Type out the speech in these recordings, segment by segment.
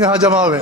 یہاں جمع ہوئے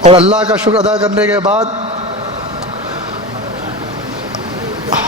اور اللہ کا شکر ادا کرنے کے بعد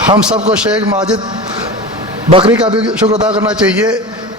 ہم سب کو شیخ ماجد بکری کا بھی شکر ادا کرنا چاہیے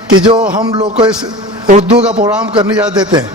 کہ جو ہم لوگ کو اس اردو کا پروگرام کرنے اجازت دیتے ہیں۔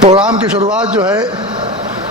پروگرام کی شروعات جو ہے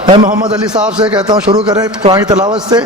میں محمد علی صاحب سے کہتا ہوں شروع کریں قرآن کی تلاوت سے،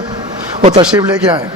وہ تشریف لے کے آئیں۔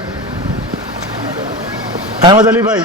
احمد علی بھائی۔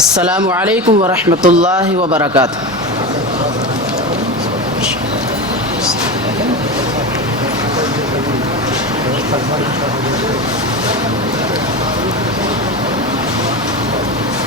السلام علیکم ورحمۃ اللہ وبرکاتہ۔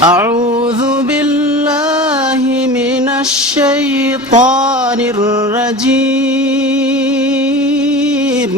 اعوذ باللہ من الشیطان الرجیم۔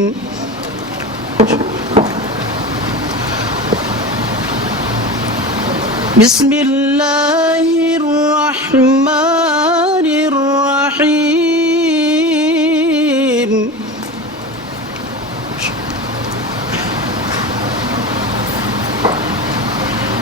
بسم اللہ الرحمن الرحیم۔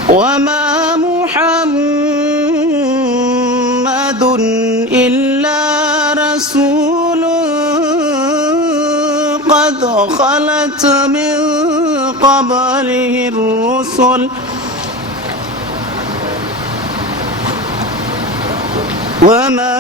وما محمد إلا رسول قد خلت من قبله الرسل وما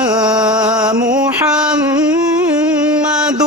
محمد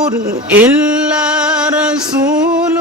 إلا رسول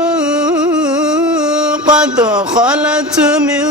قد خلت من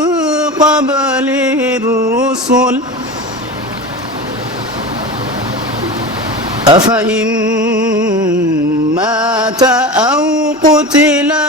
قبله الرسل أفإن مات أو قتلا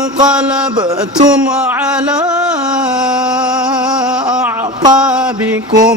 انقلبتم على أعقابكم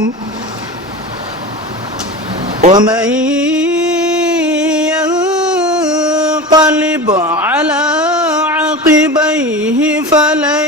ومن ينقلب على عقبيه فلن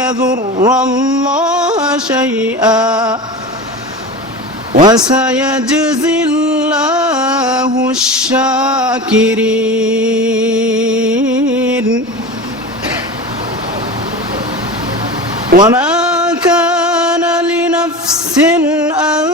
يضر الله شيئا وسيجزي الله الشاكرين۔ وما كان لنفس أن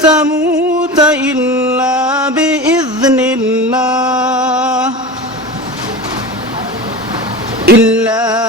تموت إلا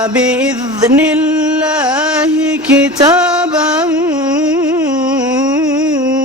بإذن الله كتابا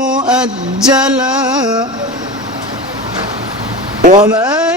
مؤجلا ومن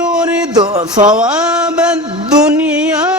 يرد ثواب الدنيا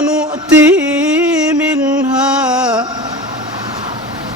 نؤتيه منها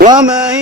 ومن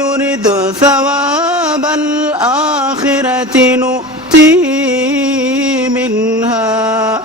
يرد ثواب الآخرة نؤتيه منها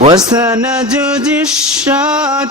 وسنجزي الشاكرين۔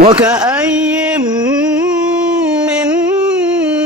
وكأي من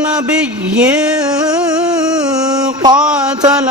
نبي قاتل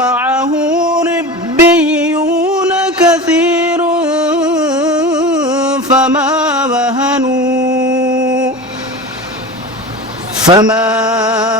معه ربيون كثير فما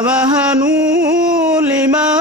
وهنوا لما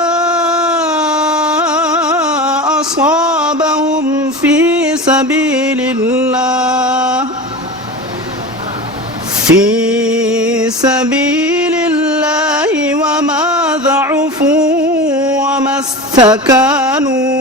أصابهم في سبيل الله وما ضعفوا وما استكانوا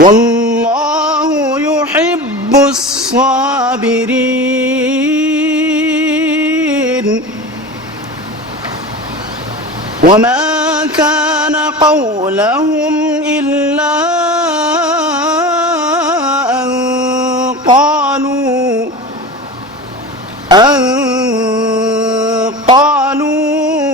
والله يحب الصابرين۔ وما كان قولهم إلا أن قالوا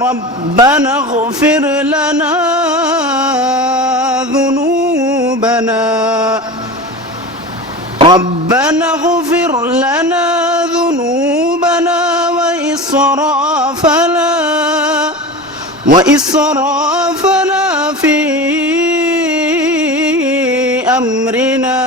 ربنا اغفر لنا ذنوبنا وإسرافنا في أمرنا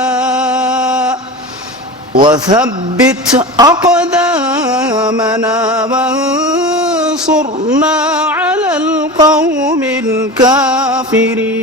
وثبت أقدامنا وانصرنا على القوم الكافرين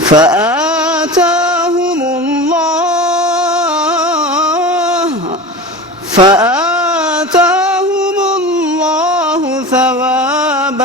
فآتاهم الله ثواب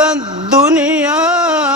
الدنيا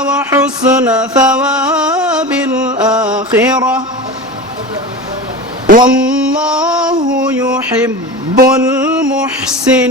وحسن ثواب الآخرة والله يحب المحسنين.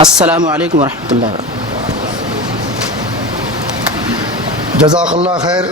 السلام عليكم ورحمة الله وبركاته. جزاک اللہ خیر.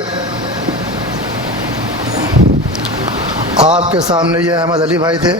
آپ کے سامنے یہ احمد علی بھائی تھے.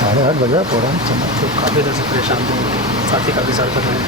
ساڑھے 8 بجے پروگرام کافی دیر سے پریشان تھے ساتھی کافی سارے تک ہیں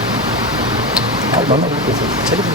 چلیے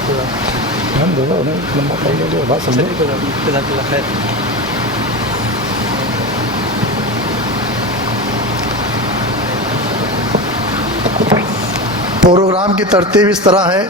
ہم دونوں انہیں لمبا کر لیں بات سمجھے خیر. پروگرام کی ترتیب اس طرح ہے.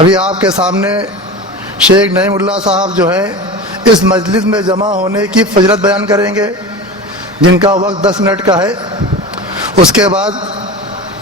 ابھی آپ کے سامنے شیخ نعیم اللہ صاحب جو ہے اس مجلس میں جمع ہونے کی فضیلت بیان کریں گے جن کا وقت 10 منٹ کا ہے. اس کے بعد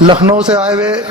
لکھنؤ سے آئے ہوئے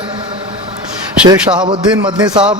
شیخ شہاب الدین مدنی صاحب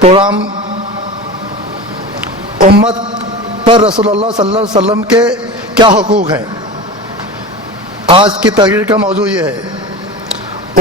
پروگرام امت پر رسول اللہ صلی اللہ علیہ وسلم کے کیا حقوق ہیں. آج کی تقریر کا موضوع یہ ہے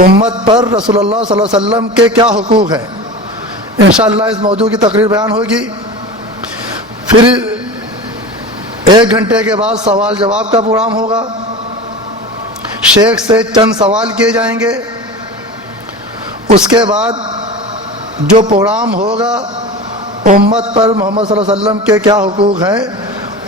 امت پر رسول اللہ صلی اللہ علیہ وسلم کے کیا حقوق ہیں. انشاءاللہ اس موضوع کی تقریر بیان ہوگی. پھر 1 گھنٹے کے بعد سوال جواب کا پروگرام ہوگا. شیخ سے چند سوال کیے جائیں گے. اس کے بعد جو پروگرام ہوگا امت پر محمد صلی اللہ علیہ وسلم کے کیا حقوق ہیں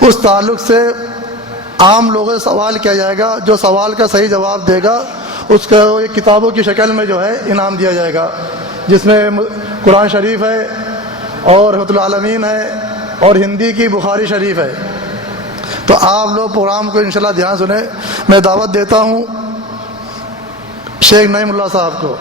اس تعلق سے عام لوگوں سے سوال کیا جائے گا. جو سوال کا صحیح جواب دے گا اس کو کتابوں کی شکل میں جو ہے انعام دیا جائے گا جس میں قرآن شریف ہے اور رحمۃ العالمین ہے اور ہندی کی بخاری شریف ہے. تو آپ لوگ پروگرام کو انشاءاللہ دھیان سنیں. میں دعوت دیتا ہوں شیخ نعیم اللہ صاحب کو.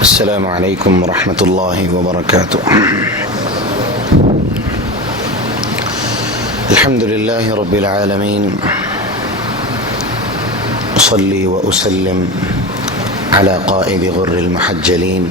السلام علیکم ورحمۃ اللہ وبرکاتہ. الحمد للہ رب العالمین اصلی واسلم على قائد غر المحجلین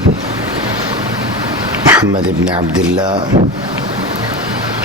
محمد بن عبد اللہ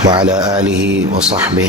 وعلى آلہ وصحبہ.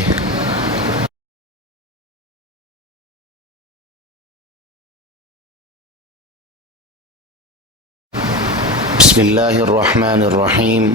بسم اللہ الرحمن الرحیم.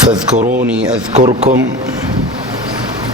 فاذکرونی اذکرکم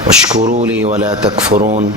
واشکروا لی ولا تکفرون.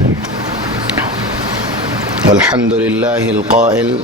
والحمد للہ القائل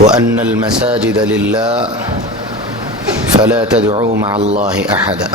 وأن المساجد للہ فلا تدعوا مع اللہ احدا.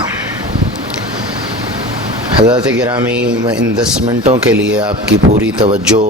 حضرات گرامی، میں ان 10 منٹوں کے لیے آپ کی پوری توجہ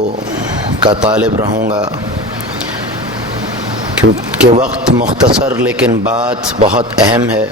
کا طالب رہوں گا کہ وقت مختصر لیکن بات بہت اہم ہے.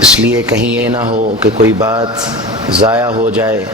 اس لیے کہیں یہ نہ ہو کہ کوئی بات ضائع ہو جائے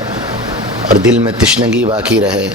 اور دل میں تشنگی باقی رہے.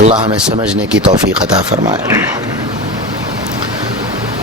اللہ ہمیں سمجھنے کی توفیق عطا فرمائے.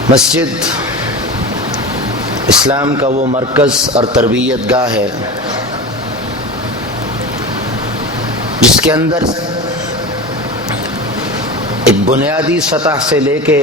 مسجد اسلام کا وہ مرکز اور تربیت گاہ ہے جس کے اندر ایک بنیادی سطح سے لے کے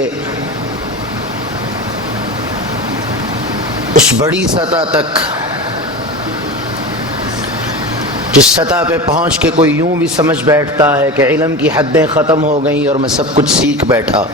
اس بڑی سطح تک، جس سطح پہ پہنچ کے کوئی یوں بھی سمجھ بیٹھتا ہے کہ علم کی حدیں ختم ہو گئیں اور میں سب کچھ سیکھ بیٹھا،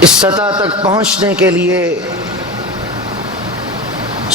اس سطح تک پہنچنے کے لیے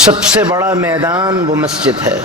سب سے بڑا میدان وہ مسجد ہے۔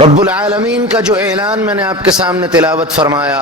رب العالمین کا جو اعلان میں نے آپ کے سامنے تلاوت فرمایا،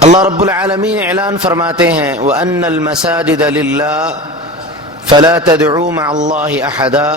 اللہ رب العالمین اعلان فرماتے ہیں وَأَنَّ الْمَسَاجِدَ لِلَّهِ فَلَا تَدْعُوا مَعَ اللَّهِ أَحَدًا،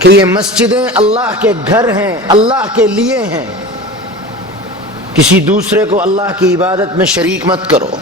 کہ یہ مسجدیں اللہ کے گھر ہیں، اللہ کے لیے ہیں، کسی دوسرے کو اللہ کی عبادت میں شریک مت کرو۔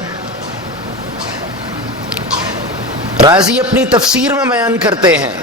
رازی اپنی تفسیر میں بیان کرتے ہیں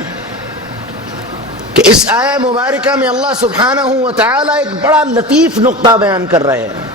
کہ اس آیہ مبارکہ میں اللہ سبحانہ و تعالی ایک بڑا لطیف نقطہ بیان کر رہے ہیں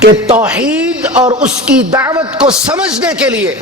کہ توحید اور اس کی دعوت کو سمجھنے کے لیے،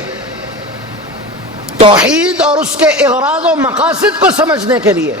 توحید اور اس کے اغراض و مقاصد کو سمجھنے کے لیے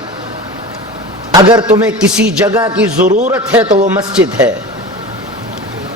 اگر تمہیں کسی جگہ کی ضرورت ہے تو وہ مسجد ہے۔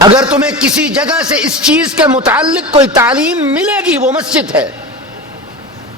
اگر تمہیں کسی جگہ سے اس چیز کے متعلق کوئی تعلیم ملے گی وہ مسجد ہے۔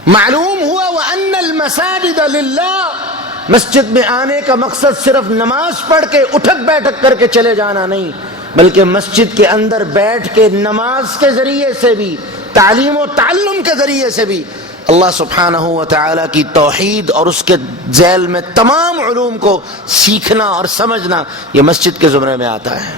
معلوم ہوا وَأَنَّ الْمَسَاجِدَ لِلَّهِ، مسجد میں آنے کا مقصد صرف نماز پڑھ کے اٹھک بیٹھک کر کے چلے جانا نہیں، بلکہ مسجد کے اندر بیٹھ کے نماز کے ذریعے سے بھی، تعلیم و تعلم کے ذریعے سے بھی اللہ سبحانہ و تعالی کی توحید اور اس کے ذیل میں تمام علوم کو سیکھنا اور سمجھنا یہ مسجد کے زمرے میں آتا ہے۔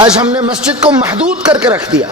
آج ہم نے مسجد کو محدود کر کے رکھ دیا،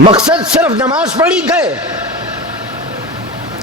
مقصد صرف نماز پڑھی گئے،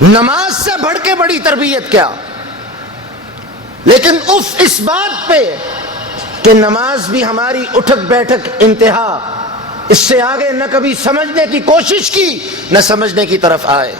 نماز سے بڑھ کے بڑی تربیت کیا، لیکن اس بات پہ کہ نماز بھی ہماری اٹھک بیٹھک انتہا، اس سے آگے نہ کبھی سمجھنے کی کوشش کی نہ سمجھنے کی طرف آئے۔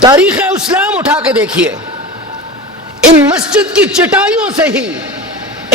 تاریخ اسلام اٹھا کے دیکھیے، ان مسجد کی چٹائیوں سے ہی،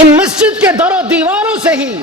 ان مسجد کے در و دیواروں سے ہی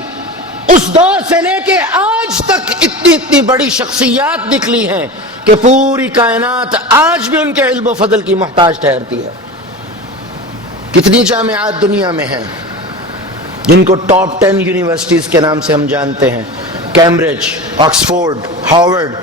اس دور سے لے کے آج تک اتنی بڑی شخصیات نکلی ہیں کہ پوری کائنات آج بھی ان کے علم و فضل کی محتاج ٹھہرتی ہے۔ کتنی جامعات دنیا میں ہیں جن کو ٹاپ 10 یونیورسٹیز کے نام سے ہم جانتے ہیں، کیمبرج، آکسفورڈ، ہارورڈ،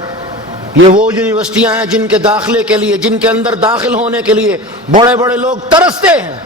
یہ وہ یونیورسٹیاں ہیں جن کے داخلے کے لیے، جن کے اندر داخل ہونے کے لیے بڑے بڑے لوگ ترستے ہیں،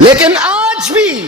لیکن آج بھی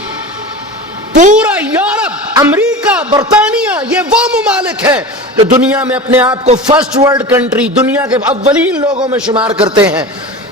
پورا یورپ، امریکہ، برطانیہ، یہ وہ ممالک ہیں جو دنیا میں اپنے آپ کو فرسٹ ورلڈ کنٹری، دنیا کے اولین لوگوں میں شمار کرتے ہیں،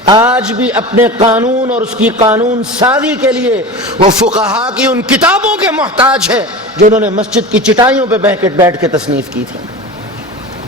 آج بھی اپنے قانون اور اس کی قانون سازی کے لیے وہ فقہا کی ان کتابوں کے محتاج ہے جو انہوں نے مسجد کی چٹائیوں پہ بیٹھ کے تصنیف کی تھی۔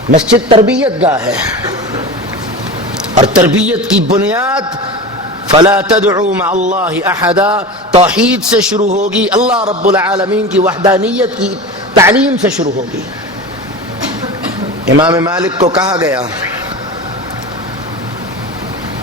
مسجد تربیت گاہ ہے، اور تربیت کی بنیاد فلا تدعوا مع اللہ احدا، توحید سے شروع ہوگی، اللہ رب العالمین کی وحدانیت کی تعلیم سے شروع ہوگی۔ امام مالک کو کہا گیا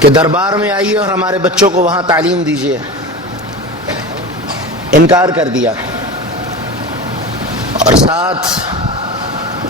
کہ دربار میں آئیے اور ہمارے بچوں کو وہاں تعلیم دیجیے، انکار کر دیا، اور ساتھ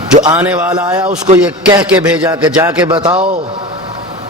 جو آنے والا آیا اس کو یہ کہہ کے بھیجا کہ جا کے بتاؤ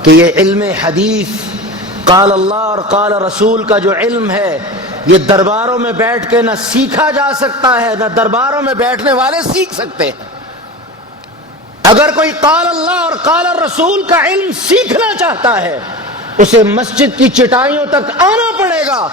کہ یہ علم حدیث، قال اللہ اور قال رسول کا جو علم ہے، یہ درباروں میں بیٹھ کے نہ سیکھا جا سکتا ہے، نہ درباروں میں بیٹھنے والے سیکھ سکتے ہیں۔ اگر کوئی قال اللہ اور قال رسول کا علم سیکھنا چاہتا ہے اسے مسجد کی چٹائیوں تک آنا پڑے گا،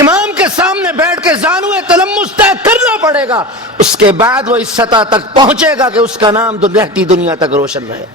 امام کے سامنے بیٹھ کے زانوئے تلمس طے کرنا پڑے گا، اس کے بعد وہ اس سطح تک پہنچے گا کہ اس کا نام رہتی دنیا تک روشن رہے۔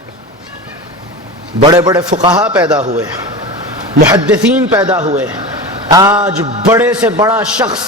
بڑے بڑے فقہا پیدا ہوئے، محدثین پیدا ہوئے، آج بڑے سے بڑا شخص،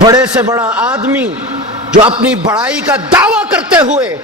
بڑے سے بڑا آدمی جو اپنی بڑائی کا دعویٰ کرتے ہوئے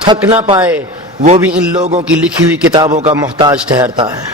تھک نہ پائے، وہ بھی ان لوگوں کی لکھی ہوئی کتابوں کا محتاج ٹھہرتا ہے۔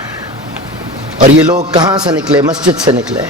اور یہ لوگ کہاں سے نکلے؟ مسجد سے نکلے۔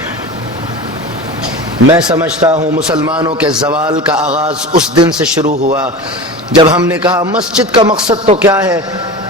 میں سمجھتا ہوں مسلمانوں کے زوال کا آغاز اس دن سے شروع ہوا جب ہم نے کہا مسجد کا مقصد تو کیا ہے،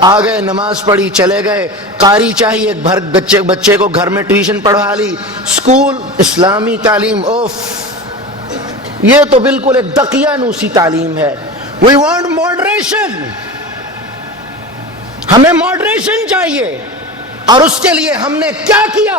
آ گئے، نماز پڑھی، چلے گئے، قاری چاہیے، بچے کو گھر میں ٹیوشن پڑھا لی، اسکول، اسلامی تعلیم، اوف، یہ تو بالکل ایک دقیانوسی تعلیم ہے. وی وانٹ ماڈریشن، ہمیں ماڈریشن چاہیے. اور اس کے لیے ہم نے کیا کیا؟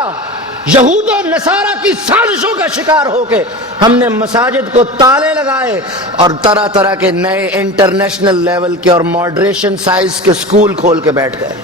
یہود و نصارہ کی سازشوں کا شکار ہو کے ہم نے مساجد کو تالے لگائے اور طرح طرح کے نئے انٹرنیشنل لیول کے اور ماڈریشن سائز کے سکول کھول کے بیٹھ گئے.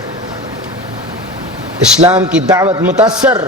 اسلام کی دعوت متاثر،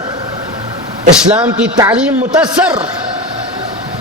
اسلام کی تعلیم متاثر.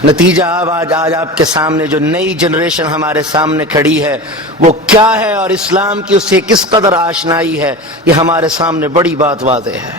نتیجہ آج آپ کے سامنے جو نئی جنریشن ہمارے سامنے کھڑی ہے وہ کیا ہے اور اسلام کی اس سے کس قدر آشنائی ہے، یہ ہمارے سامنے بڑی بات واضح ہے.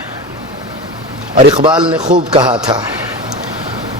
اور اقبال نے خوب کہا تھا،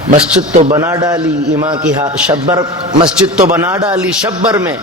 مسجد تو بنا ڈالی ایمان کی شبر، مسجد تو بنا ڈالی شبر میں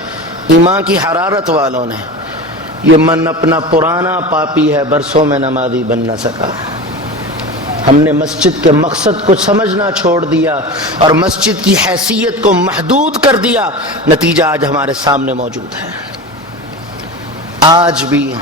ایمان کی حرارت والوں نے، یہ من اپنا پرانا پاپی ہے برسوں میں نمازی بن نہ سکا. ہم نے مسجد کے مقصد کو سمجھنا چھوڑ دیا اور مسجد کی حیثیت کو محدود کر دیا. نتیجہ آج ہمارے سامنے موجود ہے. آج بھی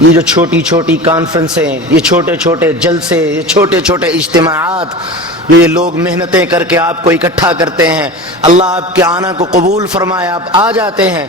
یہ جو چھوٹی چھوٹی کانفرنسیں، یہ چھوٹے چھوٹے جلسے، یہ چھوٹے چھوٹے اجتماعات جو یہ لوگ محنتیں کر کے آپ کو اکٹھا کرتے ہیں، اللہ آپ کے آنا کو قبول فرمائے، آپ آ جاتے ہیں،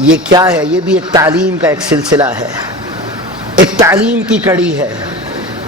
یہ کیا ہے؟ یہ بھی ایک تعلیم کا ایک سلسلہ ہے، ایک تعلیم کی کڑی ہے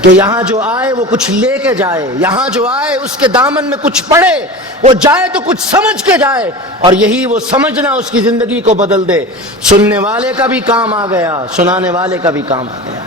کہ یہاں جو آئے وہ کچھ لے کے جائے، یہاں جو آئے اس کے دامن میں کچھ پڑے، وہ جائے تو کچھ سمجھ کے جائے، اور یہی وہ سمجھنا اس کی زندگی کو بدل دے. سننے والے کا بھی کام آ گیا، سنانے والے کا بھی کام آ گیا.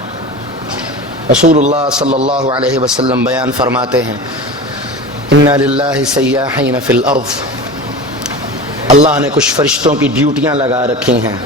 رسول اللہ صلی اللہ علیہ وسلم بیان فرماتے ہیں، اِنَّا لِلَّهِ سَيَّاحِينَ فِي الْأَرْضِ، اللہ نے کچھ فرشتوں کی ڈیوٹیاں لگا رکھی ہیں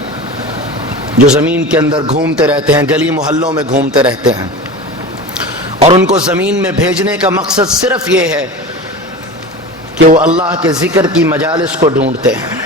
جو زمین کے اندر گھومتے رہتے ہیں، گلی محلوں میں گھومتے رہتے ہیں، اور ان کو زمین میں بھیجنے کا مقصد صرف یہ ہے کہ وہ اللہ کے ذکر کی مجالس کو ڈھونڈتے ہیں.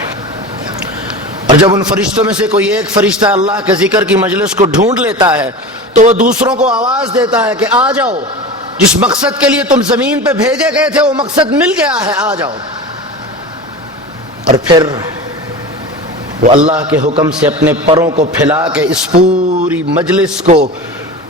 اور جب ان فرشتوں میں سے کوئی ایک فرشتہ اللہ کے ذکر کی مجلس کو ڈھونڈ لیتا ہے تو وہ دوسروں کو آواز دیتا ہے کہ آ جاؤ، جس مقصد کے لیے تم زمین پہ بھیجے گئے تھے وہ مقصد مل گیا ہے، آ جاؤ. اور پھر وہ اللہ کے حکم سے اپنے پروں کو پھیلا کے اس پوری مجلس کو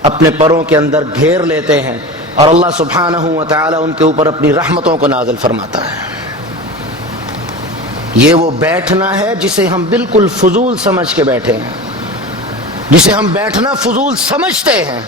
اپنے پروں کے اندر گھیر لیتے ہیں، اور اللہ سبحانہ و تعالی ان کے اوپر اپنی رحمتوں کو نازل فرماتا ہے. یہ وہ بیٹھنا ہے جسے ہم بالکل فضول سمجھ کے بیٹھے ہیں، جسے ہم بیٹھنا فضول سمجھتے ہیں.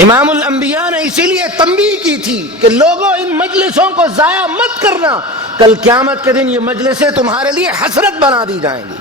امام الانبیاء نے اسی لیے تنبیہ کی تھی کہ لوگوں ان مجلسوں کو ضائع مت کرنا، کل قیامت کے دن یہ مجلسیں تمہارے لیے حسرت بنا دی جائیں گی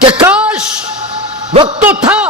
کہ کاش وقت تو تھا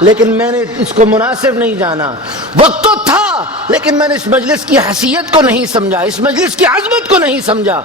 لیکن میں نے اس کو مناسب نہیں جانا، وقت تو تھا لیکن میں نے اس مجلس کی حیثیت کو نہیں سمجھا، اس مجلس کی عظمت کو نہیں سمجھا.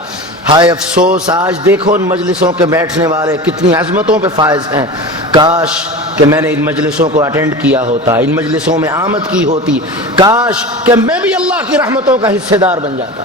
ہائے افسوس، آج دیکھو ان مجلسوں کے بیٹھنے والے کتنی عظمتوں پہ فائز ہیں. کاش کہ میں نے ان مجلسوں کو اٹینڈ کیا ہوتا، ان مجلسوں میں آمد کی ہوتی، کاش کہ میں بھی اللہ کی رحمتوں کا حصے دار بن جاتا.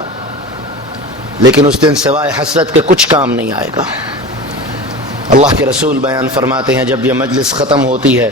لیکن اس دن سوائے حسرت کے کچھ کام نہیں آئے گا. اللہ کے رسول بیان فرماتے ہیں جب یہ مجلس ختم ہوتی ہے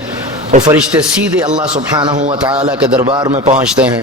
وہ فرشتے سیدھے اللہ سبحانہ و تعالیٰ کے دربار میں پہنچتے ہیں،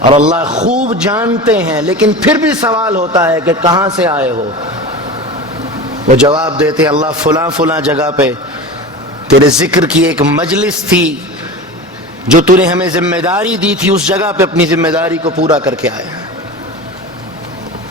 اور اللہ خوب جانتے ہیں لیکن پھر بھی سوال ہوتا ہے کہ کہاں سے آئے ہو. وہ جواب دیتے ہیں اللہ فلاں فلاں جگہ پہ تیرے ذکر کی ایک مجلس تھی جو تو نے ہمیں ذمہ داری دی تھی، اس جگہ پہ اپنی ذمہ داری کو پورا کر کے آئے.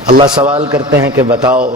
اللہ سوال کرتے ہیں کہ بتاؤ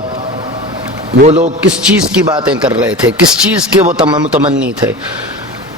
وہ لوگ کس چیز کی باتیں کر رہے تھے، کس چیز کے وہ متمنی تھے؟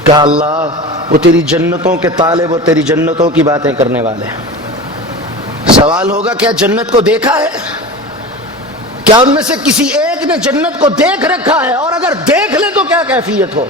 کہا اللہ وہ تیری جنتوں کے طالب اور تیری جنتوں کی باتیں کرنے والے ہیں. سوال ہوگا کیا جنت کو دیکھا ہے؟ کیا ان میں سے کسی ایک نے جنت کو دیکھ رکھا ہے؟ اور اگر دیکھ لے تو کیا کیفیت ہو؟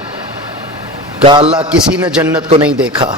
کہا اللہ کسی نے جنت کو نہیں دیکھا،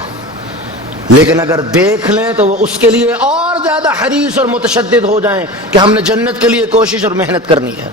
لیکن اگر دیکھ لیں تو وہ اس کے لیے اور زیادہ حریص اور متشدد ہو جائیں کہ ہم نے جنت کے لیے کوشش اور محنت کرنی ہے.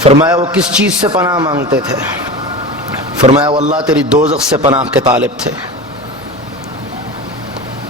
فرمایا وہ کس چیز سے پناہ مانگتے تھے؟ فرمایا وہ اللہ تیری دوزخ سے پناہ کے طالب تھے.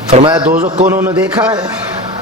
فرمایا دوزخ کو انہوں نے دیکھا ہے؟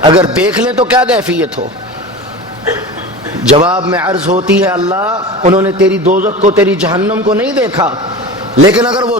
اگر دیکھ لیں تو کیا کیفیت ہو؟ جواب میں عرض ہوتی ہے اللہ انہوں نے تیری دوزخ کو تیری جہنم کو نہیں دیکھا، لیکن اگر وہ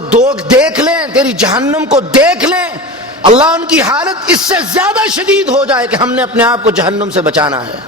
دیکھ لیں تیری جہنم کو دیکھ لیں، اللہ ان کی حالت اس سے زیادہ شدید ہو جائے کہ ہم نے اپنے آپ کو جہنم سے بچانا ہے.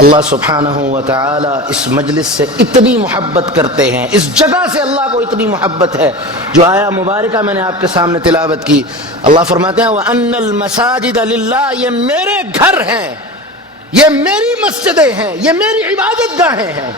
اللہ سبحانہ و تعالی اس مجلس سے اتنی محبت کرتے ہیں، اس جگہ سے اللہ کو اتنی محبت ہے. جو آیا مبارکہ میں نے آپ کے سامنے تلاوت کی، اللہ فرماتے ہیں وَأَنَّ الْمَسَاجِدَ لِلَّهِ، یہ میرے گھر ہیں، یہ میری مسجدیں ہیں، یہ میری عبادت گاہیں ہیں،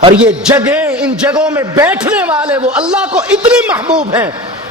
اور یہ جگہیں، ان جگہوں میں بیٹھنے والے وہ اللہ کو اتنے محبوب ہیں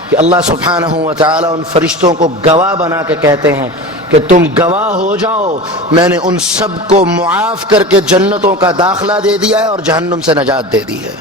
کہ اللہ سبحانہ و تعالی ان فرشتوں کو گواہ بنا کے کہتے ہیں کہ تم گواہ ہو جاؤ، میں نے ان سب کو معاف کر کے جنتوں کا داخلہ دے دیا ہے اور جہنم سے نجات دے دی ہے.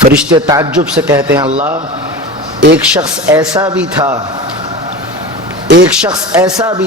فرشتے تعجب سے کہتے ہیں اللہ، ایک شخص ایسا بھی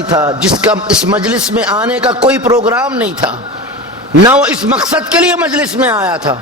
تھا جس کا اس مجلس میں آنے کا کوئی پروگرام نہیں تھا، نہ وہ اس مقصد کے لیے مجلس میں آیا تھا،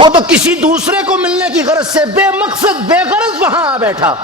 وہ تو کسی دوسرے کو ملنے کی غرض سے بے مقصد بے غرض وہاں آ بیٹھا.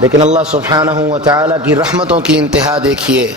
لیکن اللہ سبحانہ و تعالیٰ کی رحمتوں کی انتہا دیکھیے.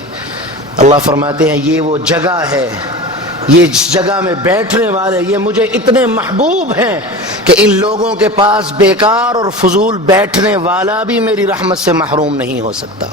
اللہ فرماتے ہیں یہ وہ جگہ ہے، یہ جس جگہ میں بیٹھنے والے یہ مجھے اتنے محبوب ہیں کہ ان لوگوں کے پاس بیکار اور فضول بیٹھنے والا بھی میری رحمت سے محروم نہیں ہو سکتا.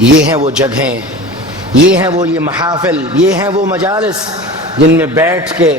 یہ ہیں وہ جگہیں، یہ ہیں وہ یہ محافل، یہ ہیں وہ مجالس جن میں بیٹھ کے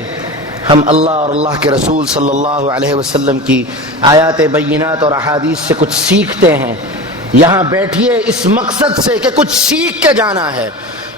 ہم اللہ اور اللہ کے رسول صلی اللہ علیہ وسلم کی آیات بینات اور احادیث سے کچھ سیکھتے ہیں. یہاں بیٹھیے اس مقصد سے کہ کچھ سیکھ کے جانا ہے،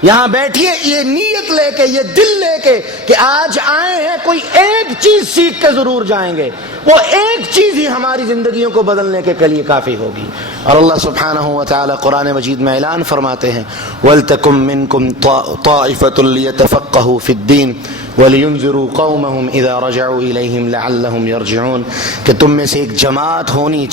یہاں بیٹھیے یہ نیت لے کے، یہ دل لے کے کہ آج آئے ہیں کوئی ایک چیز سیکھ کے ضرور جائیں گے، وہ ایک چیز ہی ہماری زندگیوں کو بدلنے کے لیے کافی ہوگی. اور اللہ سبحانہ و تعالی قرآن مجید میں اعلان فرماتے ہیں وَلْتَكُمْ مِنْكُمْ طَائِفَةٌ لِيَتَفَقَّهُوا فِي الدِّينِ وَلِيُنذِرُوا قَوْمَهُمْ إِذَا رَجَعُوا إِلَيْهِمْ لَعَلَّهُمْ يَرْجِعُونَ، کہ تم میں سے ایک جماعت ہونی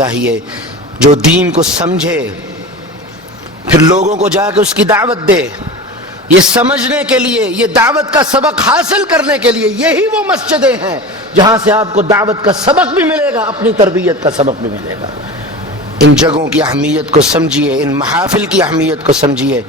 چاہیے جو دین کو سمجھے، پھر لوگوں کو جا کے اس کی دعوت دے. یہ سمجھنے کے لیے، یہ دعوت کا سبق حاصل کرنے کے لیے یہی وہ مسجدیں ہیں جہاں سے آپ کو دعوت کا سبق بھی ملے گا، اپنی تربیت کا سبق بھی ملے گا. ان جگہوں کی اہمیت کو سمجھیے، ان محافل کی اہمیت کو سمجھیے،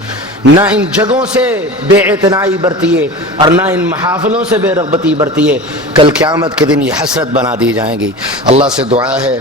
نہ ان جگہوں سے بے اعتنائی برتیے اور نہ ان محافلوں سے بے رغبتی برتیے. کل قیامت کے دن یہ حسرت بنا دی جائیں گی. اللہ سے دعا ہے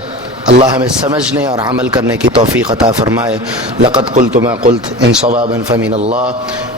اللہ ہمیں سمجھنے اور عمل کرنے کی توفیق عطا فرمائے. لقد قلت ما قلت ان صوابا فمن اللہ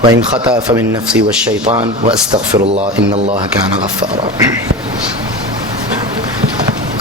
وان خطا فمن نفسی والشیطان واستغفر اللہ ان اللہ کان غفارا.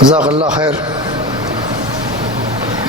جزاک اللہ خیر.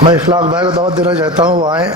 میں اخلاق بھائی کو دعوت دینا چاہتا ہوں، وہ آئیں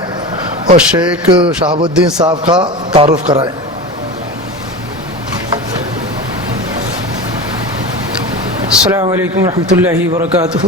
اور شیخ شہاب الدین صاحب کا تعارف کرائیں. السلام علیکم ورحمۃ اللہ وبرکاتہ.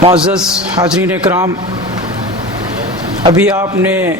معزز حاضرین اکرام، ابھی آپ نے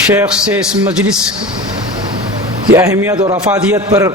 شیخ سے اس مجلس کی اہمیت اور افادیت پر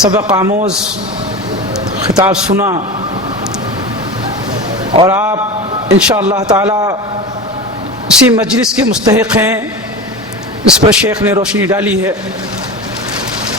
سبق آموز خطاب سنا، اور آپ انشاءاللہ تعالی اسی مجلس کے مستحق ہیں اس پر شیخ نے روشنی ڈالی ہے.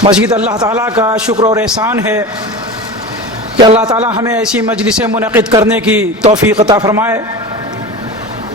مزید اللہ تعالیٰ کا شکر اور احسان ہے کہ اللہ تعالیٰ ہمیں ایسی مجلسیں منعقد کرنے کی توفیق عطا فرمائے.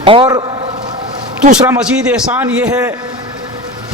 اور دوسرا مزید احسان یہ ہے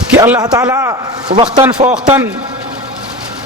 کہ اللہ تعالیٰ وقتاً فوقتاً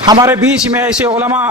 ہمارے بیچ میں ایسے علماء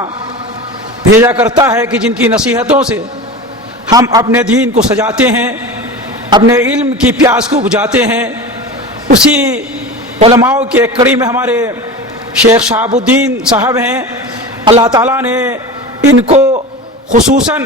بھیجا کرتا ہے کہ جن کی نصیحتوں سے ہم اپنے دین کو سجاتے ہیں، اپنے علم کی پیاس کو بجھاتے ہیں. اسی علماء کے ایک کڑی میں ہمارے شیخ شہاب الدین صاحب ہیں. اللہ تعالیٰ نے ان کو خصوصاً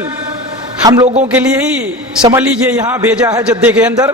ہم لوگوں کے لیے ہی سمجھ لیجیے یہاں بھیجا ہے جدے کے اندر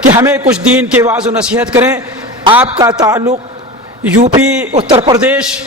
کہ ہمیں کچھ دین کے واعظ و نصیحت کریں. آپ کا تعلق یو پی اتر پردیش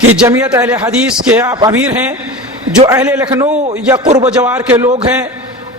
کی جمعیت اہل حدیث کے آپ امیر ہیں، جو اہل لکھنؤ یا قرب جوار کے لوگ ہیں،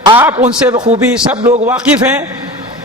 آپ ان سے بخوبی سب لوگ واقف ہیں.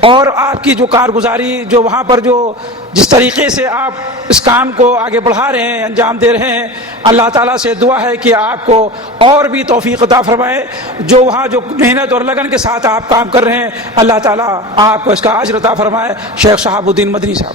اور آپ کی جو کارگزاری، جو وہاں پر جو جس طریقے سے آپ اس کام کو آگے بڑھا رہے ہیں، انجام دے رہے ہیں، اللہ تعالیٰ سے دعا ہے کہ آپ کو اور بھی توفیق عطا فرمائے. جو وہاں جو محنت اور لگن کے ساتھ آپ کام کر رہے ہیں، اللہ تعالیٰ آپ کو اس کا اجر عطا فرمائے. شیخ شہاب الدین مدنی صاحب.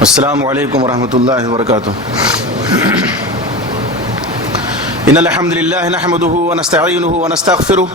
السلام علیکم ورحمۃ اللہ وبرکاتہ. ان الحمد لله نحمده ونستعينه ونستغفره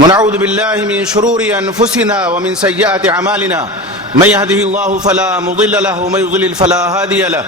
ونعوذ بالله من شرور أنفسنا ومن سيئات أعمالنا من يهده الله فلا مضل له ومن يضلل فلا هادي له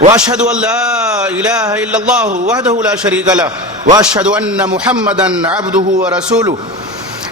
وأشهد أن لا إله إلا الله وحده لا شريك له وأشهد أن محمدا عبده ورسوله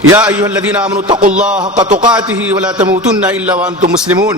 يا أيها الذين آمنوا اتقوا الله حق تقاته ولا تموتن إلا وأنتم مسلمون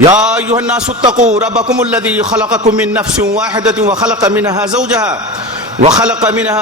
يا أيها الناس اتقوا ربكم الذي خلقكم من نفس واحدة وخلق منها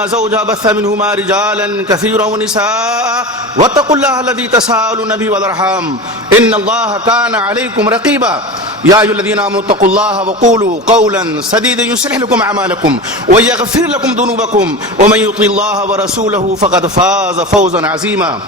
زوجها بث منهما رجالا كثيرا ونساء واتقوا الله الذي تساءلون به والأرحام إن الله كان عليكم رقيبا يا أيها الذين آمنوا اتقوا الله وقولوا قولا سديدا يصلح لكم أعمالكم ويغفر لكم ذنوبكم ومن يطع الله ورسوله فقد فاز فوزا عظيما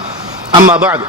أما بعد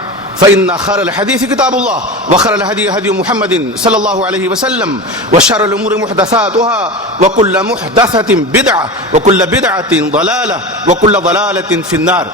فإن خير الحديث كتاب الله وخير الهدي هدي محمد صلى الله عليه وسلم وشر الأمور محدثاتها وكل محدثة بدعة وكل بدعة ضلالة وكل ضلالة في النار.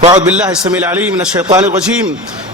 فأعوذ بالله السميع العليم من الشيطان الرجيم.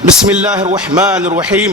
بسم الله الرحمن الرحيم.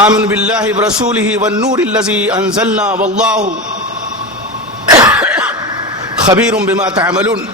آمن بالله برسوله والنور الذي أنزلنا والله خبير بما تعملون.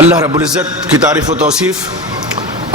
اللہ رب العزت کی تعریف و توصیف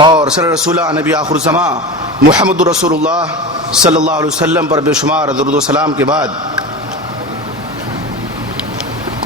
اور سر رسولہ نبی آخر الزمان محمد رسول اللہ صلی اللہ علیہ وسلم پر بے شمار درود و سلام کے بعد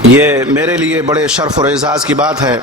یہ میرے لیے بڑے شرف اور اعزاز کی بات ہے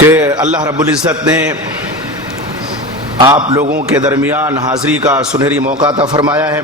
کہ اللہ رب العزت نے آپ لوگوں کے درمیان حاضری کا سنہری موقع عطا فرمایا ہے،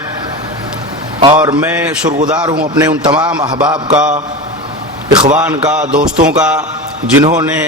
اور میں شکرگزار ہوں اپنے ان تمام احباب کا، اخوان کا، دوستوں کا، جنہوں نے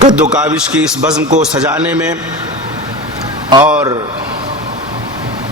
قد و کاوش کی اس بزم کو سجانے میں اور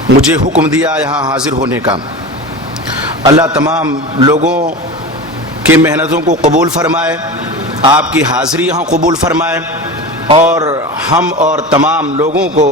مجھے حکم دیا یہاں حاضر ہونے کا۔ اللہ تمام لوگوں کی محنتوں کو قبول فرمائے، آپ کی حاضری یہاں قبول فرمائے، اور ہم اور تمام لوگوں کو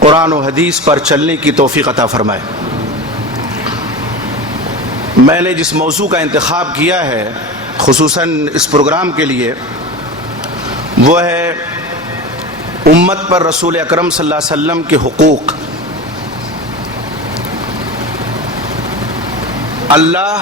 قرآن و حدیث پر چلنے کی توفیق عطا فرمائے۔ میں نے جس موضوع کا انتخاب کیا ہے خصوصاً اس پروگرام کے لیے، وہ ہے امت پر رسول اکرم صلی اللہ علیہ وسلم کے حقوق۔ اللہ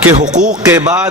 کے حقوق کے بعد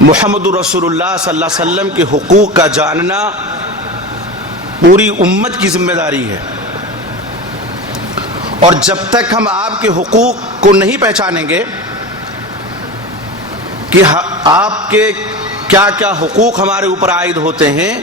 محمد رسول اللہ صلی اللہ علیہ وسلم کے حقوق کا جاننا پوری امت کی ذمہ داری ہے، اور جب تک ہم آپ کے حقوق کو نہیں پہچانیں گے کہ آپ کے کیا کیا حقوق ہمارے اوپر عائد ہوتے ہیں،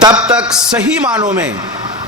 تب تک صحیح معنوں میں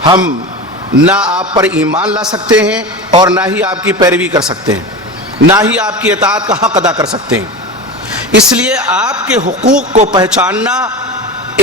ہم نہ آپ پر ایمان لا سکتے ہیں اور نہ ہی آپ کی پیروی کر سکتے ہیں، نہ ہی آپ کی اطاعت کا حق ادا کر سکتے ہیں۔ اس لیے آپ کے حقوق کو پہچاننا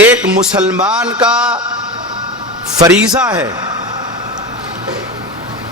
ایک مسلمان کا فریضہ ہے۔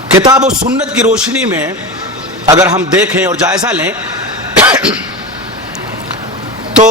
کتاب و سنت کی روشنی میں اگر ہم دیکھیں اور جائزہ لیں تو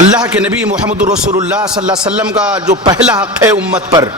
اللہ کے نبی محمد رسول اللہ صلی اللہ علیہ وسلم کا جو پہلا حق ہے امت پر،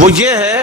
وہ یہ ہے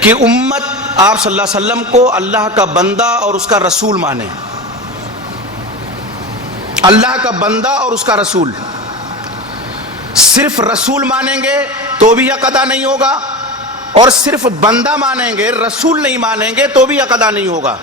کہ امت آپ صلی اللہ علیہ وسلم کو اللہ کا بندہ اور اس کا رسول مانے۔ اللہ کا بندہ اور اس کا رسول، صرف رسول مانیں گے تو بھی حق ادا نہیں ہوگا، اور صرف بندہ مانیں گے رسول نہیں مانیں گے تو بھی حق ادا نہیں ہوگا۔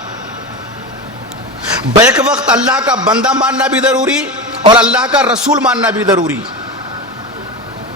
بیک وقت اللہ کا بندہ ماننا بھی ضروری اور اللہ کا رسول ماننا بھی ضروری۔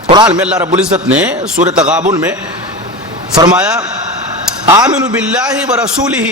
قرآن میں اللہ رب العزت نے سورہ تغابن میں فرمایا آمنوا باللہ ورسولہ،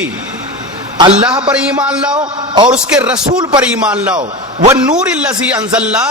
اللہ پر ایمان لاؤ اور اس کے رسول پر ایمان لاؤ، والنور الذی انزلنا،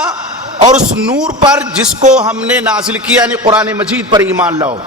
اور اس نور پر جس کو ہم نے نازل کیا یعنی قرآن مجید پر ایمان لاؤ،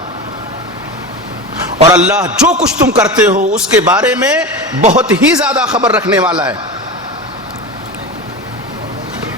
اور اللہ جو کچھ تم کرتے ہو اس کے بارے میں بہت ہی زیادہ خبر رکھنے والا ہے۔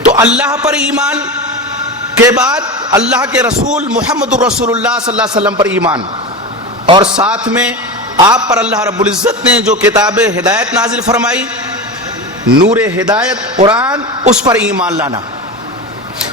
تو اللہ پر ایمان کے بعد اللہ کے رسول محمد رسول اللہ صلی اللہ علیہ وسلم پر ایمان، اور ساتھ میں آپ پر اللہ رب العزت نے جو کتاب ہدایت نازل فرمائی، نور ہدایت قرآن، اس پر ایمان لانا۔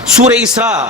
سورہ اسراء،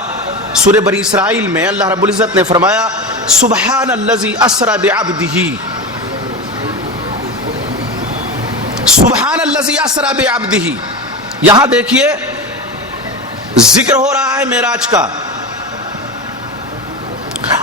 سورہ بنی اسرائیل میں اللہ رب العزت نے فرمایا سبحان الذی اسری بعبدہ، سبحان الذی اسری بعبدہ۔ یہاں دیکھیے ذکر ہو رہا ہے معراج کا،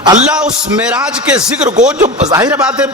اللہ اس معراج کے ذکر کو، جو ظاہر بات ہے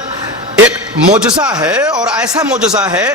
ایک معجزہ ہے اور ایسا معجزہ ہے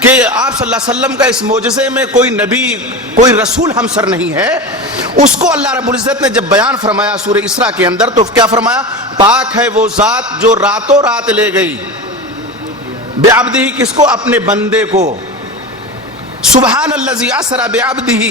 کہ آپ صلی اللہ علیہ وسلم کا اس معجزے میں کوئی نبی کوئی رسول ہمسر نہیں ہے، اس کو اللہ رب العزت نے جب بیان فرمایا سورہ اسراء کے اندر تو کیا فرمایا؟ پاک ہے وہ ذات جو راتوں رات لے گئی بعبدہ، کس کو؟ اپنے بندے کو. سبحان الذی اسری بعبدہ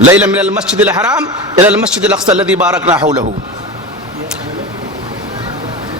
لیلا من المسجد الحرام الی المسجد الاقصی الذی بارکنا حولہ.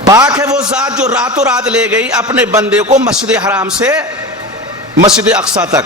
پاک ہے وہ ذات جو راتوں رات لے گئی اپنے بندے کو مسجد حرام سے مسجد اقصی تک.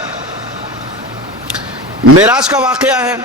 معراج کا واقعہ ہے،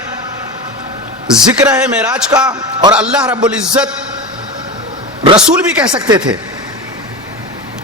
ذکر ہے معراج کا، اور اللہ رب العزت رسول بھی کہہ سکتے تھے،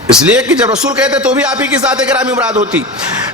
اس لیے کہ جب رسول کہتے تو بھی آپ ہی کی ذات گرامی مراد ہوتی،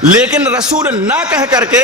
لیکن رسول نہ کہہ کر کے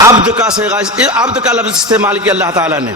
عبد کا لفظ استعمال کیا اللہ تعالیٰ نے.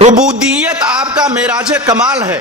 عبودیت آپ کا معراج کمال ہے،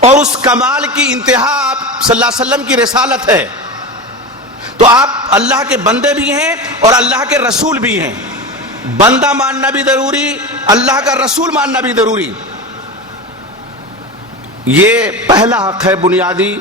اور اس کمال کی انتہا آپ صلی اللہ علیہ وسلم کی رسالت ہے. تو آپ اللہ کے بندے بھی ہیں اور اللہ کے رسول بھی ہیں. بندہ ماننا بھی ضروری، اللہ کا رسول ماننا بھی ضروری. یہ پہلا حق ہے بنیادی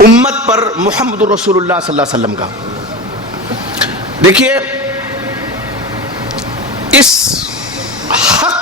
امت پر محمد رسول اللہ صلی اللہ علیہ وسلم کا. دیکھیے اس حق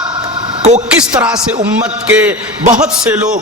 کو کس طرح سے امت کے بہت سے لوگ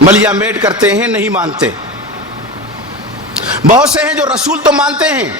ملیا میٹ کرتے ہیں، نہیں مانتے. بہت سے ہیں جو رسول تو مانتے ہیں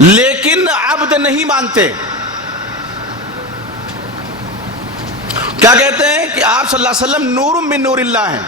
لیکن عبد نہیں مانتے. کیا کہتے ہیں کہ آپ صلی اللہ علیہ وسلم نور من نور اللہ ہیں.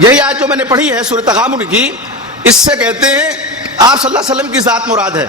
یہی آیت جو میں نے پڑھی ہے سورہ تغابن کی، اس سے کہتے ہیں آپ صلی اللہ علیہ وسلم کی ذات مراد ہے،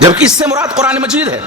جبکہ اس سے مراد قرآن مجید ہے.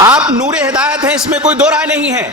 آپ نور ہدایت ہیں، اس میں کوئی دو رائے نہیں ہے،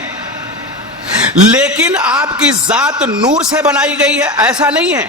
لیکن آپ کی ذات نور سے بنائی گئی ہے ایسا نہیں ہے.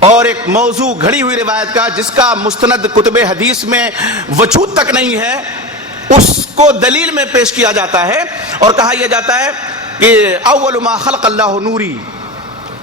اور ایک موضوع گھڑی ہوئی روایت کا جس کا مستند کتب حدیث میں وجود تک نہیں ہے، اس کو دلیل میں پیش کیا جاتا ہے اور کہا یہ جاتا ہے کہ اول ما خلق اللہ نوری،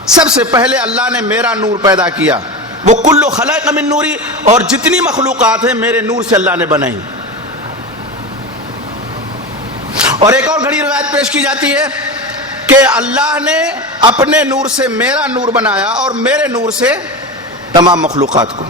سب سے پہلے اللہ نے میرا نور پیدا کیا. وہ کل خلق من نوری، اور جتنی مخلوقات ہیں میرے نور سے اللہ نے بنائی. اور ایک اور گھڑی روایت پیش کی جاتی ہے کہ اللہ نے اپنے نور سے میرا نور بنایا اور میرے نور سے تمام مخلوقات کو.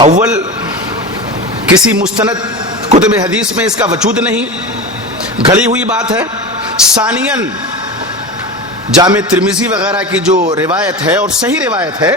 اول کسی مستند کتب حدیث میں اس کا وجود نہیں، گھڑی ہوئی بات ہے. ثانیاً جامع ترمذی وغیرہ کی جو روایت ہے اور صحیح روایت ہے،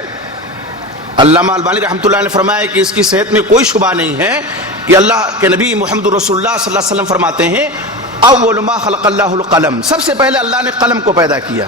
علامہ البانی رحمۃ اللہ نے فرمایا کہ اس کی صحت میں کوئی شبہ نہیں ہے کہ اللہ کے نبی محمد رسول اللہ صلی اللہ علیہ وسلم فرماتے ہیں اول ما خلق اللہ القلم، سب سے پہلے اللہ نے قلم کو پیدا کیا.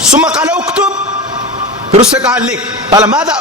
ثم قال اکتب، پھر اس سے کہا لکھ. قال ماذا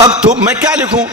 اکتب، میں کیا لکھوں؟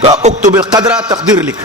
کہا اکتب القدر، تقدیر لکھ.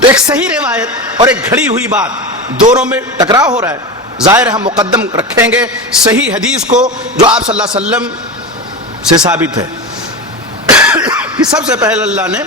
تو ایک صحیح روایت اور ایک گھڑی ہوئی بات، دونوں میں ٹکراؤ ہو رہا ہے. ظاہر ہم مقدم رکھیں گے صحیح حدیث کو جو آپ صلی اللہ علیہ وسلم سے ثابت ہے کہ سب سے پہلے اللہ نے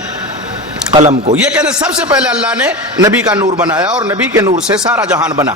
قلم کو، یہ کہتے ہیں سب سے پہلے اللہ نے نبی کا نور بنایا اور نبی کے نور سے سارا جہان بنا.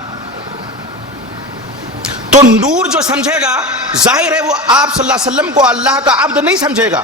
تو نور جو سمجھے گا ظاہر ہے وہ آپ صلی اللہ علیہ وسلم کو اللہ کا عبد نہیں سمجھے گا.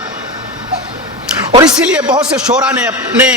اور اسی لیے بہت سے شعراء نے اپنے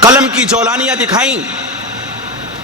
قلم کی جولانیاں دکھائیں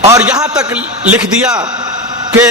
اور یہاں تک لکھ دیا کہ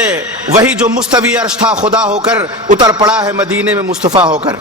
وہی جو مستوی عرش تھا خدا ہو کر اتر پڑا ہے مدینے میں مصطفیٰ ہو کر.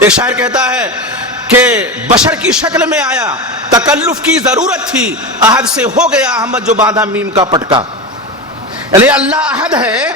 ایک شاعر کہتا ہے کہ بشر کی شکل میں آیا، تکلف کی ضرورت تھی، احد سے ہو گیا احمد جو باندھا میم کا پٹکا. یعنی اللہ احد ہے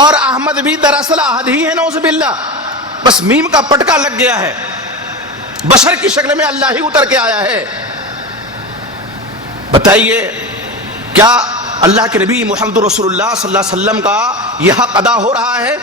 اور احمد بھی دراصل احد ہی ہے، نعوذ باللہ، بس میم کا پٹکا لگ گیا ہے. بشر کی شکل میں اللہ ہی اتر کے آیا ہے. بتائیے کیا اللہ کے نبی محمد رسول اللہ صلی اللہ علیہ وسلم کا یہ حق ادا ہو رہا ہے؟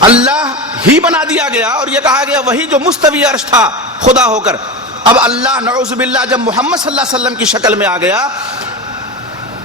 اللہ ہی بنا دیا گیا اور یہ کہا گیا وہی جو مستوی عرش تھا خدا ہو کر. اب اللہ نعوذ باللہ جب محمد صلی اللہ علیہ وسلم کی شکل میں آ گیا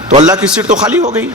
تو اللہ کی سیٹ تو خالی ہو گئی.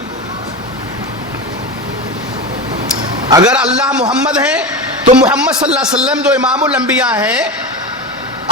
اگر اللہ محمد ہے تو محمد صلی اللہ علیہ وسلم جو امام الانبیاء ہیں،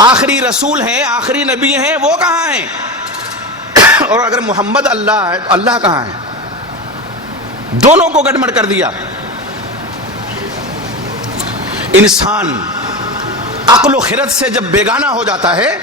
آخری رسول ہیں، آخری نبی ہیں، وہ کہاں ہیں؟ اور اگر محمد اللہ ہے تو اللہ کہاں ہے؟ دونوں کو گڑبڑ کر دیا. انسان عقل و خرد سے جب بیگانہ ہو جاتا ہے،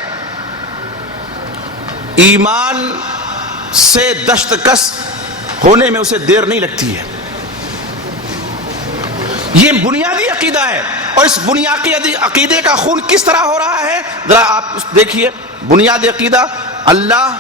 ایمان سے دستکش ہونے میں اسے دیر نہیں لگتی ہے. یہ بنیادی عقیدہ ہے. اور اس بنیادی عقیدے کا خون کس طرح ہو رہا ہے ذرا آپ دیکھیے. بنیادی عقیدہ اللہ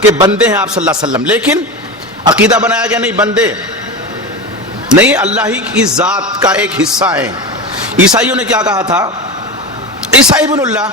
کے بندے ہیں آپ صلی اللہ علیہ وسلم، لیکن عقیدہ بنایا گیا نہیں بندے نہیں، اللہ ہی کی ذات کا ایک حصہ ہے. عیسائیوں نے کیا کہا تھا؟ عیسائی ابن اللہ.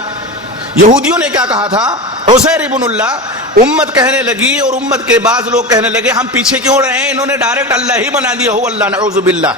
یہودیوں نے کیا کہا تھا؟ عزیر ابن اللہ. امت کہنے لگی اور امت کے بعض لوگ کہنے لگے ہم پیچھے کیوں رہے ہیں، انہوں نے ڈائریکٹ اللہ ہی بنا دیا، ہو اللہ، نعوذ باللہ،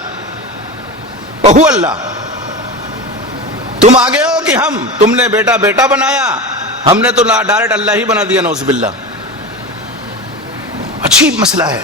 ہو اللہ. تم آگے ہو کہ تم نے بیٹا بیٹا بنایا، ہم نے تو ڈائریکٹ اللہ ہی بنا دیا، نعوذ باللہ. عجیب مسئلہ ہے.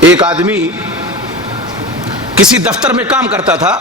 ایک آدمی کسی دفتر میں کام کرتا تھا.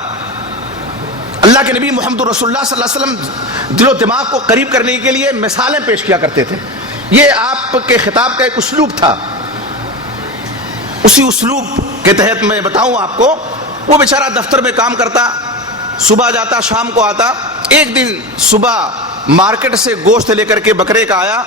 اللہ کے نبی محمد رسول اللہ صلی اللہ علیہ وسلم دل و دماغ کو قریب کرنے کے لیے مثالیں پیش کیا کرتے تھے. یہ آپ کے خطاب کا ایک اسلوب تھا. اسی اسلوب کے تحت میں بتاؤں آپ کو. وہ بیچارہ دفتر میں کام کرتا، صبح جاتا شام کو آتا. ایک دن صبح مارکیٹ سے گوشت لے کر کے بکرے کا آیا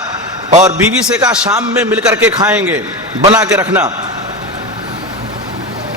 اور بیوی سے کہا شام میں مل کر کے کھائیں گے، بنا کے رکھنا.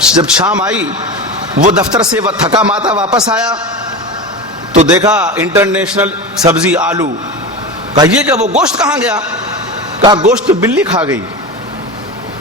جب شام آئی وہ دفتر سے تھکا ماتا واپس آیا تو دیکھا انٹرنیشنل سبزی آلو. کہا یہ کہ وہ گوشت کہاں گیا؟ کہا گوشت بلی کھا گئی.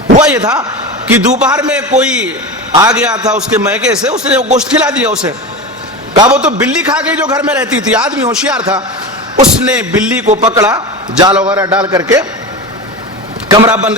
ہوا یہ تھا کہ دوپہر میں کوئی آ گیا تھا اس کے میکے سے، اس نے وہ گوشت کھلا دیا اسے. کہا وہ تو بلی کھا گئی جو گھر میں رہتی تھی. آدمی ہوشیار تھا، اس نے بلی کو پکڑا، جال وغیرہ ڈال کر کے، کمرہ بند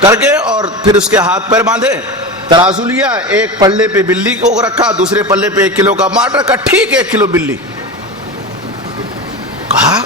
کر کے اور پھر اس کے ہاتھ پیر باندھے، ترازو لیا، ایک پلے پہ بلی کو رکھا، دوسرے پلے پہ 1 کلو کا ماٹ رکھا. ٹھیک ہے 1 کلو بلی. کہا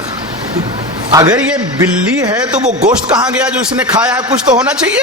اگر یہ بلی ہے تو وہ گوشت کہاں گیا جو اس نے کھایا ہے؟ کچھ تو ہونا چاہیے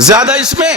زیادہ اس میں.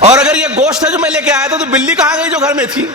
اور اگر یہ گوشت ہے جو میں لے کے آیا تھا تو بلی کہاں گئی جو گھر میں تھی؟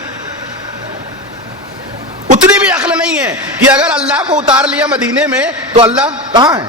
اتنی بھی عقل نہیں ہے کہ اگر اللہ کو اتار لیا مدینے میں تو اللہ کہاں ہے؟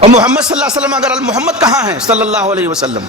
اور محمد صلی اللہ علیہ وسلم اگر محمد کہاں ہے صلی اللہ علیہ وسلم؟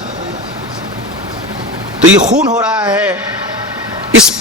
تو یہ خون ہو رہا ہے اس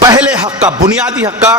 پہلے حق کا، بنیادی حق کا،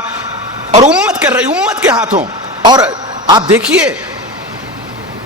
اور امت کر رہی، امت کے ہاتھوں. اور آپ دیکھیے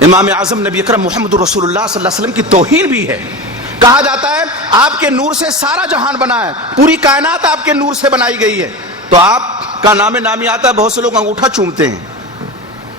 امام اعظم نبی اکرم محمد رسول اللہ صلی اللہ علیہ وسلم کی توہین بھی ہے. کہا جاتا ہے آپ کے نور سے سارا جہان بنا ہے، پوری کائنات آپ کے نور سے بنائی گئی ہے. تو آپ کا نام نامی آتا ہے، بہت سے لوگ انگوٹھا چومتے ہیں.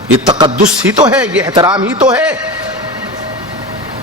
یہ تقدس ہی تو ہے، یہ احترام ہی تو ہے.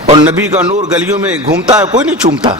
اور نبی کا نور گلیوں میں گھومتا ہے، کوئی نہیں چومتا،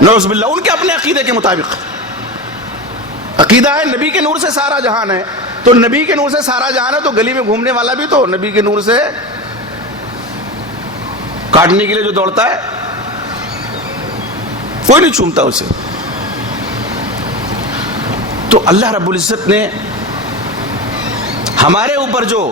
نعوذ باللہ. ان کے اپنے عقیدے کے مطابق عقیدہ ہے نبی کے نور سے سارا جہان ہے. تو نبی کے نور سے سارا جہان ہے تو گلی میں گھومنے والا بھی تو نبی کے نور سے کاٹنے کے لیے جو دوڑتا ہے کوئی نہیں چومتا اسے. تو اللہ رب العزت نے ہمارے اوپر جو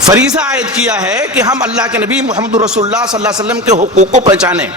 فریضہ عائد کیا ہے کہ ہم اللہ کے نبی محمد رسول اللہ صلی اللہ علیہ وسلم کے حقوق کو پہچانیں،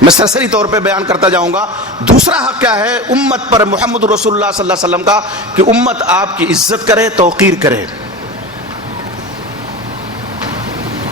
میں سرسری طور پہ بیان کرتا جاؤں گا. دوسرا حق کیا ہے امت پر محمد رسول اللہ صلی اللہ علیہ وسلم کا؟ کہ امت آپ کی عزت کرے، توقیر کرے.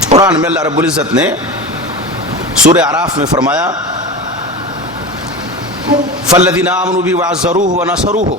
قرآن میں اللہ رب العزت نے سورہ اعراف میں فرمایا فالذین آمنوا به وعزروه ونصروه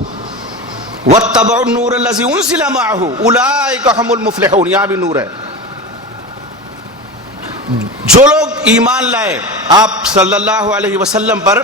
واتبعوا النور الذی انزل معه اولئک هم المفلحون. یہاں بھی نور ہے. جو لوگ ایمان لائے آپ صلی اللہ علیہ وسلم پر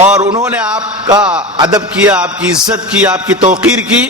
اور انہوں نے آپ کا ادب کیا، آپ کی عزت کی، آپ کی توقیر کی،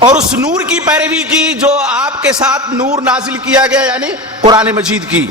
اور اس نور کی پیروی کی جو آپ کے ساتھ نور نازل کیا گیا، یعنی قرآن مجید کی،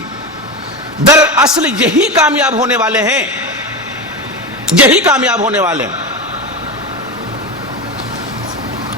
دراصل یہی کامیاب ہونے والے ہیں، یہی کامیاب ہونے والے ہیں.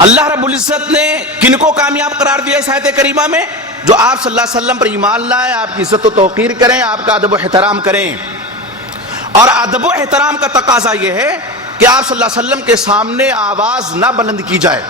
اللہ رب العزت نے کن کو کامیاب قرار دیا اس آیت کریمہ میں؟ جو آپ صلی اللہ علیہ وسلم پر ایمان لائے، آپ کی عزت و توقیر کریں، آپ کا ادب و احترام کریں. اور ادب و احترام کا تقاضا یہ ہے کہ آپ صلی اللہ علیہ وسلم کے سامنے آواز نہ بلند کی جائے.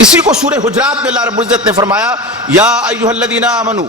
اسی کو سورہ حجرات میں اللہ رب العزت نے فرمایا یا ایھا الذین آمنوا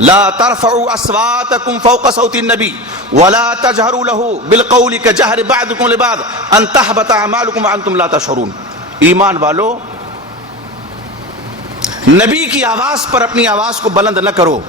لا ترفعوا اصواتکم فوق صوت النبی ولا تجهروا له بالقول كجهر بعضكم لبعض ان تحبط اعمالكم وانتم لا تشعرون. ایمان والو نبی کی آواز پر اپنی آواز کو بلند نہ کرو.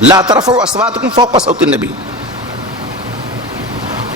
لا ترفعوا اصواتکم فوق صوت النبی.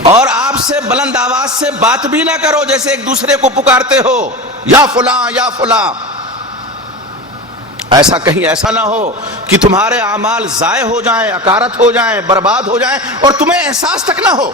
اور آپ سے بلند آواز سے بات بھی نہ کرو جیسے ایک دوسرے کو پکارتے ہو یا فلاں یا فلاں. ایسا کہیں ایسا نہ ہو کہ تمہارے اعمال ضائع ہو جائیں, اکارت ہو جائیں, برباد ہو جائیں اور تمہیں احساس تک نہ ہو.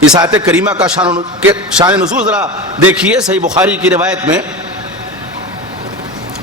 اس آیت کریمہ کا شان نزول ذرا دیکھیے. صحیح بخاری کی روایت میں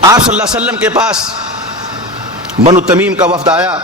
آپ صلی اللہ علیہ وسلم کے پاس بنو تمیم کا وفد آیا,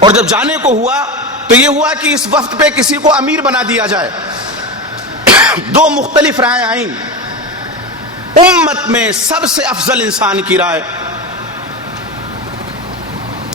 اور جب جانے کو ہوا تو یہ ہوا کہ اس وفد پہ کسی کو امیر بنا دیا جائے. دو مختلف رائے آئیں. امت میں سب سے افضل انسان کی رائے,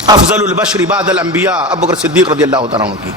افضل البشر بعد الانبیاء, ابو بکر صدیق رضی اللہ تعالیٰ عنہ کی.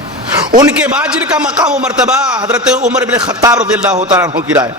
ان کے بعد جن کا مقام و مرتبہ حضرت عمر بن خطاب رضی اللہ تعالیٰ عنہ کی رائے.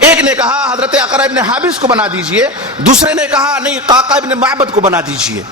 ایک نے کہا حضرت اقرع بن حابس کو بنا دیجئے, دوسرے نے کہا نہیں قعقاع بن معبد کو بنا دیجئے.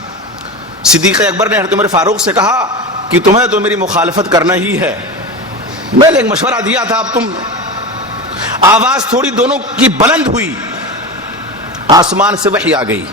صدیق اکبر نے حضرت عمر فاروق سے کہا کہ تمہیں تو میری مخالفت کرنا ہی ہے, میں نے ایک مشورہ دیا تھا, اب تم. آواز تھوڑی دونوں کی بلند ہوئی, آسمان سے وحی آ گئی.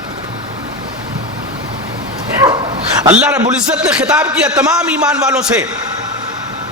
اللہ رب العزت نے خطاب کیا تمام ایمان والوں سے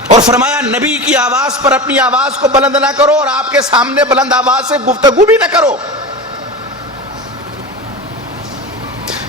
اور فرمایا نبی کی آواز پر اپنی آواز کو بلند نہ کرو اور آپ کے سامنے بلند آواز سے گفتگو بھی نہ کرو.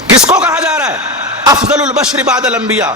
کس کو کہا جا رہا ہے؟ افضل البشر بعد الانبیاء.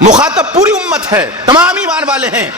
مخاطب پوری امت ہے, تمام ایمان والے ہیں.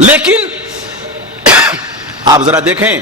لیکن آپ ذرا دیکھیں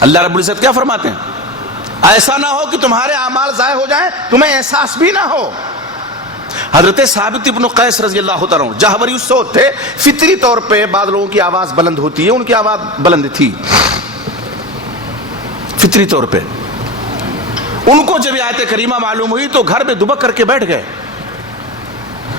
اللہ رب العزت کیا فرماتے ہیں, ایسا نہ ہو کہ تمہارے اعمال ضائع ہو جائیں, تمہیں احساس بھی نہ ہو. حضرت ثابت بن قیس رضی اللہ تعالیٰ عنہ جہوری الصوت تھے. فطری طور پہ بعض لوگوں کی آواز بلند ہوتی ہے, ان کی آواز بلند تھی فطری طور پہ. ان کو جب آیت کریمہ معلوم ہوئی تو گھر میں دبک کر کے بیٹھ گئے.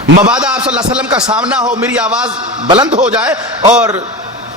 مبادا آپ صلی اللہ علیہ وسلم کا سامنا ہو, میری آواز بلند ہو جائے اور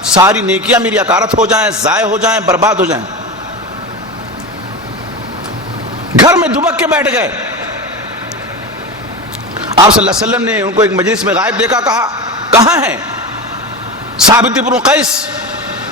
ساری نیکیاں میری اکارت ہو جائیں, ضائع ہو جائیں, برباد ہو جائیں. گھر میں دبک کے بیٹھ گئے. آپ صلی اللہ علیہ وسلم نے ان کو ایک مجلس میں غائب دیکھا, کہا کہاں ہیں ثابت بن قیس؟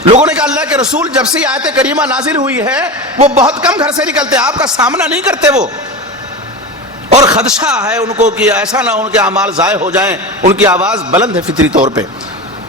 لوگوں نے کہا اللہ کے رسول جب سے آیت کریمہ نازل ہوئی ہے وہ بہت کم گھر سے نکلتے, آپ کا سامنا نہیں کرتے وہ, اور خدشہ ہے ان کو کہ ایسا نہ ان کے اعمال ضائع ہو جائیں, ان کی آواز بلند ہے فطری طور پہ.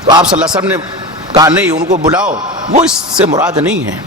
تو آپ صلی اللہ علیہ وسلم نے کہا نہیں, ان کو بلاؤ, وہ اس سے مراد نہیں ہے.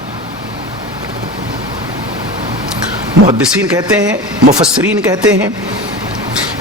محدثین کہتے ہیں, مفسرین کہتے ہیں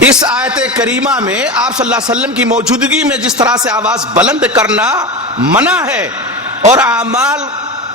اس آیت کریمہ میں آپ صلی اللہ علیہ وسلم کی موجودگی میں جس طرح سے آواز بلند کرنا منع ہے اور اعمال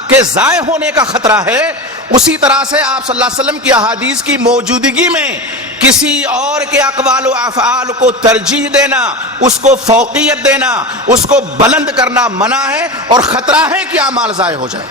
کے ضائع ہونے کا خطرہ ہے, اسی طرح سے آپ صلی اللہ علیہ وسلم کی احادیث کی موجودگی میں کسی اور کے اقوال و افعال کو ترجیح دینا, اس کو فوقیت دینا, اس کو بلند کرنا منع ہے اور خطرہ ہے کہ اعمال ضائع ہو جائے.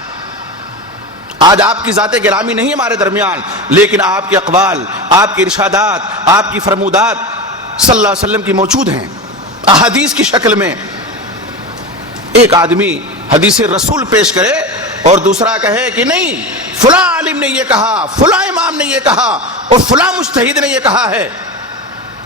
آج آپ کی ذات گرامی نہیں ہمارے درمیان, لیکن آپ کے اقوال, آپ کے ارشادات, آپ کی فرمودات صلی اللہ علیہ وسلم کی موجود ہیں احادیث کی شکل میں. ایک آدمی حدیث رسول پیش کرے اور دوسرا کہے کہ نہیں فلاں عالم نے یہ کہا, فلاں امام نے یہ کہا اور فلاں مجتہد نے یہ کہا ہے,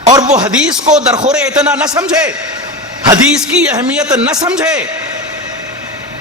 اور وہ حدیث کو درخور اعتنا نہ سمجھے, حدیث کی اہمیت نہ سمجھے,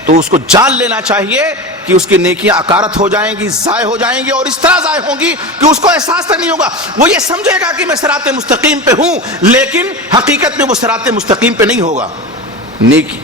تو اس کو جان لینا چاہیے کہ اس کی نیکیاں اکارت ہو جائیں گی, ضائع ہو جائیں گی, اور اس طرح ضائع ہوں گی کہ اس کو احساس تک نہیں ہوگا. وہ یہ سمجھے گا کہ میں صراط مستقیم پہ ہوں, لیکن حقیقت میں وہ صراط مستقیم پہ نہیں ہوگا. نیکی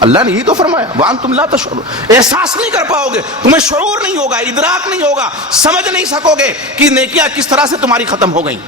اللہ نے یہ تو فرمایا وَأَنْتُمْ لَا تَشْعُرُونَ, احساس نہیں کر پاؤ گے, تمہیں شعور نہیں ہوگا, ادراک نہیں ہوگا, سمجھ نہیں سکو گے کہ نیکیاں کس طرح سے تمہاری ختم ہو گئیں,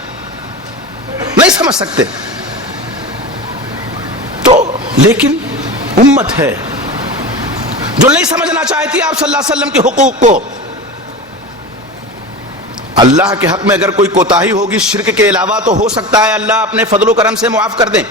نہیں سمجھ سکتے. تو لیکن امت ہے جو نہیں سمجھنا چاہتی آپ صلی اللہ علیہ وسلم کے حقوق کو. اللہ کے حق میں اگر کوئی کوتاہی ہوگی شرک کے علاوہ تو ہو سکتا ہے اللہ اپنے فضل و کرم سے معاف کر دیں,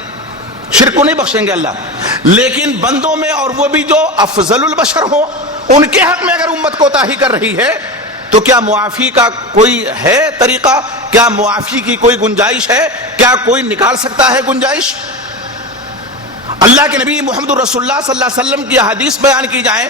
شرک کو نہیں بخشیں گے اللہ, لیکن بندوں میں اور وہ بھی جو افضل البشر ہو ان کے حق میں اگر امت کوتاہی کر رہی ہے تو کیا معافی کا کوئی ہے طریقہ, کیا معافی کی کوئی گنجائش ہے, کیا کوئی نکال سکتا ہے گنجائش؟ اللہ کے نبی محمد رسول اللہ صلی اللہ علیہ وسلم کی حدیث بیان کی جائے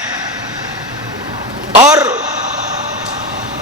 اور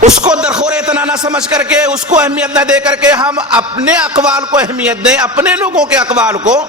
اس کو درخور اعتنا نہ سمجھ کر کے, اس کو اہمیت نہ دے کر کے ہم اپنے اقوال کو اہمیت دیں, اپنے لوگوں کے اقوال کو,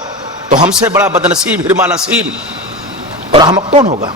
تو ہم سے بڑا بدنصیب, ہرما نصیب اور احمق کون ہوگا؟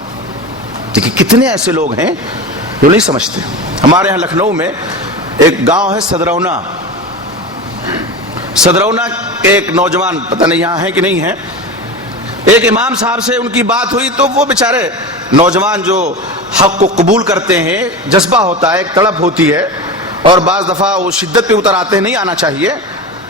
دیکھیے کتنے ایسے لوگ ہیں جو نہیں سمجھتے. ہمارے یہاں لکھنؤ میں ایک گاؤں ہے سدرونا. سدرونا کے ایک نوجوان, پتہ نہیں یہاں ہیں کہ نہیں ہیں, ایک امام صاحب سے ان کی بات ہوئی تو وہ بیچارے نوجوان جو حق کو قبول کرتے ہیں, جذبہ ہوتا ہے, ایک تڑپ ہوتی ہے, اور بعض دفعہ وہ شدت پہ اتر آتے ہیں, نہیں آنا چاہیے,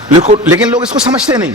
لیکن لوگ اس کو سمجھتے نہیں.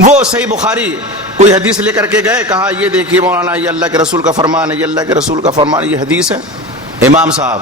وہ صحیح بخاری کوئی حدیث لے کر کے گئے, کہا یہ دیکھیے مولانا یہ اللہ کے رسول کا فرمان ہے, یہ اللہ کے رسول کا فرمان ہے, یہ حدیث ہے. امام صاحب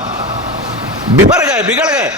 بگڑ گئے.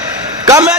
کہا میں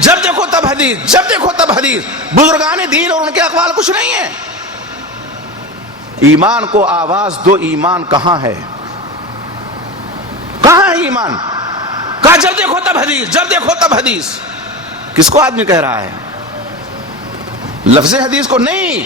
جب دیکھو تب حدیث, جب دیکھو تب حدیث. بزرگان دین اور ان کے اقوال کچھ نہیں ہے. ایمان کو آواز دو, ایمان کہاں ہے, کہاں ہے ایمان؟ کہا جب دیکھو تب حدیث, جب دیکھو تب حدیث. کس کو آدمی کہہ رہا ہے؟ لفظ حدیث کو نہیں,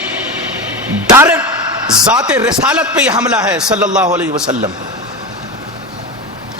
ڈائریکٹ ذات رسالت پہ یہ حملہ ہے صلی اللہ علیہ وسلم.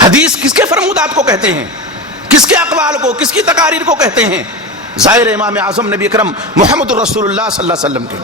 حدیث کس کے فرمودات کو کہتے ہیں, کس کے اقوال کو, کس کی تقاریر کو کہتے ہیں؟ ظاہر امام اعظم نبی اکرم محمد رسول اللہ صلی اللہ علیہ وسلم کے.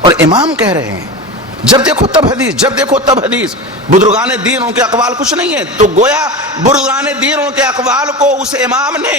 اور امام کہہ رہے ہیں جب دیکھو تب حدیث, جب دیکھو تب حدیث. بزرگان دین ان کے اقوال کچھ نہیں ہے. تو گویا بزرگان دین ان کے اقوال کو اس امام نے,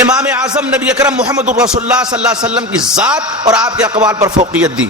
امام اعظم نبی اکرم محمد رسول اللہ صلی اللہ علیہ وسلم کی ذات اور آپ کے اقوال پر فوقیت دی.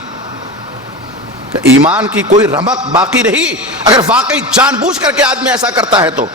ایمان کی کوئی رمق باقی رہی اگر واقعی جان بوجھ کر کے آدمی ایسا کرتا ہے تو.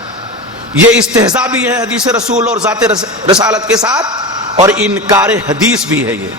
یہ استہزاء بھی ہے حدیث رسول اور ذات رسالت کے ساتھ, اور انکار حدیث بھی ہے. یہ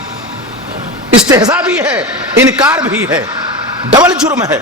استہزاء بھی ہے, انکار بھی ہے, ڈبل جرم ہے.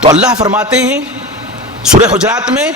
تو اللہ فرماتے ہیں سورہ حجرات میں,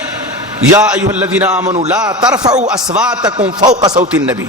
یا ایھا الذین آمنوا لا ترفعوا اصواتکم فوق صوت النبی,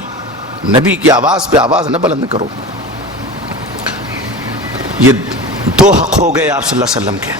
نبی کی آواز پہ آواز نہ بلند کرو. یہ دو حق ہو گئے آپ صلی اللہ علیہ وسلم کے.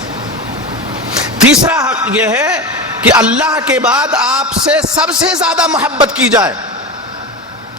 تیسرا حق یہ ہے کہ اللہ کے بعد آپ سے سب سے زیادہ محبت کی جائے.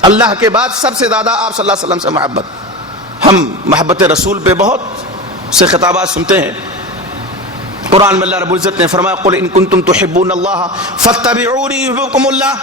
اللہ کے بعد سب سے زیادہ آپ صلی اللہ علیہ وسلم سے محبت. ہم محبت رسول پہ بہت سے خطابات سنتے ہیں. قرآن میں اللہ رب العزت نے فرمایا قل ان کنتم تحبون اللہ فاتبعونی یحببکم اللہ.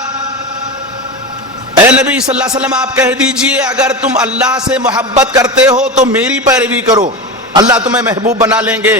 اے نبی صلی اللہ علیہ وسلم آپ کہہ دیجئے اگر تم اللہ سے محبت کرتے ہو تو میری پیروی کرو, اللہ تمہیں محبوب بنا لیں گے.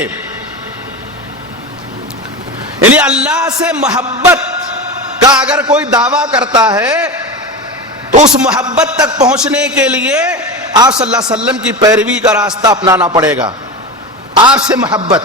یعنی اللہ سے محبت کا اگر کوئی دعویٰ کرتا ہے تو اس محبت تک پہنچنے کے لیے آپ صلی اللہ علیہ وسلم کی پیروی کا راستہ اپنانا پڑے گا. آپ سے محبت,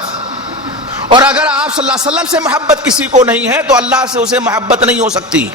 اور اگر آپ صلی اللہ علیہ وسلم سے محبت کسی کو نہیں ہے تو اللہ سے اسے محبت نہیں ہو سکتی.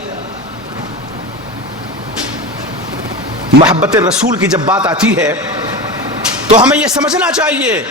محبت رسول کی جب بات آتی ہے تو ہمیں یہ سمجھنا چاہیے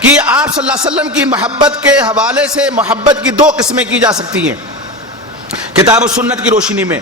کہ آپ صلی اللہ علیہ وسلم کی محبت کے حوالے سے محبت کی دو قسمیں کی جا سکتی ہیں کتاب و سنت کی روشنی میں.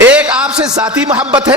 ایک آپ سے ذاتی محبت ہے,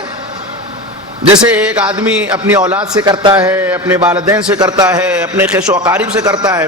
جیسے ایک آدمی اپنی اولاد سے کرتا ہے, اپنے والدین سے کرتا ہے, اپنے خیش و اقارب سے کرتا ہے.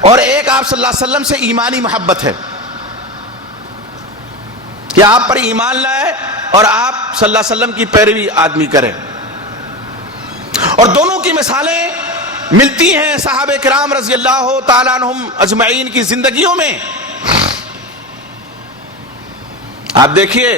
اور ایک آپ صلی اللہ علیہ وسلم سے ایمانی محبت ہے کہ آپ پر ایمان لائے اور آپ صلی اللہ علیہ وسلم کی پیروی آدمی کرے. اور دونوں کی مثالیں ملتی ہیں صحابہ کرام رضی اللہ تعالیٰ عنہم اجمعین کی زندگیوں میں. آپ دیکھیے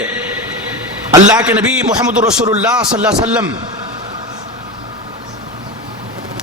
اللہ کے نبی محمد رسول اللہ صلی اللہ علیہ وسلم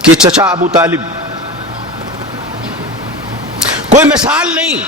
کے چچا ابو طالب, کوئی مثال نہیں,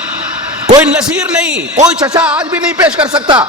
کوئی نظیر نہیں, کوئی چچا آج بھی نہیں پیش کر سکتا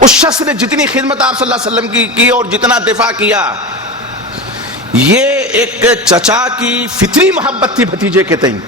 اس شخص نے جتنی خدمت آپ صلی اللہ علیہ وسلم کی اور جتنا دفاع کیا. یہ ایک چچا کی فطری محبت تھی بھتیجے کے تئیں.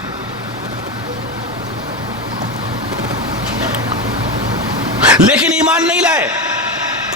لیکن ایمان نہیں لائے.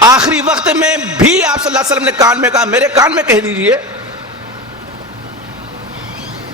آخری وقت میں بھی آپ صلی اللہ علیہ وسلم نے کان میں کہا, میرے کان میں کہہ دیجئے.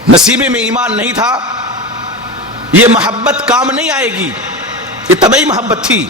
نصیبے میں ایمان نہیں تھا, یہ محبت کام نہیں آئے گی. یہ طبعی محبت تھی.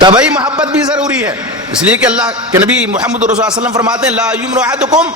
طبعی محبت بھی ضروری ہے, اس لیے کہ اللہ کے نبی محمد رسول اللہ صلی اللہ علیہ وسلم فرماتے ہیں لا یؤمن احدکم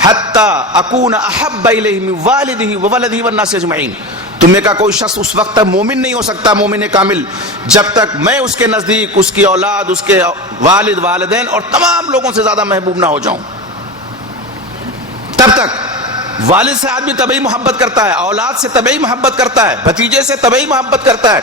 حتی اکون احب الیہ من والدہ وولدہ والناس اجمعین. تم میں کا کوئی شخص اس وقت تک مومن نہیں ہو سکتا, مومن کامل, جب تک میں اس کے نزدیک اس کی اولاد, اس کے والد, والدین اور تمام لوگوں سے زیادہ محبوب نہ ہو جاؤں. تب تک والد سے آدمی طبعی محبت کرتا ہے, اولاد سے طبعی محبت کرتا ہے, بھتیجے سے طبعی محبت کرتا ہے.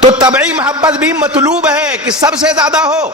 تو طبعی محبت بھی مطلوب ہے کہ سب سے زیادہ ہو.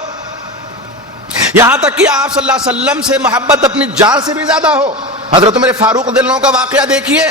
یہاں تک کہ آپ صلی اللہ علیہ وسلم سے محبت اپنی جان سے بھی زیادہ ہو. حضرت عمر فاروق رضی اللہ عنہ کا واقعہ دیکھیے,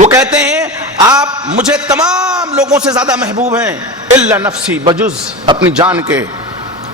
وہ کہتے ہیں آپ مجھے تمام لوگوں سے زیادہ محبوب ہیں الا نفسی، بجز اپنی جان کے.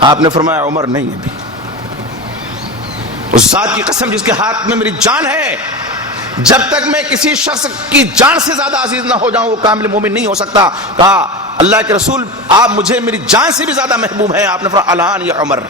آپ نے فرمایا عمر نہیں ابھی. اس ذات کی قسم جس کے ہاتھ میں میری جان ہے، جب تک میں کسی شخص کی جان سے زیادہ عزیز نہ ہو جاؤں وہ کامل مومن نہیں ہو سکتا. کہا اللہ کے رسول آپ مجھے میری جان سے بھی زیادہ محبوب ہیں. آپ نے فرمایا الان یا عمر.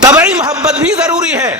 طبعی محبت بھی ضروری ہے،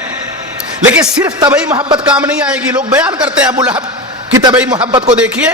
لیکن صرف طبعی محبت کام نہیں آئے گی. لوگ بیان کرتے ہیں ابو لہب کی طبعی محبت کو دیکھیے،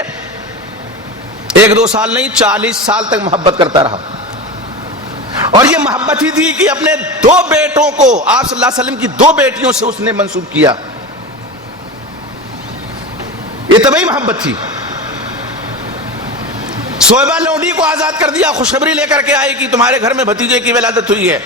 1-2 سال نہیں 40 سال تک محبت کرتا رہا. اور یہ محبت ہی تھی کہ اپنے 2 بیٹوں کو آپ صلی اللہ علیہ وسلم کی 2 بیٹیوں سے اس نے منسوب کیا. یہ طبعی محبت تھی. صہیبہ لونڈی کو آزاد کر دیا، خوشخبری لے کر کے آئی کہ تمہارے گھر میں بھتیجے کی ولادت ہوئی ہے.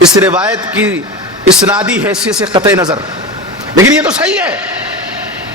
اس روایت کی اسنادی حیثیت سے قطع نظر، لیکن یہ تو صحیح ہے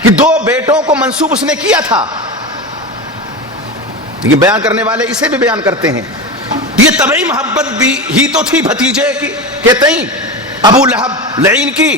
کہ 2 بیٹوں کو منسوب اس نے کیا تھا. لیکن بیان کرنے والے اسے بھی بیان کرتے ہیں یہ طبعی محبت بھی ہی تو تھی بھتیجے کی کہ تئیں ابو لہب لعین کی.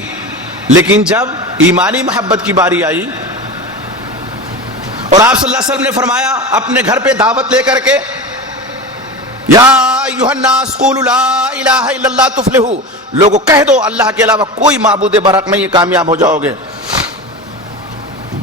لیکن جب ایمانی محبت کی باری آئی اور آپ صلی اللہ علیہ وسلم نے فرمایا اپنے گھر پہ دعوت لے کر کے، یا ایھا الناس قولوا لا الہ الا اللہ تفلحوا، لوگوں کہہ دو اللہ کے علاوہ کوئی معبود برحق نہیں ہے، کامیاب ہو جاؤ گے.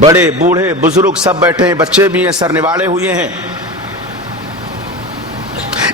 بڑے بوڑھے بزرگ سب بیٹھے ہیں، بچے بھی ہیں، سر نواڑے ہوئے ہیں.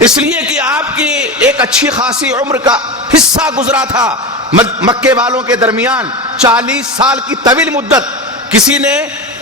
اس لیے کہ آپ کی ایک اچھی خاصی عمر کا حصہ گزرا تھا مکے والوں کے درمیان. 40 سال کی طویل مدت کسی نے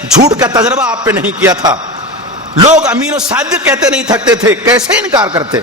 جھوٹ کا تجربہ آپ پہ نہیں کیا تھا. لوگ امین و صادق کہتے نہیں تھکتے تھے، کیسے انکار کرتے.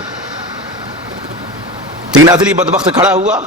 لیکن عدلی بدبخت کھڑا ہوا،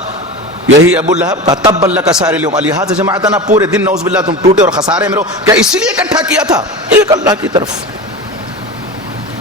یہی ابو لہب کا تب لک سائر اليوم لہذا جماعتنا، پورے دن نعوذ باللہ تم ٹوٹے اور خسارے میں رہو. کیا اس لیے اکٹھا کیا تھا؟ ایک اللہ کی طرف.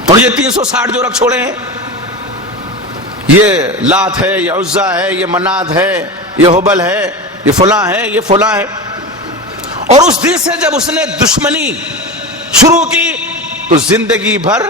اور یہ 360 جو رکھ چھوڑے ہیں، یہ لات ہے، یہ عزا ہے، یہ منات ہے، یہ حبل ہے، یہ فلاں ہے، یہ فلاں ہے. اور اس دن سے جب اس نے دشمنی شروع کی تو زندگی بھر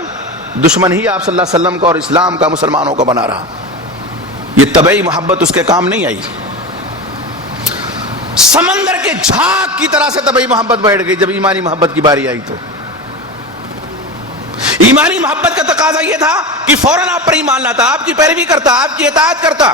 دشمن ہی آپ صلی اللہ علیہ وسلم کا اور اسلام کا مسلمانوں کا بنا رہا. یہ طبعی محبت اس کے کام نہیں آئی. سمندر کے جھاگ کی طرح سے طبعی محبت بیٹھ گئی. جب ایمانی محبت کی باری آئی تو ایمانی محبت کا تقاضا یہ تھا کہ فوراً آپ پر ایمان لاتا، آپ کی پیروی کرتا، آپ کی اطاعت کرتا.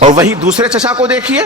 اور وہی دوسرے چچا کو دیکھیے،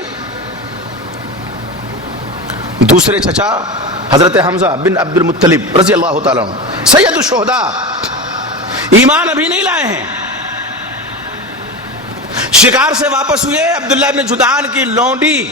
دوسرے چچا حضرت حمزہ بن عبد المطلب رضی اللہ تعالیٰ عنہ، سید الشہداء، ایمان ابھی نہیں لائے ہیں. شکار سے واپس ہوئے، عبداللہ بن جدعان کی لونڈی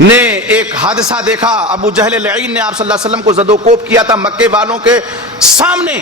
نے ایک حادثہ دیکھا. ابو جہل لعین نے آپ صلی اللہ علیہ وسلم کو زد و کوب کیا تھا مکے والوں کے سامنے،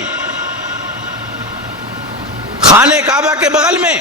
خانہ کعبہ کے بغل میں.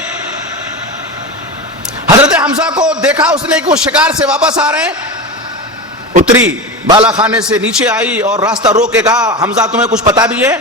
حضرت حمزہ کو دیکھا اس نے کہ وہ شکار سے واپس آ رہے ہیں. اتری بالا خانے سے نیچے آئی اور راستہ روک کے کہا حمزہ تمہیں کچھ پتا بھی ہے؟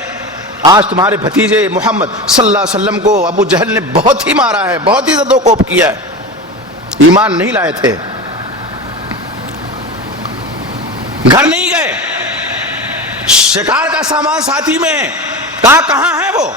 آج تمہارے بھتیجے محمد صلی اللہ علیہ وسلم کو ابو جہل نے بہت ہی مارا ہے، بہت ہی زد و کوب کیا ہے. ایمان نہیں لائے تھے، گھر نہیں گئے، شکار کا سامان ساتھی میں ہے. کہا کہاں ہے وہ؟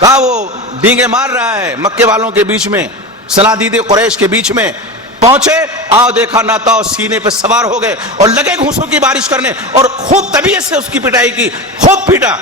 کہا وہ ڈینگے مار رہا ہے مکے والوں کے بیچ میں، صنادید قریش کے بیچ میں. پہنچے، آؤ دیکھا نہ تھا، سینے پہ سوار ہو گئے اور لگے گھوسوں کی بارش کرنے اور خوب طبیعت سے اس کی پٹائی کی، خوب پیٹا.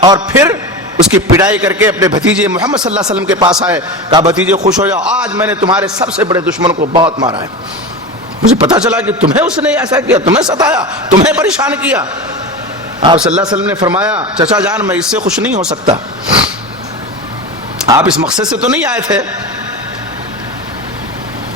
اور پھر اس کی پٹائی کر کے اپنے بھتیجے محمد صلی اللہ علیہ وسلم کے پاس آئے. کہا بھتیجے خوش ہو جاؤ، آج میں نے تمہارے سب سے بڑے دشمن کو بہت مارا ہے. مجھے پتا چلا کہ تمہیں اس نے ایسا کیا، تمہیں ستایا، تمہیں پریشان کیا. آپ صلی اللہ علیہ وسلم نے فرمایا چچا جان میں اس سے خوش نہیں ہو سکتا. آپ اس مقصد سے تو نہیں آئے تھے،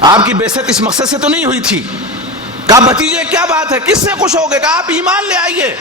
آپ کی بعثت اس مقصد سے تو نہیں ہوئی تھی. کہا بھتیجے کیا بات ہے، کس سے خوش ہو گئے؟ کہا آپ ایمان لے آئیے،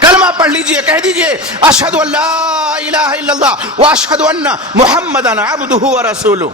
کلمہ پڑھ لیجئے، کہہ دیجئے اشہد ان لا الہ الا اللہ واشہد ان محمدًا عبدہ ورسولہ.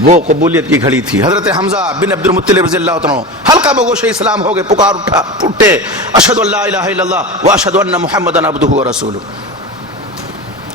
وہ قبولیت کی گھڑی تھی. حضرت حمزہ بن عبد المطلب رضی اللہ عنہ ہلکا بگوش اسلام ہو گئے، پکار اٹھے اشہد ان لا الہ الا اللہ واشہد ان محمدًا عبدہ ورسولہ.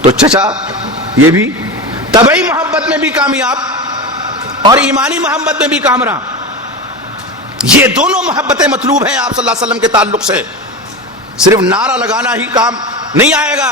تو چچا یہ بھی طبعی محبت میں بھی کامیاب اور ایمانی محبت میں بھی کامران. یہ دونوں محبتیں مطلوب ہیں آپ صلی اللہ علیہ وسلم کے تعلق سے. صرف نعرہ لگانا ہی کام نہیں آئے گا،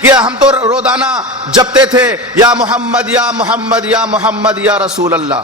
کہ ہم تو روزانہ جپتے تھے یا محمد یا محمد یا محمد یا رسول اللہ.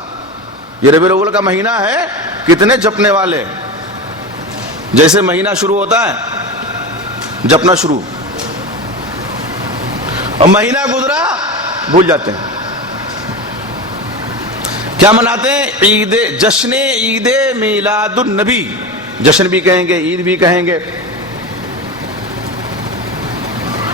یہ ربیع الاول کا مہینہ ہے, کتنے جپنے والے, جیسے مہینہ شروع ہوتا ہے جپنا شروع, اور مہینہ گزرا بھول جاتے ہیں. کیا مناتے ہیں؟ عید, جشن عید میلاد النبی. جشن بھی کہیں گے, عید بھی کہیں گے.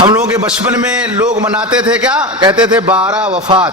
ہم لوگوں کے بچپن میں لوگ مناتے تھے کیا کہتے تھے؟ 12 وفات.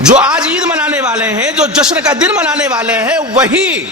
جو آج عید منانے والے ہیں, جو جشن کا دن منانے والے ہیں, وہی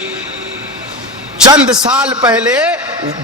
چند سال پہلے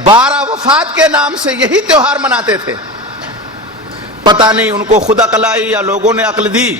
12 وفات کے نام سے یہی تیوہار مناتے تھے. پتہ نہیں ان کو خود عقل آئی یا لوگوں نے عقل دی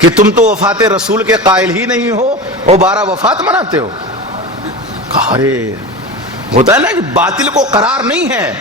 کہ تم تو وفات رسول کے قائل ہی نہیں ہو اور 12 وفات مناتے ہو. ارے ہوتا ہے نا کہ باطل کو قرار نہیں ہے,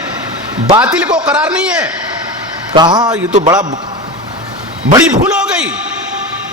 باطل کو قرار نہیں ہے. کہا یہ تو بڑی بھول ہو گئی,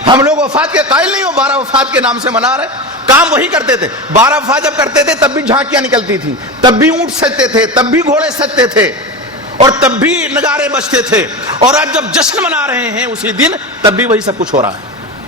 ہم لوگ وفات کے قائل نہیں ہو, 12 وفات کے نام سے منا رہے. کام وہی کرتے تھے. 12 وفات جب کرتے تھے تب بھی جھانکیاں نکلتی تھی, تب بھی اونٹ سجتے تھے, تب بھی گھوڑے سجتے تھے, اور تب بھی نگارے بجتے تھے. اور آج جب جشن منا رہے ہیں اسی دن, تب بھی وہی سب کچھ ہو رہا ہے,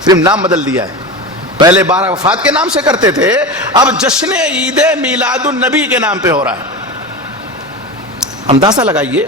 صرف نام بدل دیا ہے. پہلے 12 وفات کے نام سے کرتے تھے, اب جشن عید میلاد النبی کے نام پہ ہو رہا ہے. اندازہ لگائیے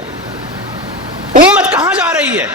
امت کہاں جا رہی ہے.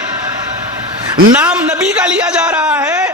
نام نبی کا لیا جا رہا ہے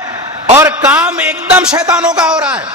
اور کام ایک دم شیطانوں کا ہو رہا ہے.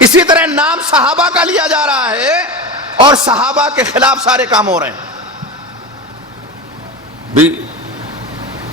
اسی طرح نام صحابہ کا لیا جا رہا ہے اور صحابہ کے خلاف سارے کام ہو رہے ہیں.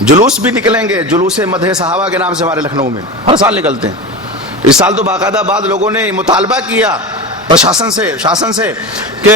جلوس بھی نکلیں گے, جلوس مدح صحابہ کے نام سے ہمارے لکھنؤ میں ہر سال نکلتے ہیں. اس سال تو باقاعدہ بعض لوگوں نے مطالبہ کیا شاسن سے کہ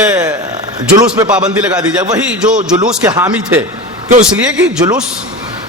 جلوس پہ پابندی لگا دی جائے. وہی جو جلوس کے حامی تھے. کیوں؟ اس لیے کہ جلوس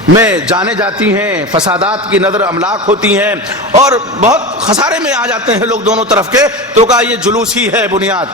میں جانے جاتی ہیں, فسادات کی نظر املاک ہوتی ہیں اور بہت خسارے میں آ جاتے ہیں لوگ دونوں طرف کے. تو کہا یہ جلوس ہی ہے بنیاد.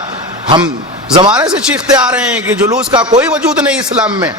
ہم زمانے سے چیختے آ رہے ہیں کہ جلوس کا کوئی وجود نہیں اسلام میں.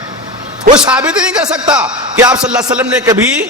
کوئی ثابت نہیں کر سکتا کہ آپ صلی اللہ علیہ وسلم نے کبھی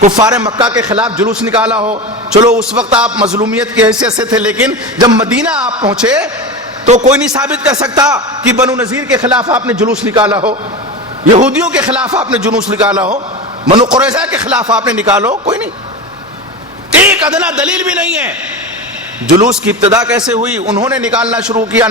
کفار مکہ کے خلاف جلوس نکالا ہو. چلو اس وقت آپ مظلومیت کی حیثیت سے تھے, لیکن جب مدینہ آپ پہنچے تو کوئی نہیں ثابت کر سکتا کہ بنو نذیر کے خلاف آپ نے جلوس نکالا ہو, یہودیوں کے خلاف آپ نے جلوس نکالا ہو, بنو قریظہ کے خلاف آپ نے نکالو. کوئی نہیں, ایک ادنا دلیل بھی نہیں ہے. جلوس کی ابتدا کیسے ہوئی؟ انہوں نے نکالنا شروع کیا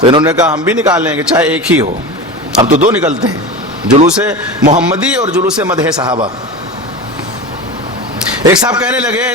تو انہوں نے کہا ہم بھی نکال لیں گے چاہے ایک ہی ہو. اب تو 2 نکلتے ہیں, جلوس محمدی اور جلوس مدح صحابہ. ایک صاحب کہنے لگے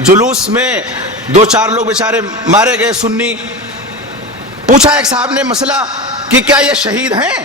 جلوس میں 2-4 لوگ بیچارے مارے گئے سنی. پوچھا ایک صاحب نے مسئلہ کہ کیا یہ شہید ہیں؟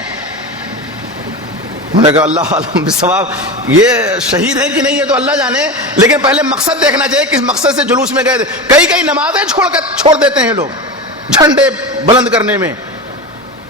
انہوں نے کہا اللہ عالم بالثواب, یہ شہید ہیں کہ نہیں یہ تو اللہ جانے, لیکن پہلے مقصد دیکھنا چاہیے کس مقصد سے جلوس میں گئے تھے. کئی نمازیں چھوڑ دیتے ہیں لوگ جھنڈے بلند کرنے میں.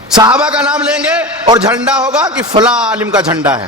صحابہ کا نام لیں گے اور جھنڈا ہوگا کہ فلاں عالم کا جھنڈا ہے,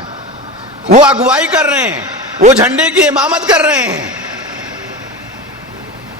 وہ اگوائی کر رہے ہیں, وہ جھنڈے کی امامت کر رہے ہیں.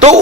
تو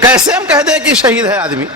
کیسے ہم کہہ دیں کہ شہید ہے آدمی؟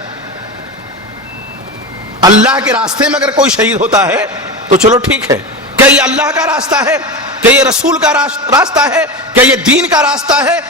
اللہ کے راستے میں اگر کوئی شہید ہوتا ہے تو چلو ٹھیک ہے. کیا یہ اللہ کا راستہ ہے؟ کیا یہ رسول کا راستہ ہے؟ کیا یہ دین کا راستہ ہے؟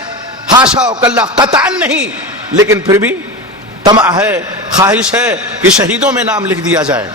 حاشا و کلا, قطعاً نہیں. لیکن پھر بھی طمع ہے, خواہش ہے کہ شہیدوں میں نام لکھ دیا جائے.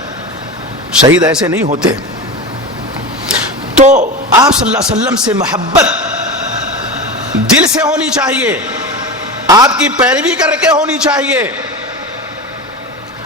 شہید ایسے نہیں ہوتے. تو آپ صلی اللہ علیہ وسلم سے محبت دل سے ہونی چاہیے, آپ کی پیروی کر کے ہونی چاہیے,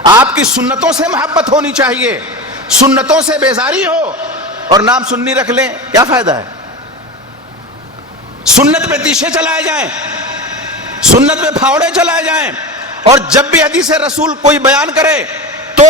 آپ کی سنتوں سے محبت ہونی چاہیے. سنتوں سے بیزاری ہو اور نام سنی رکھ لیں, کیا فائدہ ہے؟ سنت پہ تیشے چلائے جائیں, سنت پہ پھاوڑے چلائے جائیں, اور جب بھی حدیث رسول کوئی بیان کرے تو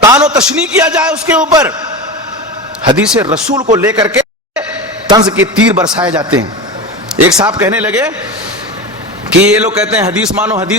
تان و تشنیع کیا جائے اس کے اوپر. حدیث رسول کو لے کر کے طنز کے تیر برسائے جاتے ہیں. ایک صاحب کہنے لگے کہ یہ لوگ کہتے ہیں حدیث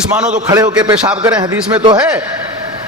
مانو تو کھڑے ہو کے پیشاب کریں. حدیث میں تو ہے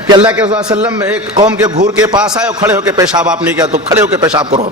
کہ اللہ کے رسول صلی اللہ علیہ وسلم ایک قوم کے گھور کے پاس آئے اور کھڑے ہو کے پیشاب آپ نہیں کیا تو کھڑے ہو کے پیشاب کرو.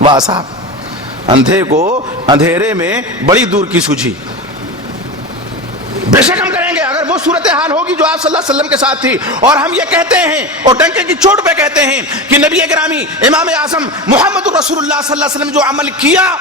واہ صاحب, اندھے کو اندھیرے میں بڑی دور کی سوجھی. بے شک ہم کریں گے اگر وہ صورتحال ہوگی جو آپ صلی اللہ علیہ وسلم کے ساتھ تھی. اور ہم یہ کہتے ہیں اور ڈنکے کی چوٹ پہ کہتے ہیں کہ نبی گرامی امام اعظم محمد رسول اللہ صلی اللہ علیہ وسلم جو عمل کیا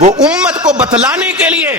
وہ امت کو بتلانے کے لیے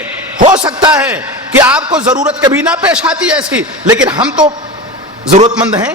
ہو سکتا ہے کہ آپ کو ضرورت کبھی نہ پیش آتی ایسی، لیکن ہم تو ضرورت مند ہیں.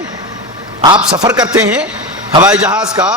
آپ سفر کرتے ہیں ہوائی جہاز کا،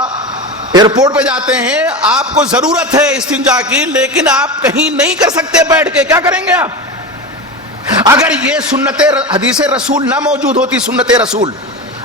ایئرپورٹ پہ جاتے ہیں، آپ کو ضرورت ہے استنجا کی، لیکن آپ کہیں نہیں کر سکتے بیٹھ کے، کیا کریں گے آپ؟ اگر یہ سنت حدیث رسول نہ موجود ہوتی، سنت رسول،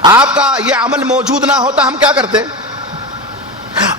آپ کا یہ عمل موجود نہ ہوتا، ہم کیا کرتے؟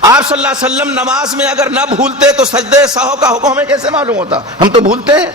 آپ صلی اللہ علیہ وسلم نماز میں اگر نہ بھولتے تو سجدے سہو کا حکم ہمیں کیسے معلوم ہوتا؟ ہم تو بھولتے ہیں.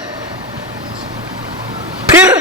پھر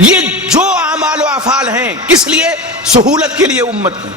یہ جو اعمال و افعال ہیں کس لیے؟ سہولت کے لیے امت کی.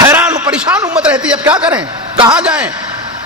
حیران و پریشان امت رہتی ہے، اب کیا کریں؟ کہاں جائیں؟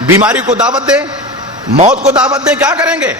بیماری کو دعوت دیں، موت کو دعوت دیں، کیا کریں گے؟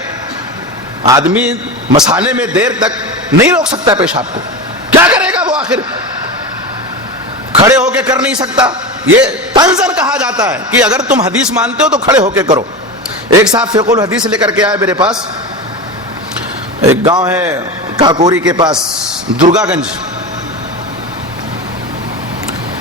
آدمی مسانے میں دیر تک نہیں روک سکتا پیشاب کو، کیا کرے گا وہ؟ آخر کھڑے ہو کے کر نہیں سکتا. یہ تنزر کہا جاتا ہے کہ اگر تم حدیث مانتے ہو تو کھڑے ہو کے کرو. ایک صاحب فقہ الحدیث لے کر کے آئے میرے پاس، ایک گاؤں ہے کاکوری کے پاس، درگا گنج،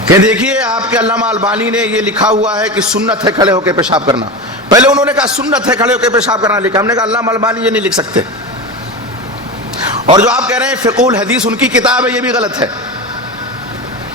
کہ دیکھیے آپ کے علامہ البانی نے یہ لکھا ہوا ہے کہ سنت ہے کھڑے ہو کے پیشاب کرنا. پہلے انہوں نے کہا سنت ہے کھڑے ہو کے پیشاب کرنا لکھا. ہم نے کہا علامہ البانی یہ نہیں لکھ سکتے، اور جو آپ کہہ رہے ہیں فقہ الحدیث ان کی کتاب ہے، یہ بھی غلط ہے.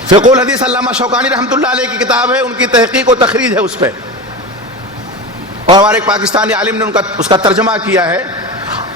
فقہ الحدیث علامہ شوکانی رحمۃ اللہ علیہ کی کتاب ہے، ان کی تحقیق و تخریج ہے اس پہ، اور ہمارے ایک پاکستانی عالم نے اس کا ترجمہ کیا ہے.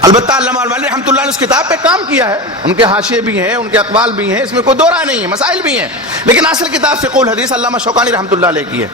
البتہ علامہ البانی رحمۃ اللہ نے اس کتاب پہ کام کیا ہے، ان کے حاشیے بھی ہیں، ان کے اقوال بھی ہیں، اس میں کوئی دو رائے نہیں ہے، مسائل بھی ہیں، لیکن اصل کتاب فقہ الحدیث علامہ شوکانی رحمۃ اللہ علیہ کی ہے.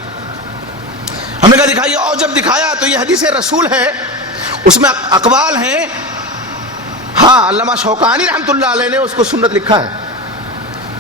ہم نے کہا دکھائیے، اور جب دکھایا تو یہ حدیث رسول ہے، اس میں اقوال ہیں. ہاں علامہ شوکانی رحمۃ اللہ علیہ نے اس کو سنت لکھا ہے،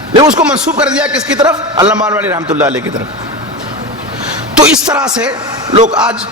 لیکن اس کو منسوب کر دیا کس کی طرف؟ علامہ البانی رحمۃ اللہ علیہ کی طرف. تو اس طرح سے لوگ آج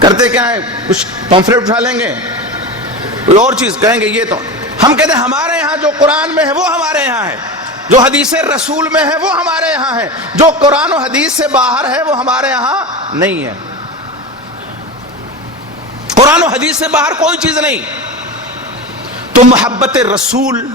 کرتے کیا ہے، کچھ پمفلیٹ اٹھا لیں گے، کوئی اور چیز کہیں گے. یہ تو ہم کہتے ہیں ہمارے یہاں جو قرآن میں ہے وہ ہمارے یہاں ہے، جو حدیث رسول میں ہے وہ ہمارے یہاں ہے، جو قرآن و حدیث سے باہر ہے وہ ہمارے یہاں نہیں ہے. قرآن و حدیث سے باہر کوئی چیز نہیں. تو محبت رسول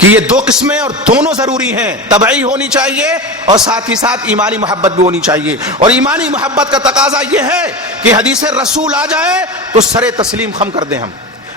کہ یہ دو قسمیں اور دونوں ضروری ہیں، طبعی ہونی چاہیے اور ساتھ ہی ساتھ ایمانی محبت بھی ہونی چاہیے. اور ایمانی محبت کا تقاضا یہ ہے کہ حدیث رسول آ جائے تو سر تسلیم خم کر دیں ہم،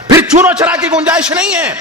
پھر چونو چرا کی گنجائش نہیں ہے.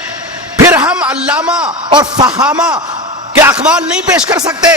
پھر ہم علامہ اور فہامہ کے اقوال نہیں پیش کر سکتے،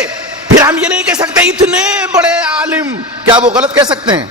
پھر ہم یہ نہیں کہہ سکتے اتنے بڑے عالم، کیا وہ غلط کہہ سکتے ہیں؟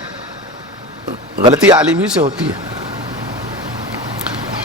غلطی عالم ہی سے ہوتی ہے،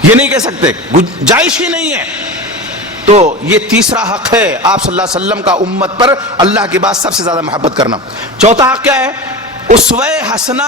یہ نہیں کہہ سکتے، گنجائش ہی نہیں ہے. تو یہ تیسرا حق ہے آپ صلی اللہ علیہ وسلم کا امت پر اللہ کے بعد سب سے زیادہ محبت کرنا. چوتھا حق کیا ہے؟ اسوہ حسنہ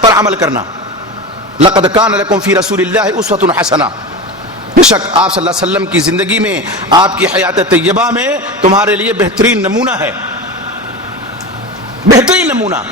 پر عمل کرنا. لقد کان لکم فی رسول اللہ اسوۃ حسنہ، بے شک آپ صلی اللہ علیہ وسلم کی زندگی میں، آپ کی حیات طیبہ میں تمہارے لیے بہترین نمونہ ہے، بہترین نمونہ،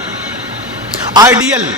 آئیڈیل.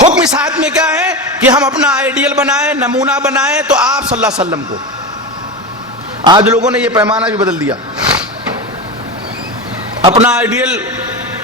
حکم اس آیت میں کیا ہے کہ ہم اپنا آئیڈیل بنائیں، نمونہ بنائیں تو آپ صلی اللہ علیہ وسلم کو. آج لوگوں نے یہ پیمانہ بھی بدل دیا، اپنا آئیڈیل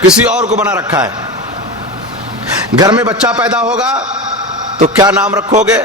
کسی اور کو بنا رکھا ہے. گھر میں بچہ پیدا ہوگا تو کیا نام رکھو گے؟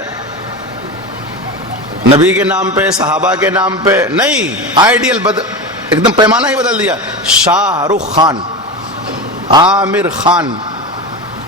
نبی کے نام پہ، صحابہ کے نام پہ نہیں، آئیڈیل ایک دم پیمانہ ہی بدل دیا. شاہ رخ خان، عامر خان،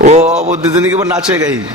وہ زندگی پر ناچے گئی.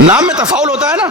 نام میں تفاول ہوتا ہے نا،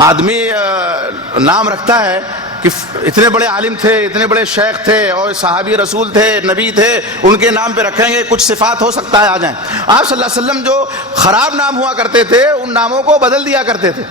آدمی نام رکھتا ہے کہ اتنے بڑے عالم تھے، اتنے بڑے شیخ تھے اور صحابی رسول تھے، نبی تھے، ان کے نام پہ رکھیں گے، کچھ صفات ہو سکتا ہے آ جائیں. آپ صلی اللہ علیہ وسلم جو خراب نام ہوا کرتے تھے ان ناموں کو بدل دیا کرتے تھے،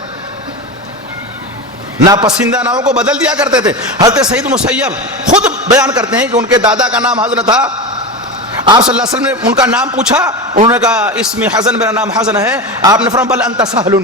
ناپسندہ ناموں کو بدل دیا کرتے تھے. حضرت سعید مسیب خود بیان کرتے ہیں کہ ان کے دادا کا نام حزن تھا. آپ صلی اللہ علیہ وسلم نے ان کا نام پوچھا، انہوں نے کہا اسمی حزن، میرا نام حزن ہے. آپ نے فرمایا بل انت سہل.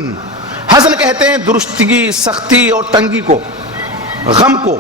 حزن کہتے ہیں درستگی، سختی اور تنگی کو، غم کو.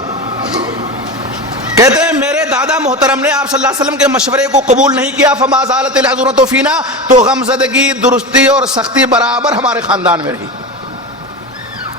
کہتے ہیں میرے دادا محترم نے آپ صلی اللہ علیہ وسلم کے مشورے کو قبول نہیں کیا، فما زالت الحزنۃ فینا، تو غم زدگی، درستی اور سختی برابر ہمارے خاندان میں رہی.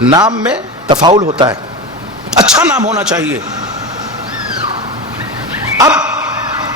نام میں تفاول ہوتا ہے، اچھا نام ہونا چاہیے. اب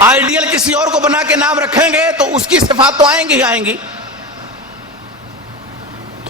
آئیڈیل کسی اور کو بنا کے نام رکھیں گے تو اس کی صفات تو آئیں گی ہی آئیں گی.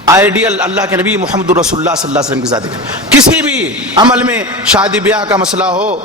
آئیڈیل اللہ کے نبی محمد رسول اللہ صلی اللہ علیہ وسلم کی ذاتی. کسی بھی عمل میں، شادی بیاہ کا مسئلہ ہو،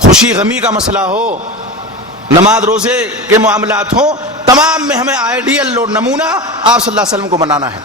خوشی غمی کا مسئلہ ہو، نماز روزے کے معاملات ہوں، تمام میں ہمیں آئیڈیل نمونہ آپ صلی اللہ علیہ وسلم کو بنانا ہے۔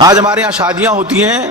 آج ہمارے یہاں شادیاں ہوتی ہیں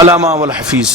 علامہ والحفیظ،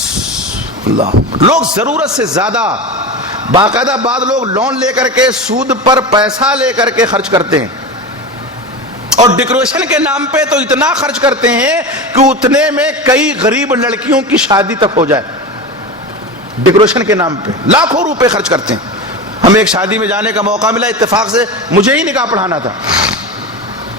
اللہ، لوگ ضرورت سے زیادہ باقاعدہ بعض لوگ لون لے کر کے سود پر پیسہ لے کر کے خرچ کرتے ہیں، اور ڈیکوریشن کے نام پہ تو اتنا خرچ کرتے ہیں کہ اتنے میں کئی غریب لڑکیوں کی شادی تک ہو جائے۔ ڈیکوریشن کے نام پہ لاکھوں روپے خرچ کرتے ہیں۔ ہمیں ایک شادی میں جانے کا موقع ملا، اتفاق سے مجھے ہی نکاح پڑھانا تھا۔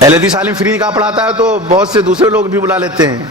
اہل حدیث عالم فری نکاح پڑھاتا ہے تو بہت سے دوسرے لوگ بھی بلا لیتے ہیں۔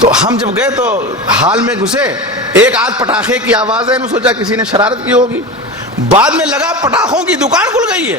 تو ہم جب گئے تو ہال میں گھسے، ایک آدھ پٹاخے کی آواز ہے، میں سوچا کسی نے شرارت کی ہوگی، بعد میں لگا پٹاخوں کی دکان کھل گئی ہے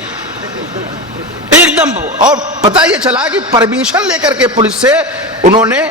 ایک دم۔ اور پتہ یہ چلا کہ پرمیشن لے کر کے پولیس سے انہوں نے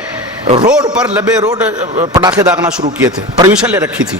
روڈ پر لبے روڈ پٹاخے داغنا شروع کیے تھے، پرمیشن لے رکھی تھی۔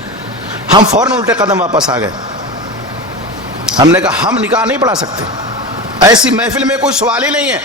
ہم فوراً الٹے قدم واپس آ گئے۔ ہم نے کہا ہم نکاح نہیں پڑھا سکتے، ایسی محفل میں کوئی سوال ہی نہیں ہے۔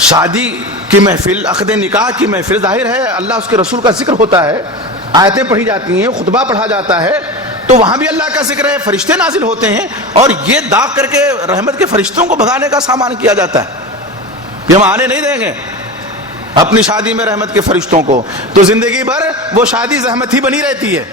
شادی کی محفل، عقد نکاح کی محفل، ظاہر ہے اللہ اس کے رسول کا ذکر ہوتا ہے، آیتیں پڑھی جاتی ہیں، خطبہ پڑھا جاتا ہے، تو وہاں بھی اللہ کا ذکر ہے، فرشتے نازل ہوتے ہیں، اور یہ داغ کر کے رحمت کے فرشتوں کو بھگانے کا سامان کیا جاتا ہے کہ ہم آنے نہیں دیں گے اپنی شادی میں رحمت کے فرشتوں کو، تو زندگی بھر وہ شادی زحمت ہی بنی رہتی ہے،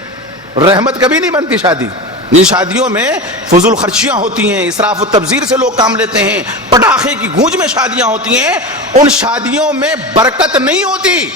رحمت کبھی نہیں بنتی شادی۔ ان شادیوں میں فضول خرچیاں ہوتی ہیں، اسراف و تبذیر سے لوگ کام لیتے ہیں، پٹاخے کی گونج میں شادیاں ہوتی ہیں، ان شادیوں میں برکت نہیں ہوتی،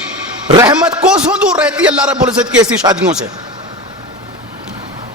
رحمت کوسوں دور رہتی ہے اللہ رب العزت کی ایسی شادیوں سے۔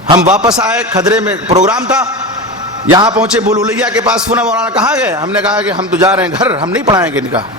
ہم واپس آئے، کھدرے میں پروگرام تھا، یہاں پہنچے بلولیا کے پاس، فون مولانا کہاں گئے؟ ہم نے کہا کہ ہم تو جا رہے ہیں گھر، ہم نہیں پڑھائیں گے نکاح۔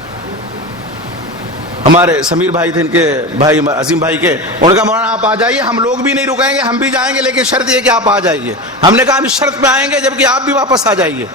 ہمارے سمیر بھائی تھے، ان کے بھائی عظیم بھائی کے، انہوں نے کہا مولانا آپ آ جائیے، ہم لوگ بھی نہیں رکیں گے، ہم بھی جائیں گے، لیکن شرط یہ کہ آپ آ جائیے۔ ہم نے کہا ہم اس شرط پہ آئیں گے جبکہ آپ بھی واپس آ جائیے۔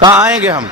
کہاں آئیں گے ہم؟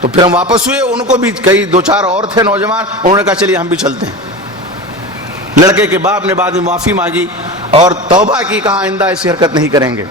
تو پھر ہم واپس ہوئے، ان کو بھی کئی دو چار اور تھے نوجوان، انہوں نے کہا چلیے ہم بھی چلتے ہیں۔ لڑکے کے باپ نے بعد میں معافی مانگی اور توبہ کی، کہا آئندہ ایسی حرکت نہیں کریں گے۔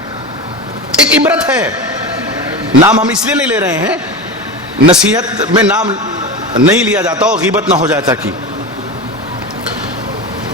ایک عبرت ہے، نام ہم اس لیے نہیں لے رہے ہیں، نصیحت میں نام نہیں لیا جاتا اور غیبت نہ ہو جائے تاکہ،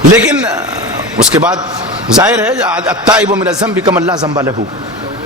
لیکن اس کے بعد ظاہر ہے التائب من الذنب کمن لا ذنب لہ۔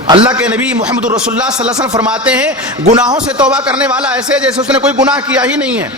اللہ کے نبی محمد رسول اللہ صلی اللہ علیہ وسلم فرماتے ہیں گناہوں سے توبہ کرنے والا ایسے ہے جیسے اس نے کوئی گناہ کیا ہی نہیں ہے،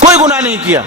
کوئی گناہ نہیں کیا۔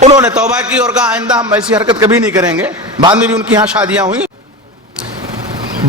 انہوں نے توبہ کی اور کہا آئندہ ہم ایسی حرکت کبھی نہیں کریں گے۔ بعد میں بھی ان کی یہاں شادیاں ہوئی،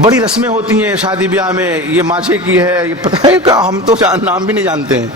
بڑی رسمیں ہوتی ہیں شادی بیاہ میں، یہ ماجھے کی ہے، یہ پتہ ہے کہ ہم تو نام بھی نہیں جانتے ہیں،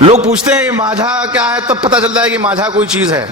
لوگ پوچھتے ہیں یہ ماجھا کیا ہے، تب پتہ چلتا ہے کہ ماجھا کوئی چیز ہے۔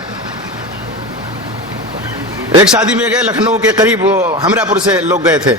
ایک شادی میں گئے لکھنؤ کے قریب، ہمرا پور سے لوگ گئے تھے،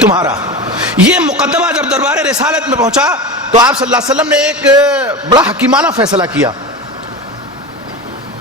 تمہارا یہ مقدمہ جب دربار رسالت میں پہنچا تو آپ صلی اللہ علیہ وسلم نے ایک بڑا حکیمانہ فیصلہ کیا۔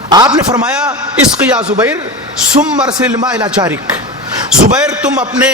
آپ نے فرمایا اسق یا زبیر ثم ارسل الماء الی جارک، زبیر تم اپنے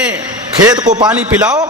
کھیت کو پانی پلاؤ،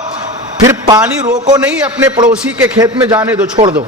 پھر پانی روکو نہیں، اپنے پڑوسی کے کھیت میں جانے دو، چھوڑ دو۔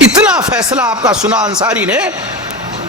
اتنا فیصلہ آپ کا سنا انصاری نے،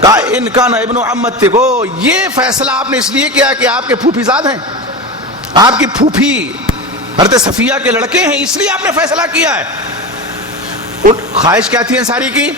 کہا ان کان ابن عمت کو، یہ فیصلہ آپ نے اس لیے کیا کہ آپ کے پھوپھی زاد ہیں، آپ کی پھوپھی حضرت صفیہ کے لڑکے ہیں، اس لیے آپ نے فیصلہ کیا ہے۔ خواہش کیا تھی انصاری کی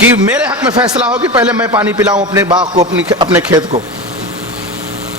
کہ میرے حق میں فیصلہ ہو کہ پہلے میں پانی پلاؤں اپنے باغ کو، اپنے کھیت کو۔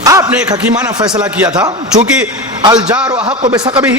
آپ نے ایک حکیمانہ فیصلہ کیا تھا، چونکہ الجار احق بسقبہ،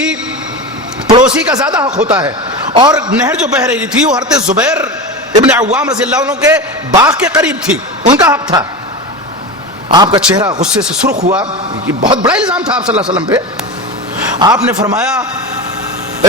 پڑوسی کا زیادہ حق ہوتا ہے، اور نہر جو بہ رہی تھی وہ حضرت زبیر ابن عوام رضی اللہ عنہ کے باغ کے قریب تھی، ان کا حق تھا۔ آپ کا چہرہ غصے سے سرخ ہوا، یہ بہت بڑا الزام تھا آپ صلی اللہ علیہ وسلم پہ۔ آپ نے فرمایا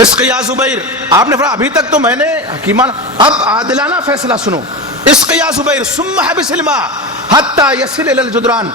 اسق یا زبیر، آپ نے فرمایا ابھی تک تو میں نے حکیمانہ، اب عادلانہ فیصلہ سنو، اسق یا زبیر ثم حبس الماء حتی یصل الی الجدران،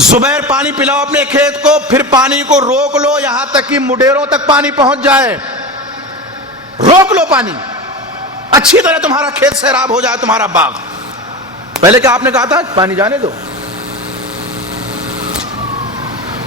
زبیر پانی پلاؤ اپنے کھیت کو، پھر پانی کو روک لو یہاں تک کہ مڈیروں تک پانی پہنچ جائے، روک لو پانی، اچھی طرح تمہارا کھیت سیراب ہو جائے، تمہارا باغ۔ پہلے کیا آپ نے کہا تھا پانی جانے دو؟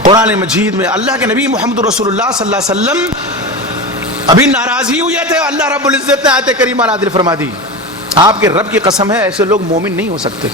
قرآن مجید میں اللہ کے نبی محمد رسول اللہ صلی اللہ علیہ وسلم ابھی ناراضی ہوئے تھے، اللہ رب العزت نے آیت کریمہ نازل فرما دی، آپ کے رب کی قسم ہے ایسے لوگ مومن نہیں ہو سکتے۔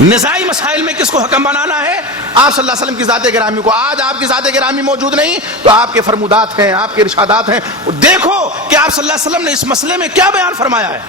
نزاعی مسائل میں کس کو حکم بنانا ہے؟ آپ صلی اللہ علیہ وسلم کی ذات گرامی کو. آج آپ کی ذات گرامی موجود نہیں تو آپ کے فرمودات ہیں, آپ کے ارشادات ہیں. دیکھو کہ آپ صلی اللہ علیہ وسلم نے اس مسئلے میں کیا بیان فرمایا ہے,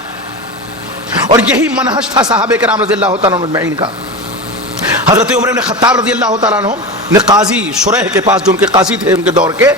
اور یہی منہج تھا صحابہ کرام رضی اللہ تعالیٰ عنہ اجمعین کا. حضرت عمر بن خطاب رضی اللہ تعالیٰ عنہ نے قاضی شریح کے پاس, جو ان کے قاضی تھے ان کے دور کے,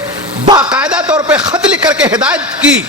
باقاعدہ طور پہ خط لکھ کر کے ہدایت کی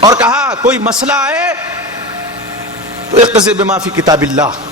اور کہا کوئی مسئلہ آئے تو اقضِ بما فی کتاب اللہ,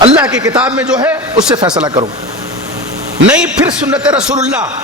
اللہ کی کتاب میں جو ہے اس سے فیصلہ کرو, نہیں پھر سنت رسول اللہ,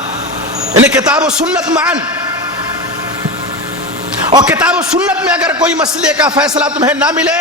یعنی کتاب و سنت معاً. اور کتاب و سنت میں اگر کوئی مسئلے کا فیصلہ تمہیں نہ ملے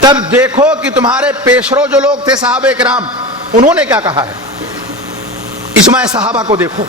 تب دیکھو کہ تمہارے پیشرو جو لوگ تھے صحابہ کرام انہوں نے کیا کہا ہے. اجماع صحابہ کو دیکھو,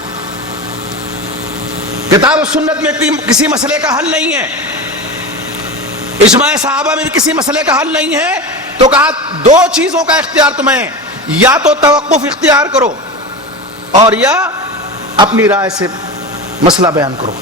کتاب و سنت میں کسی مسئلے کا حل نہیں ہے, اجماع صحابہ میں بھی کسی مسئلے کا حل نہیں ہے. تو کہا دو چیزوں کا اختیار تمہیں, یا تو توقف اختیار کرو اور یا اپنی رائے سے مسئلہ بیان کرو,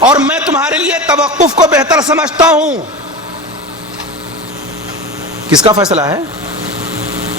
اور میں تمہارے لیے توقف کو بہتر سمجھتا ہوں. کس کا فیصلہ ہے؟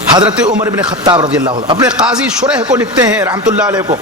حضرت عمر بن خطاب رضی اللہ عنہ اپنے قاضی شریح کو لکھتے ہیں رحمت اللہ علیہ کو,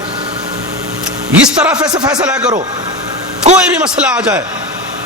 اس طرح سے فیصلہ کرو, کوئی بھی مسئلہ آ جائے,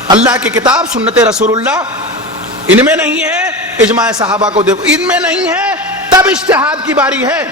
اللہ کی کتاب سنت رسول اللہ ان میں نہیں ہے, اجماع صحابہ کو دیکھو ان میں نہیں ہے, تب اجتہاد کی باری ہے.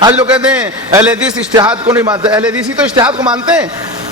آج لوگ کہتے ہیں اہل حدیث اجتہاد کو نہیں مانتے, اہل حدیث تو اجتہاد کو مانتے ہیں.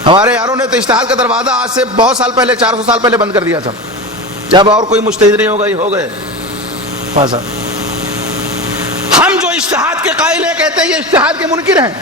ہمارے یاروں نے تو اجتہاد کا دروازہ آج سے بہت سال پہلے, 400 سال پہلے بند کر دیا تھا. جب اور کوئی مجتہد نہیں ہوگا, یہ ہو گئے فاضل. ہم جو اجتہاد کے قائل ہیں کہتے ہیں یہ اجتہاد کے منکر ہیں.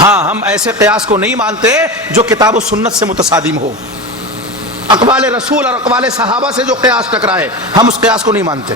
ہاں, ہم ایسے قیاس کو نہیں مانتے جو کتاب و سنت سے متصادم ہو, اقوال رسول اور اقوال صحابہ سے جو قیاس ٹکرائے, ہم اس قیاس کو نہیں مانتے.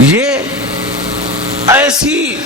یہ ایسی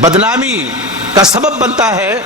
بدنامی کا سبب بنتا ہے.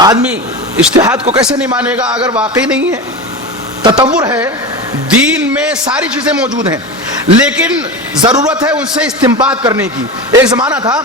آدمی اجتہاد کو کیسے نہیں مانے گا اگر واقعی نہیں ہے؟ تطور ہے, دین میں ساری چیزیں موجود ہیں, لیکن ضرورت ہے ان سے استنباط کرنے کی. ایک زمانہ تھا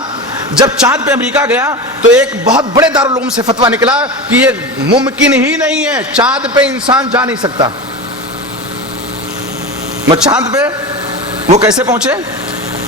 جب چاند پہ امریکہ گیا تو ایک بہت بڑے دارالعلوم سے فتویٰ نکلا کہ یہ ممکن ہی نہیں ہے, چاند پہ انسان جا نہیں سکتا. وہ چاند پہ وہ کیسے پہنچے؟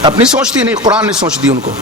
اپنی سوچ تھی نہیں, قرآن نے سوچ دی ان کو.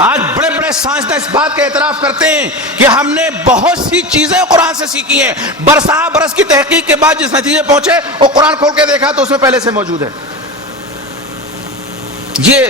آج بڑے بڑے سائنسداں اس بات کا اعتراف کرتے ہیں کہ ہم نے بہت سی چیزیں قرآن سے سیکھی ہیں. برسہ برس کی تحقیق کے بعد جس نتیجے پہنچے وہ قرآن کھول کے دیکھا تو اس میں پہلے سے موجود ہے. یہ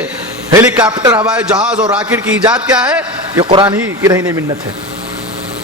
ہیلی کاپٹر, ہوائی جہاز اور راکٹ کی ایجاد کیا ہے؟ یہ قرآن ہی کی رہی منت ہے.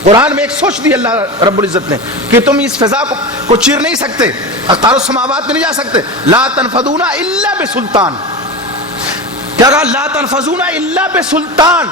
قرآن میں ایک سوچ دی اللہ رب العزت نے کہ تم اس فضا کو چیر نہیں سکتے, اقطار السماوات میں نہیں جا سکتے. لا تنفذون الا بسلطان. کیا کہا؟ لا تنفذون الا بسلطان,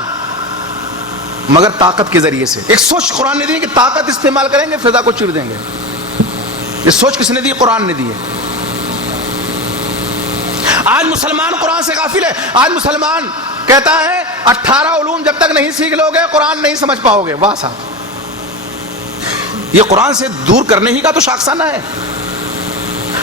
مگر طاقت کے ذریعے سے. ایک سوچ قرآن نے دی کہ طاقت استعمال کریں گے فضا کو چیر دیں گے. یہ سوچ کس نے دی؟ قرآن نے دی ہے. آج مسلمان قرآن سے غافل ہے. آج مسلمان کہتا ہے 18 علوم جب تک نہیں سیکھ لو گے قرآن نہیں سمجھ پاؤ گے. واہ صاحب, یہ قرآن سے دور کرنے ہی کا تو شاخسانہ ہے.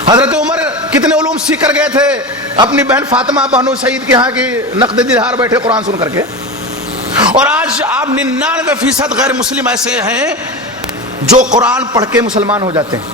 حضرت عمر کتنے علوم سیکھ کر گئے تھے اپنی بہن فاطمہ بہنو سعید کے ہاں کی نقد دیدار بیٹھے قرآن سن کر کے. اور آج آپ 99% غیر مسلم ایسے ہیں جو قرآن پڑھ کے مسلمان ہو جاتے ہیں.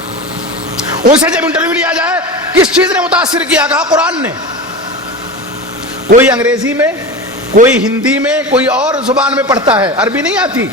ان سے جب انٹرویو لیا جائے کس چیز نے متاثر کیا, کہا قرآن نے. کوئی انگریزی میں, کوئی ہندی میں, کوئی اور زبان میں پڑھتا ہے, عربی نہیں آتی.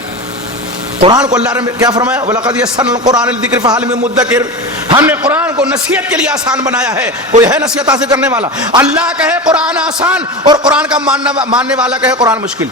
قرآن کو اللہ نے کیا فرمایا؟ وَلَقَدْ يَسَّرْنَا الْقُرْآنَ لِلذِّكْرِ فَهَلْ مِن مُدَّكِرٍ. ہم نے قرآن کو نصیحت کے لیے آسان بنایا ہے, کوئی ہے نصیحت حاصل کرنے والا؟ اللہ کہے قرآن آسان اور قرآن کا ماننے والا کہے قرآن مشکل.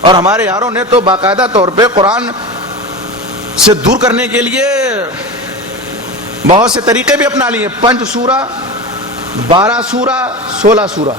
اور ہمارے یاروں نے تو باقاعدہ طور پہ قرآن سے دور کرنے کے لیے بہت سے طریقے بھی اپنا لیے. 5 سورہ, 12 سورہ, 16 سورہ.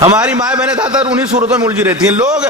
ہماری مائیں بہنیں زیادہ تر انہی سورتوں میں الجھی رہتی ہیں. لوگ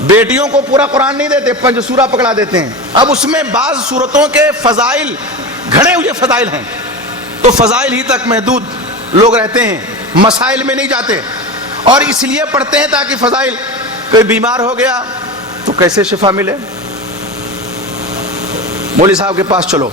بیٹیوں کو پورا قرآن نہیں دیتے, 5 سورہ پکڑا دیتے ہیں. اب اس میں بعض سورتوں کے فضائل, گھڑے ہوئے فضائل ہیں, تو فضائل ہی تک محدود لوگ رہتے ہیں, مسائل میں نہیں جاتے. اور اس لیے پڑھتے ہیں تاکہ فضائل, کوئی بیمار ہو گیا تو کیسے شفا ملے. مولوی صاحب کے پاس چلو,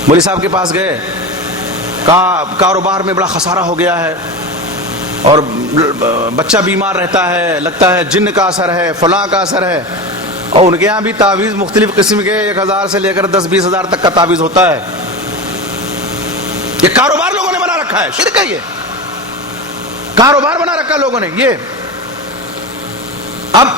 مولوی صاحب کے پاس گئے, کہا کاروبار میں بڑا خسارہ ہو گیا ہے اور بچہ بیمار رہتا ہے, لگتا ہے جن کا اثر ہے, فلاں کا اثر ہے. اور ان کے یہاں بھی تعویذ مختلف قسم کے 1000 سے لے کر 10-20 ہزار تک کا تعویذ ہوتا ہے. یہ کاروبار لوگوں نے بنا رکھا ہے, شرک ہے, یہ کاروبار بنا رکھا ہے لوگوں نے. یہ اب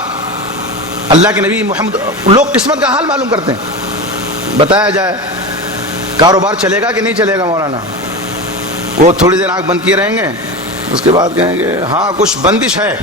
اللہ کے نبی محمد, لوگ قسمت کا حال معلوم کرتے ہیں. بتایا جائے کاروبار چلے گا کہ نہیں چلے گا مولانا, وہ تھوڑی دیر آنکھ بند کیے رہیں گے, اس کے بعد کہیں گے ہاں کچھ بندش ہے.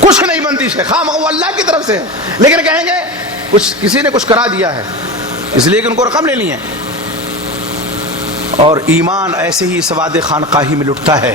کچھ نہیں بندش ہے, خواہ وہ اللہ کی طرف سے ہے, لیکن کہیں گے کچھ کسی نے کچھ کرا دیا ہے, اس لیے کہ ان کو رقم لینی ہے. اور ایمان ایسے ہی سواد خانقاہی میں لٹتا ہے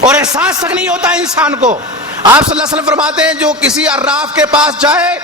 اور احساس تک نہیں ہوتا ہے انسان کو. آپ صلی اللہ علیہ وسلم فرماتے ہیں جو کسی عراف کے پاس جائے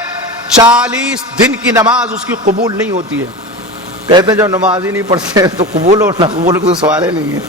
40 دن کی نماز اس کی قبول نہیں ہوتی ہے. کہتے ہیں جب نماز ہی نہیں پڑھتے تو قبول اور نہ قبول کو سوال ہی نہیں ہے.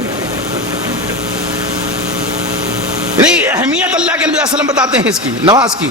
نہیں, اہمیت اللہ کے نبی صلی اللہ علیہ وسلم بتاتے ہیں اس کی, نماز کی.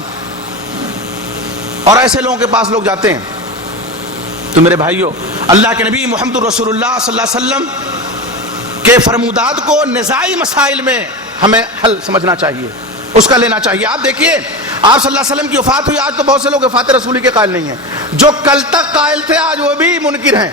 اور ایسے لوگوں کے پاس لوگ جاتے ہیں. تو میرے بھائیو, اللہ کے نبی محمد رسول اللہ صلی اللہ علیہ وسلم کے فرمودات کو نزاعی مسائل میں ہمیں حل سمجھنا چاہیے, اس کا لینا چاہیے. آپ دیکھیے آپ صلی اللہ علیہ وسلم کی وفات ہوئی, آج تو بہت سے لوگ وفات رسولی کے قائل نہیں ہیں. جو کل تک قائل تھے آج وہ بھی منکر ہیں.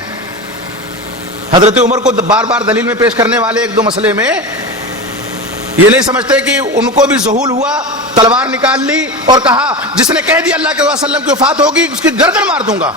حضرت عمر کو بار بار دلیل میں پیش کرنے والے ایک دو مسئلے میں یہ نہیں سمجھتے کہ ان کو بھی ذہول ہوا, تلوار نکال لی اور کہا جس نے کہہ دیا اللہ کے وسلم کی وفات ہوگی اس کی گردن مار دوں گا.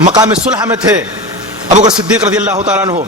مقام صلح میں تھے, ابو بکر صدیق رضی اللہ تعالیٰ عنہ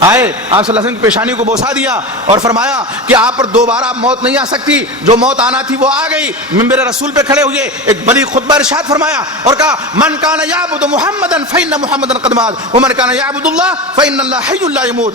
آئے, آپ صلی اللہ علیہ وسلم کی پیشانی کو بوسا دیا اور فرمایا کہ آپ پر دوبارہ موت نہیں آ سکتی, جو موت آنا تھی وہ آ گئی. منبر رسول پہ کھڑے ہوئے ایک بڑی خطبہ ارشاد فرمایا اور کہا من کان یعبد محمدا فإن محمدا قد مات ومن کان یعبد اللہ فإن اللہ حی لا یموت.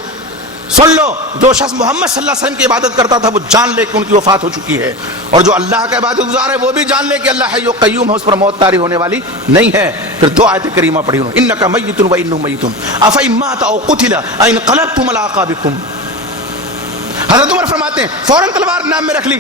سن لو, جو شخص محمد صلی اللہ علیہ وسلم کی عبادت کرتا تھا وہ جان لے کہ ان کی وفات ہو چکی ہے, اور جو اللہ کا عبادت گزار ہے وہ بھی جان لے کہ اللہ حی و قیوم ہے, اس پر موت طاری ہونے والی نہیں ہے. پھر دو آیت کریمہ پڑھی انہوں نے, انک میت و انہم میتون افإن مات او قتل انقلبتم علی اعقابکم. حضرت عمر فرماتے ہیں فوراً تلوار نام میں رکھ لی.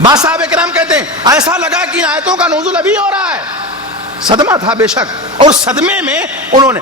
بعض صحابہ کرام کہتے ہیں ایسا لگا کہ ان آیتوں کا نزول ابھی ہو رہا ہے. صدمہ تھا بے شک, اور صدمے میں انہوں نے,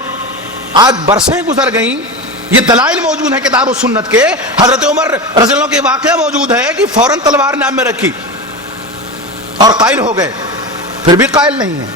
آج برسیں گزر گئیں, یہ دلائل موجود ہیں کتاب و سنت کے, حضرت عمر رضی اللہ عنہ کے واقعہ موجود ہے کہ فوراً تلوار نام میں رکھی اور قائل ہو گئے. پھر بھی قائل نہیں ہے,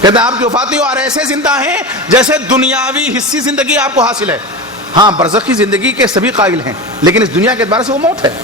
کہتے ہیں آپ کی وفات نہیں ہو, اور ایسے زندہ ہیں جیسے دنیاوی حصی زندگی آپ کو حاصل ہے. ہاں برزخی زندگی کے سبھی قائل ہیں, لیکن اس دنیا کے اعتبار سے وہ موت ہے.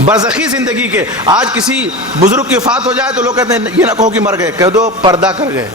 برزخی زندگی کے, آج کسی بزرگ کی وفات ہو جائے تو لوگ کہتے ہیں یہ نہ کہو کہ مر گئے, کہہ دو پردہ کر گئے.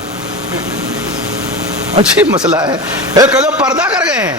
عجیب مسئلہ ہے, کہہ دو پردہ کر گئے ہیں.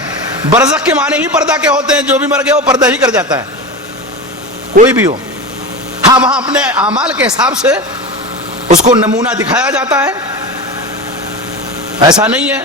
برزخ کے معنی ہی پردہ کے ہوتے ہیں, جو بھی مر گئے وہ پردہ ہی کر جاتا ہے, کوئی بھی ہو. ہاں وہاں اپنے اعمال کے حساب سے اس کو نمونہ دکھایا جاتا ہے, ایسا نہیں ہے.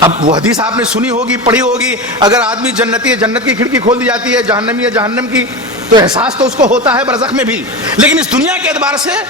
اب وہ حدیث آپ نے سنی ہوگی, پڑھی ہوگی, اگر آدمی جنتی ہے جنت کی کھڑکی کھول دی جاتی ہے, جہنمی ہے جہنم کی, تو احساس تو اس کو ہوتا ہے برزخ میں بھی, لیکن اس دنیا کے اعتبار سے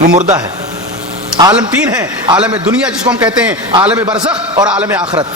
وہ مردہ ہے. عالم 3 ہیں, عالم دنیا جس کو ہم کہتے ہیں, عالم برزخ اور عالم آخرت.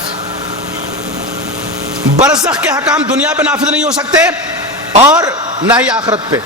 برزخ کے حکام دنیا پہ نافذ نہیں ہو سکتے اور نہ ہی آخرت پہ,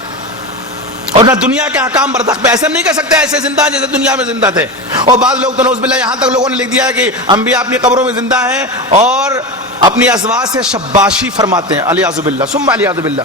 اور نہ دنیا کے حکام برزخ پہ. ایسے ہم نہیں کہہ سکتے ایسے زندہ ہیں جیسے دنیا میں زندہ تھے. اور بعض لوگ تو نعوذ باللہ یہاں تک لوگوں نے لکھ دیا ہے کہ انبیاء اپنی قبروں میں زندہ ہیں اور اپنی ازواج سے شباشی فرماتے ہیں, علیاذ باللہ ثم علیاذ باللہ.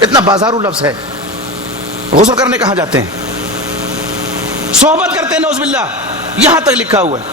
اتنا بازارو لفظ ہے. غسل کرنے کہاں جاتے ہیں, صحبت کرتے ہیں, نعوذ باللہ, یہاں تک لکھا ہوا ہے.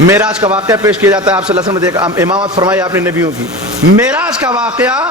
معراج کا واقعہ پیش کیا جاتا ہے, آپ صلی اللہ علیہ وسلم نے دیکھا, امامت فرمائی آپ نے نبیوں کی. معراج کا واقعہ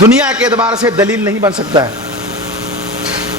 دنیا کے اعتبار سے دلیل نہیں بن سکتا ہے,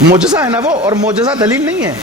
معجزہ ہے نا وہ, اور معجزہ دلیل نہیں ہے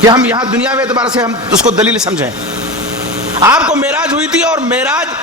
کہ ہم یہاں دنیا کے اعتبار سے ہم اس کو دلیل سمجھیں. آپ کو معراج ہوئی تھی, اور معراج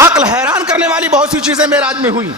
عقل حیران کرنے والی بہت سی چیزیں معراج میں ہوئی.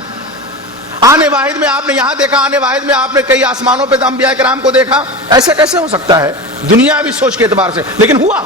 آنے واحد میں آپ نے یہاں دیکھا, آنے واحد میں آپ نے کئی آسمانوں پہ انبیاء کرام کو دیکھا. ایسے کیسے ہو سکتا ہے دنیاوی سوچ کے اعتبار سے, لیکن ہوا,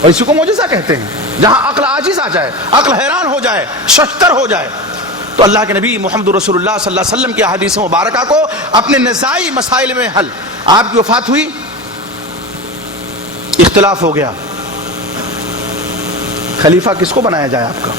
اور اسی کو معجزہ کہتے ہیں. جہاں عقل عاجز آ جائے, عقل حیران ہو جائے, ششتر ہو جائے. تو اللہ کے نبی محمد رسول اللہ صلی اللہ علیہ وسلم کی احادیث مبارکہ کو اپنے نزاعی مسائل میں حل. آپ کی وفات ہوئی, اختلاف ہو گیا, خلیفہ کس کو بنایا جائے آپ کا,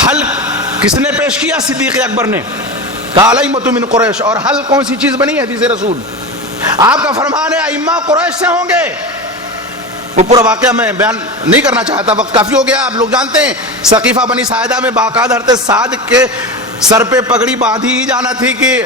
حل کس نے پیش کیا, صدیق اکبر نے کہا الیمۃ من قریش. اور حل کون سی چیز بنی, حدیث رسول. آپ کا فرمان ہے ائمہ قریش سے ہوں گے. وہ پورا واقعہ میں بیان نہیں کرنا چاہتا, وقت کافی ہو گیا. آپ لوگ جانتے ہیں ثقیفہ بنی ساعدہ میں باقاعدہ حضرت سعد کے سر پہ پگڑی باندھی ہی جانا تھی کہ،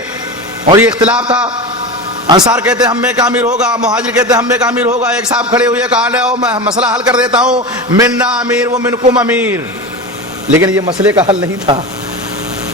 اور یہ اختلاف تھا، انصار کہتے ہم میں کا امیر ہوگا، مہاجر کہتے ہم میں کا امیر ہوگا. ایک صاحب کھڑے ہوئے کہا لو میں مسئلہ حل کر دیتا ہوں، منا امیر و منکم امیر. لیکن یہ مسئلے کا حل نہیں تھا.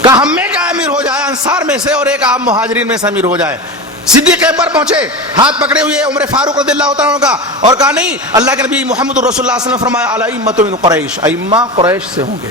کہا ہم میں کا امیر ہو جائے انصار میں سے اور ایک آپ مہاجرین میں سے امیر ہو جائے. صدیق اکبر پہنچے ہاتھ پکڑے ہوئے عمر فاروق رضی اللہ تعالیٰ عنہ کا، اور کہا نہیں، اللہ کے نبی محمد رسول اللہ صلی اللہ علیہ وسلم فرمایا الائمۃ من قریش، ائمہ قریش سے ہوں گے.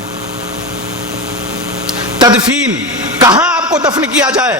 تدفین کہاں آپ کو دفن کیا جائے،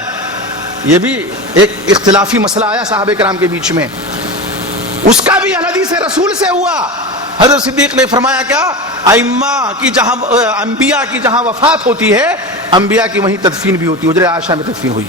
یہ بھی ایک اختلافی مسئلہ آیا صحابہ کرام کے بیچ میں، اس کا بھی حدیث رسول سے ہوا. حضرت صدیق نے فرمایا کیا، ائمہ کی جہاں، انبیاء کی جہاں وفات ہوتی ہے انبیاء کی وہیں تدفین بھی ہوتی ہے. حجرہ عائشہ میں تدفین ہوئی.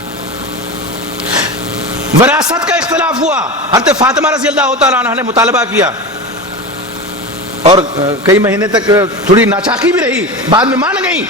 وراثت کا اختلاف ہوا، حضرت فاطمہ رضی اللہ تعالیٰ عنہ نے مطالبہ کیا اور کئی مہینے تک تھوڑی ناچاقی بھی رہی، بعد میں مان گئی.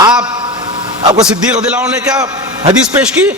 آپ کو صدیق رضی اللہ عنہ نے کیا حدیث پیش کی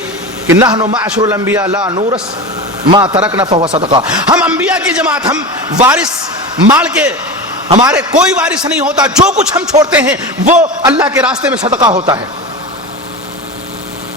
کہ نحن معاشر الانبیاء لا نورث ما ترکنا فهو صدقہ، ہم انبیاء کی جماعت، ہم وارث مال کے، ہمارے کوئی وارث نہیں ہوتا، جو کچھ ہم چھوڑتے ہیں وہ اللہ کے راستے میں صدقہ ہوتا ہے.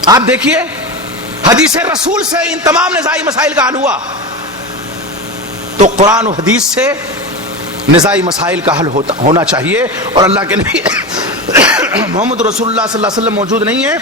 آپ دیکھیے حدیث رسول سے ان تمام نزاعی مسائل کا حل ہوا. تو قرآن و حدیث سے نزاعی مسائل کا حل ہونا چاہیے. اور اللہ کے نبی محمد رسول اللہ صلی اللہ علیہ وسلم موجود نہیں ہے،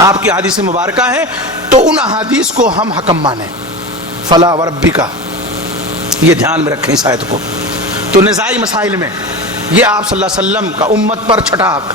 آپ کی احادیث مبارکہ ہیں، تو ان احادیث کو ہم حکم مانیں. فلا وربک، یہ دھیان میں رکھیں اس آیت کو. تو نزاعی مسائل میں یہ آپ صلی اللہ علیہ وسلم کا امت پر چھٹا حق.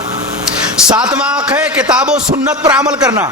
7واں حق ہے کتاب و سنت پر عمل کرنا.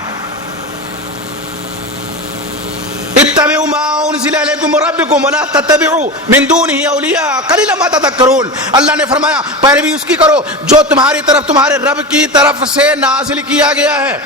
اتبعوا ما انزل الیکم من ربکم ولا تتبعوا من دونہ اولیاء قلیلا ما تذکرون. اللہ نے فرمایا پیروی اس کی کرو جو تمہاری طرف تمہارے رب کی طرف سے نازل کیا گیا ہے،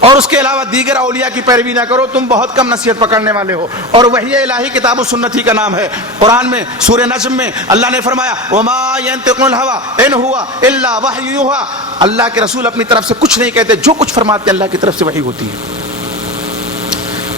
اور اس کے علاوہ دیگر اولیاء کی پیروی نہ کرو، تم بہت کم نصیحت پکڑنے والے ہو. اور وحی الہی کتاب و سنت ہی کا نام ہے. قرآن میں سورہ نجم میں اللہ نے فرمایا وما ينطق عن الهوى ان هو الا وحی یوحى، اللہ کے رسول اپنی طرف سے کچھ نہیں کہتے، جو کچھ فرماتے اللہ کی طرف سے وحی ہوتی ہے.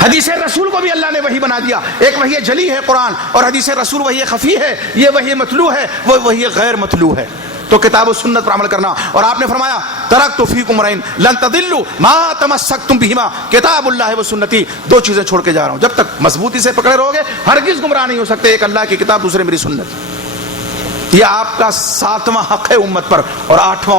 حدیث رسول کو بھی اللہ نے وحی بنا دیا. ایک وحی جلی ہے قرآن، اور حدیث رسول وحی خفی ہے، یہ وحی مطلوع ہے، وہ وحی غیر مطلوع ہے. تو کتاب و سنت پر عمل کرنا. اور آپ نے فرمایا ترکت فیکم امرین لن تضلوا ما تمسکتم بہما کتاب اللہ و سنتی. دو چیزیں چھوڑ کے جا رہا ہوں، جب تک مضبوطی سے پکڑے رہو گے ہرگز گمراہ نہیں ہو سکتے. ایک اللہ کی کتاب، دوسرے میری سنت. یہ آپ کا 7واں حق ہے امت پر. اور 8واں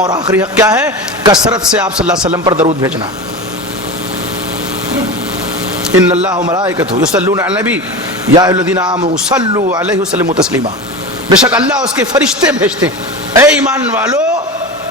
اور آخری حق کیا ہے، کثرت سے آپ صلی اللہ علیہ وسلم پر درود بھیجنا. ان اللہ وملائکتہ یصلون علی النبی یا ایھا الذین آمنوا صلوا علیہ وسلموا تسلیما. بے شک اللہ اس کے فرشتے بھیجتے ہیں. اے ایمان والو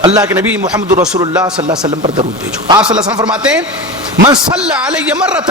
اللہ کے نبی محمد رسول اللہ صلی اللہ علیہ وسلم پر درود بھیجو. آپ صلی اللہ علیہ وسلم فرماتے ہیں من صلی علیہ مرۃ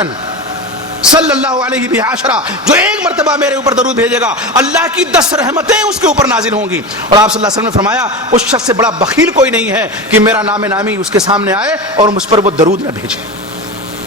صلی اللہ علیہ بہ عشرہ، جو ایک مرتبہ میرے اوپر درود بھیجے گا اللہ کی 10 رحمتیں اس کے اوپر نازل ہوں گی. اور آپ صلی اللہ علیہ وسلم نے فرمایا اس شخص سے بڑا بخیل کوئی نہیں ہے کہ میرا نام نامی اس کے سامنے آئے اور مجھ پر وہ درود نہ بھیجے.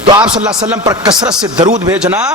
تو آپ صلی اللہ علیہ وسلم پر کثرت سے درود بھیجنا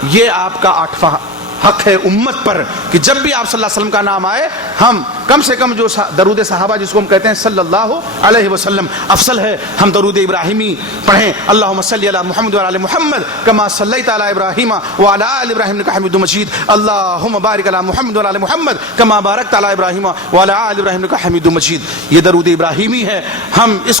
یہ آپ کا 8واں حق ہے امت پر، کہ جب بھی آپ صلی اللہ علیہ وسلم کا نام آئے ہم کم سے کم جو درود صحابہ جس کو ہم کہتے ہیں صلی اللہ علیہ وسلم، افضل ہے ہم درود ابراہیمی پڑھیں. اللہم صلی علی محمد وعلی آل محمد کما صلیت علی ابراہیم وعلی آل ابراہیم انک حمید مجید. اللہم بارک علی محمد وعلی آل محمد کما بارکت علی ابراہیم وعلی آل ابراہیم انک حمید مجید. یہ درود ابراہیمی ہے، ہم اس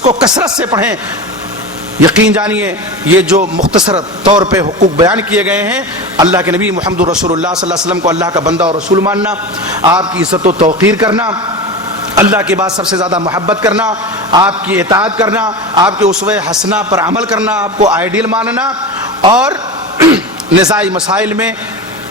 کو کثرت سے پڑھیں. یقین جانیے یہ جو مختصر طور پہ حقوق بیان کیے گئے ہیں، اللہ کے نبی محمد رسول اللہ صلی اللہ علیہ وسلم کو اللہ کا بندہ اور رسول ماننا، آپ کی عزت و توقیر کرنا، اللہ کے بعد سب سے زیادہ محبت کرنا، آپ کی اطاعت کرنا، آپ کے اسوہ حسنہ پر عمل کرنا، آپ کو آئیڈیل ماننا، اور نزاعی مسائل میں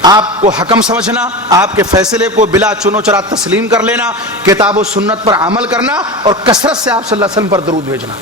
آپ کو حکم سمجھنا، آپ کے فیصلے کو بلا چنو چرا تسلیم کر لینا، کتاب و سنت پر عمل کرنا، اور کثرت سے آپ صلی اللہ علیہ وسلم پر درود بھیجنا.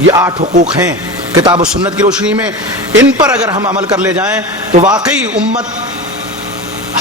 یہ 8 حقوق ہیں کتاب و سنت کی روشنی میں. ان پر اگر ہم عمل کر لے جائیں تو واقعی امت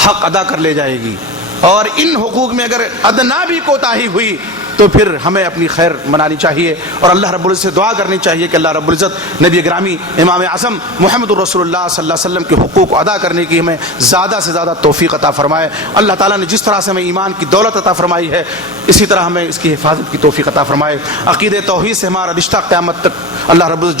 حق ادا کر لے جائے گی. اور ان حقوق میں اگر ادنا بھی کوتاہی ہوئی تو پھر ہمیں اپنی خیر منانی چاہیے اور اللہ رب العزت سے دعا کرنی چاہیے کہ اللہ رب العزت نبی گرامی امام اعظم محمد رسول اللہ صلی اللہ علیہ وسلم کے حقوق کو ادا کرنے کی ہمیں زیادہ سے زیادہ توفیق عطا فرمائے. اللہ تعالیٰ نے جس طرح سے ہمیں ایمان کی دولت عطا فرمائی ہے اسی طرح ہمیں اس کی حفاظت کی توفیق عطا فرمائے. عقید توحید سے ہمارا رشتہ قیامت تک اللہ رب العزت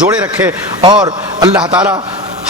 جوڑے رکھے، اور اللہ تعالیٰ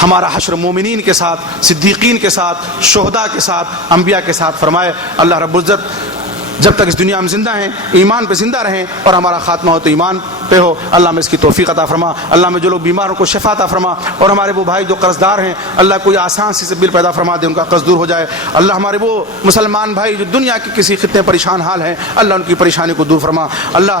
ہمارا حشر مومنین کے ساتھ، صدیقین کے ساتھ، شہداء کے ساتھ، انبیاء کے ساتھ فرمائے. اللہ رب العزت جب تک اس دنیا میں زندہ ہیں ایمان پہ زندہ رہیں اور ہمارا خاتمہ ہو تو ایمان پہ ہو. اللہ میں اس کی توفیق عطا فرما. اللہ میں جو لوگ بیمار کو شفا عطا فرما, اور ہمارے وہ بھائی جو قرض دار ہیں اللہ کوئی آسان سی بل پیدا فرما دے, ان کا قرض دور ہو جائے. اللہ ہمارے وہ مسلمان بھائی جو دنیا کے کسی خطے پریشان حال ہیں اللہ ان کی پریشانی کو دور فرما. اللہ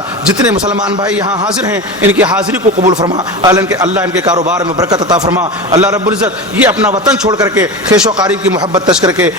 جتنے مسلمان بھائی یہاں حاضر ہیں ان کی حاضری کو قبول فرما. اللہ ان کے کاروبار میں برکت عطا فرما. اللہ رب العزت یہ اپنا وطن چھوڑ کر کے خیش و قاریب کی محبت تش کر کے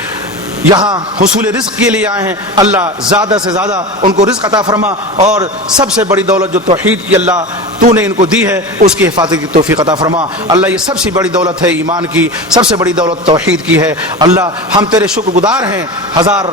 یہاں حصول رزق کے لیے آئے ہیں, اللہ زیادہ سے زیادہ ان کو رزق عطا فرما, اور سب سے بڑی دولت جو توحید کی اللہ تو نے ان کو دی ہے اس کی حفاظت کی توفیق عطا فرما. اللہ یہ سب سے بڑی دولت ہے ایمان کی, سب سے بڑی دولت توحید کی ہے. اللہ ہم تیرے شکر گزار ہیں, ہزار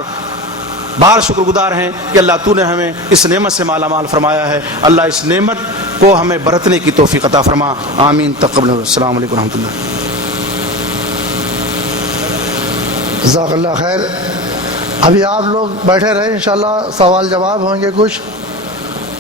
بار شکر گزار ہیں کہ اللہ تو نے ہمیں اس نعمت سے مالا مال فرمایا ہے. اللہ اس نعمت کو ہمیں برتنے کی توفیق عطا فرما. آمین. تقبل. السلام علیکم ورحمۃ اللہ. جزاک اللہ خیر. ابھی آپ لوگ بیٹھے رہے, انشاءاللہ سوال جواب ہوں گے کچھ,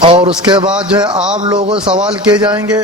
اور اس کے بعد جو ہے آپ لوگوں سوال کیے جائیں گے.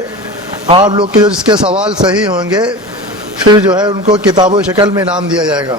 آپ لوگ کے جو جس کے سوال صحیح ہوں گے پھر جو ہے ان کو کتابوں شکل میں انعام دیا جائے گا.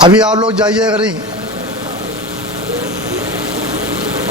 ابھی آپ لوگ جائیے گا نہیں,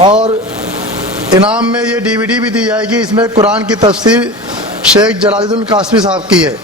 اور انعام میں یہ DVD بھی دی جائے گی, اس میں قرآن کی تفسیر شیخ جلال الدین القاسمی صاحب کی ہے,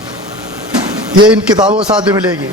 یہ ان کتابوں کے ساتھ بھی ملے گی.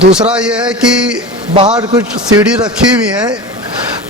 دوسرا یہ ہے کہ باہر کچھ CD رکھی ہوئی ہیں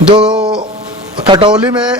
جو کٹولی میں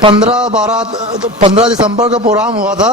15 دسمبر کا پروگرام ہوا تھا,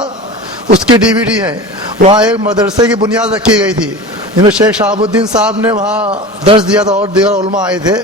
اس کی DVD ہے. وہاں ایک مدرسے کی بنیاد رکھی گئی تھی جن میں شیخ شہاب الدین صاحب نے وہاں درس دیا تھا اور دیگر علماء آئے تھے.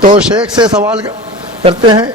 تو شیخ سے سوال کرتے ہیں,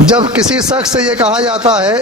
جب کسی شخص سے یہ کہا جاتا ہے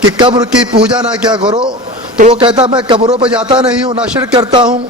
کہ قبر کی پوجا نہ کیا کرو تو وہ کہتا میں قبروں پہ جاتا نہیں ہوں, نہ شرک کرتا ہوں,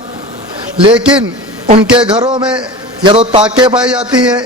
لیکن ان کے گھروں میں یا تو تاکیں پائی جاتی ہیں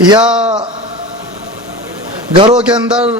یا گھروں کے اندر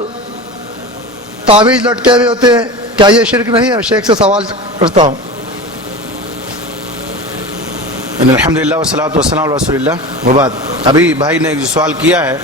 تعویذ لٹکے ہوئے ہوتے ہیں, کیا یہ شرک نہیں ہے؟ شیخ سے سوال کرتا ہوں. الحمدللہ والصلاۃ والسلام علی رسول اللہ وبعد. ابھی بھائی نے جو سوال کیا ہے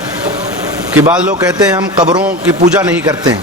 کہ بعض لوگ کہتے ہیں ہم قبروں کی پوجا نہیں کرتے ہیں.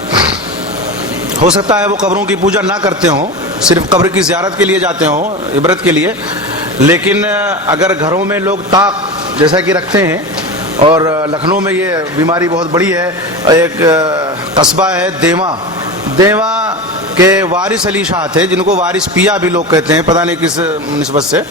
ہو سکتا ہے وہ قبروں کی پوجا نہ کرتے ہوں, صرف قبر کی زیارت کے لیے جاتے ہوں, عبرت کے لیے, لیکن اگر گھروں میں لوگ طاق جیسا کہ رکھتے ہیں, اور لکھنؤ میں یہ بیماری بہت بڑی ہے. ایک قصبہ ہے دیواں کے وارث علی شاہ تھے جن کو وارث پیا بھی لوگ کہتے ہیں, پتہ نہیں کس نسبت سے.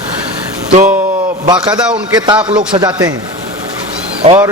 تو باقاعدہ ان کے طاق لوگ سجاتے ہیں, اور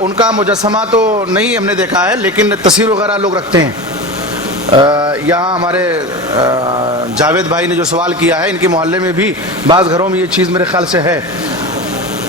ان کا مجسمہ تو نہیں ہم نے دیکھا ہے لیکن تصویر وغیرہ لوگ رکھتے ہیں. یہاں ہمارے جاوید بھائی نے جو سوال کیا ہے ان کے محلے میں بھی بعض گھروں میں یہ چیز میرے خیال سے ہے.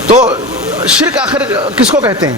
تو شرک آخر کس کو کہتے ہیں؟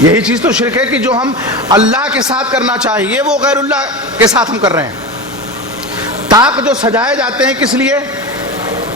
یہی چیز تو شرک ہے کہ جو ہم اللہ کے ساتھ کرنا چاہیے وہ غیر اللہ کے ساتھ ہم کر رہے ہیں. طاق جو سجائے جاتے ہیں کس لیے؟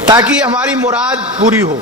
تاکہ ہماری مراد پوری ہو.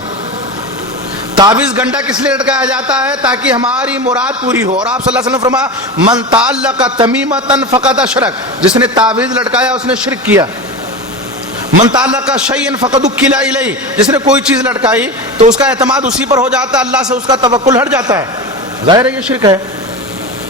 تعویذ گنڈا کس لیے لٹکایا جاتا ہے؟ تاکہ ہماری مراد پوری ہو. اور آپ صلی اللہ علیہ وسلم فرمایا من تعلق تمیمۃ فقد اشرک, جس نے تعویذ لٹکایا اس نے شرک کیا. من تعلق شیئا فقد وکل الیہ, جس نے کوئی چیز لٹکائی تو اس کا اعتماد اسی پر ہو جاتا ہے, اللہ سے اس کا توکل ہٹ جاتا ہے. ظاہر ہے یہ شرک ہے.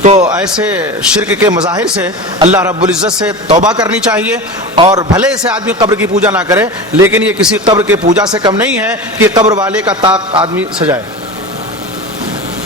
تو ایسے شرک کے مظاہر سے اللہ رب العزت سے توبہ کرنی چاہیے, اور بھلے سے آدمی قبر کی پوجا نہ کرے لیکن یہ کسی قبر کے پوجا سے کم نہیں ہے کہ قبر والے کا طاق آدمی سجائے.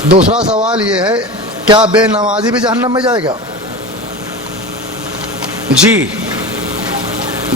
دوسرا سوال یہ ہے, کیا بے نمازی بھی جہنم میں جائے گا؟ جی,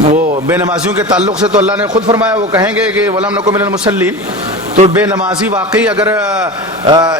وہ بے نمازیوں کے تعلق سے تو اللہ نے خود فرمایا, وہ کہیں گے کہ وَلَمْ نَكُ مِنَ الْمُصَلِّينَ. تو بے نمازی واقعی اگر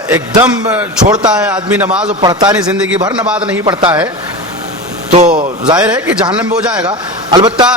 ایک دم چھوڑتا ہے آدمی نماز اور پڑھتا نہیں, زندگی بھر نماز نہیں پڑھتا ہے, تو ظاہر ہے کہ جہنم میں ہو جائے گا. البتہ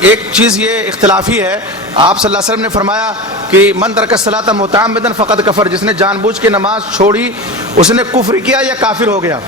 ایک چیز یہ اختلافی ہے, آپ صلی اللہ علیہ وسلم نے فرمایا کہ من ترک الصلاۃ متعمدا فقد کفر, جس نے جان بوجھ کے نماز چھوڑی اس نے کفر کیا یا کافر ہو گیا.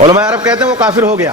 علماء عرب کہتے ہیں وہ کافر ہو گیا.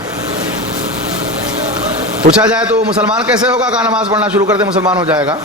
پوچھا جائے تو مسلمان کیسے ہوگا؟ کہاں نماز پڑھنا شروع کر دے مسلمان ہو جائے گا.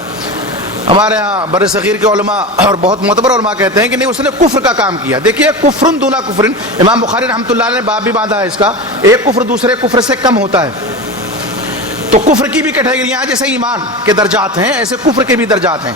ہمارے ہاں بر صغیر کے علماء اور بہت معتبر علماء کہتے ہیں کہ نہیں, اس نے کفر کا کام کیا. دیکھیے کفرن دونا کفرن, امام بخاری رحمۃ اللہ علیہ نے باب بھی باندھا ہے اس کا, ایک کفر دوسرے کفر سے کم ہوتا ہے. تو کفر کی بھی کیٹیگریاں ہیں, جیسے ایمان کے درجات ہیں ایسے کفر کے بھی درجات ہیں.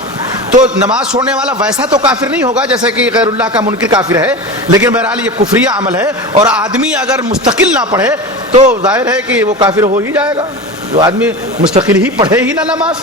تو نماز چھوڑنے والا ویسا تو کافر نہیں ہوگا جیسے کہ غیر اللہ کا منکر کافر ہے, لیکن بہرحال یہ کفریہ عمل ہے, اور آدمی اگر مستقل نہ پڑھے تو ظاہر ہے کہ وہ کافر ہو ہی جائے گا. جو آدمی مستقل ہی پڑھے ہی نہ نماز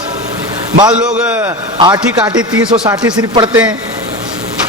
بعض لوگ آٹھی کاٹھی 360 صرف پڑھتے ہیں،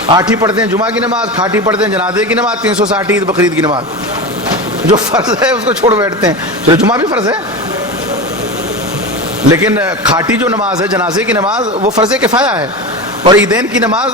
آٹھی پڑھتے ہیں جمعہ کی نماز، کھاٹی پڑھتے ہیں جنازے کی نماز، 360 عید بقرعید کی نماز، جو فرض ہے اس کو چھوڑ بیٹھتے ہیں. چلو جمعہ بھی فرض ہے، لیکن کھاٹی جو نماز ہے جنازے کی نماز وہ فرض کفایہ ہے، اور عیدین کی نماز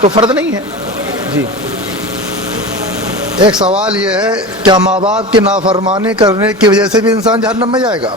تو فرض نہیں ہے. جی ایک سوال یہ ہے، کیا ماں باپ کی نافرمانی کرنے کی وجہ سے بھی انسان جہنم میں جائے گا؟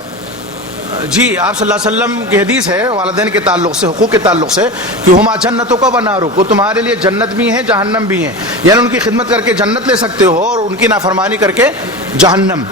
جی آپ صلی اللہ علیہ وسلم کی حدیث ہے والدین کے تعلق سے، حقوق کے تعلق سے، کہ ہما جنتوں کا ونارو، وہ تمہارے لیے جنت بھی ہیں جہنم بھی ہیں، یعنی ان کی خدمت کر کے جنت لے سکتے ہو اور ان کی نافرمانی کر کے جہنم.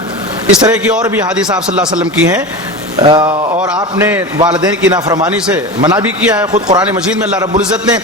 اس طرح کی اور بھی حدیث آپ صلی اللہ علیہ وسلم کی ہیں، اور آپ نے والدین کی نافرمانی سے منع بھی کیا ہے. خود قرآن مجید میں اللہ رب العزت نے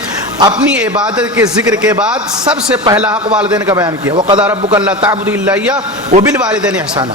اپنی عبادت کے ذکر کے بعد سب سے پہلا حق والدین کا بیان کیا، وَقَضَىٰ رَبُّكَ أَلَّا تَعْبُدُوا إِلَّا إِيَّاهُ وَبِالْوَالِدَيْنِ إِحْسَانًا.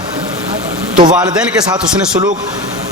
تو والدین کے ساتھ حسن سلوک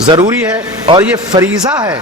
ضروری ہے، اور یہ فریضہ ہے،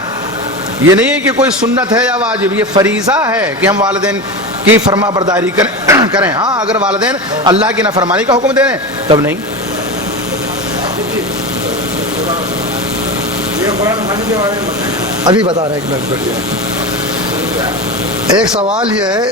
یہ نہیں ہے کہ کوئی سنت ہے یا واجب، یہ فریضہ ہے کہ ہم والدین کی فرما برداری کریں. ہاں اگر والدین اللہ کی نافرمانی کا حکم دے رہے ہیں تب نہیں. ابھی بتا رہے ہیں، ایک سوال یہ ہے،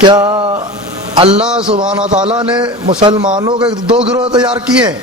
کیا اللہ سبحانہ و تعالیٰ نے مسلمانوں کے 2 گروہ تیار کیے ہیں،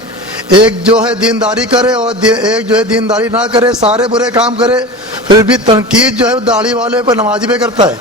ایک جو ہے دینداری کرے اور ایک جو ہے دینداری نہ کرے، سارے برے کام کرے، پھر بھی تنقید جو ہے داڑھی والے پہ نمازی پہ کرتا ہے؟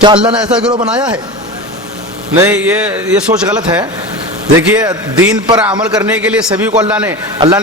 کیا اللہ نے ایسا گروہ بنایا ہے؟ نہیں، یہ سوچ غلط ہے. دیکھیے دین پر عمل کرنے کے لیے سبھی کو اللہ نے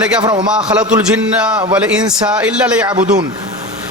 کیا فرمایا، وما خلقت الجن والانس الا ليعبدون،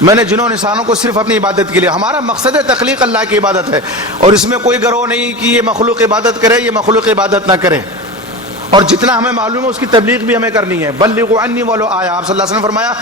میں نے جنوں انسانوں کو صرف اپنی عبادت کے لیے. ہمارا مقصد ہے تخلیق اللہ کی عبادت ہے، اور اس میں کوئی گروہ نہیں کہ یہ مخلوق عبادت کرے یہ مخلوق عبادت نہ کرے. اور جتنا ہمیں معلوم ہے اس کی تبلیغ بھی ہمیں کرنی ہے. بلغوا عنی ولو آیہ، آپ صلی اللہ علیہ وسلم نے فرمایا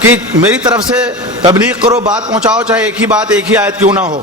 کہ میری طرف سے تبلیغ کرو، بات پہنچاؤ، چاہے ایک ہی بات ایک ہی آیت کیوں نہ ہو.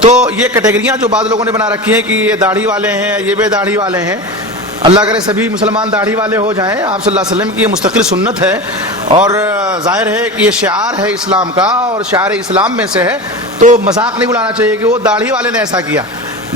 تو یہ کیٹیگریاں جو بعض لوگوں نے بنا رکھی ہیں کہ یہ داڑھی والے ہیں، یہ بے داڑھی والے ہیں، اللہ کرے سبھی مسلمان داڑھی والے ہو جائیں. آپ صلی اللہ علیہ وسلم کی یہ مستقل سنت ہے، اور ظاہر ہے کہ یہ شعار ہے اسلام کا، اور شعار اسلام میں سے ہے، تو مذاق نہیں بلانا چاہیے کہ وہ داڑھی والے نے ایسا کیا.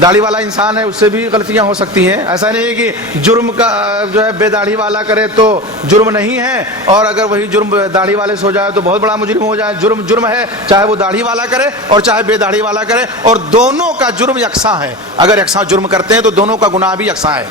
داڑھی والا انسان ہے، اس سے بھی غلطیاں ہو سکتی ہیں. ایسا نہیں ہے کہ جرم کا جو ہے بے داڑھی والا کرے تو جرم نہیں ہے، اور اگر وہی جرم داڑھی والے سے ہو جائے تو بہت بڑا مجرم ہو جائے. جرم ہے، چاہے وہ داڑھی والا کرے اور چاہے بے داڑھی والا کرے، اور دونوں کا جرم یکساں ہے. اگر یکساں جرم کرتے ہیں تو دونوں کا گناہ بھی یکساں ہے.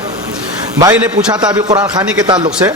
بھائی نے پوچھا تھا ابھی قرآن خوانی کے تعلق سے.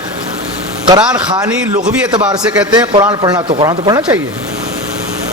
قرآن خوانی لغوی اعتبار سے کہتے ہیں قرآن تو پڑھنا چاہیے،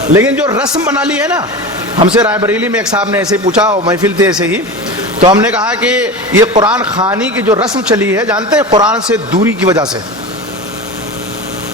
لیکن جو رسم بنا لی ہے نا، ہم سے رائے بریلی میں ایک صاحب نے ایسے پوچھا، محفل تھے ایسے ہی، تو ہم نے کہا کہ یہ قرآن خوانی کی جو رسم چلی ہے، جانتے ہیں قرآن سے دوری کی وجہ سے،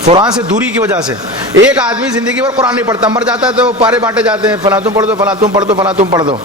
قرآن سے دوری کی وجہ سے ایک آدمی زندگی بھر قرآن نہیں پڑھتا، مر جاتا ہے تو پارے بانٹے جاتے ہیں، فلاں تم پڑھ دو، فلاں تم پڑھ دو، فلاں تم پڑھ دو.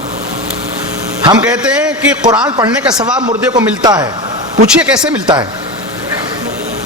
ہم کہتے ہیں کہ قرآن پڑھنے کا ثواب مردے کو ملتا ہے. پوچھئے کیسے ملتا ہے؟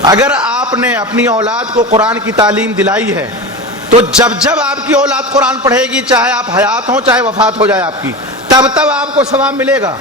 اگر آپ نے اپنی اولاد کو قرآن کی تعلیم دلائی ہے تو جب آپ کی اولاد قرآن پڑھے گی، چاہے آپ حیات ہوں چاہے وفات ہو جائے آپ کی، تب آپ کو ثواب ملے گا.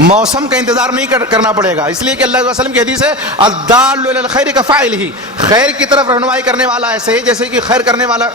موسم کا انتظار نہیں کرنا پڑے گا. اس لیے کہ اللہ علیہ وسلم کی حدیث ہے، الدال علی الخیر کفاعلہ، خیر کی طرف رہنمائی کرنے والا ایسے ہی جیسے کہ خیر کرنے والا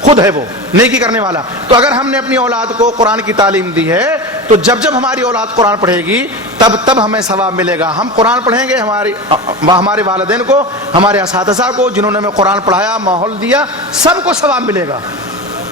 خود ہے، وہ نیکی کرنے والا. تو اگر ہم نے اپنی اولاد کو قرآن کی تعلیم دی ہے تو جب ہماری اولاد قرآن پڑھے گی تب ہمیں ثواب ملے گا. ہم قرآن پڑھیں گے، ہمارے والدین کو، ہمارے اساتذہ کو جنہوں نے ہمیں قرآن پڑھایا، ماحول دیا، سب کو ثواب ملے گا.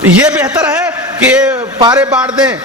یہ بہتر ہے کہ پارے بانٹ دیں.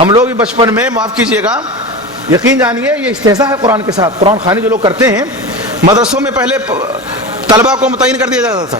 ہم لوگ بھی بچپن میں، معاف کیجیے گا، یقین جانیے یہ استہزاء ہے قرآن کے ساتھ. قرآن خوانی جو لوگ کرتے ہیں، مدرسوں میں پہلے طلبہ کو متعین کر دیا جاتا تھا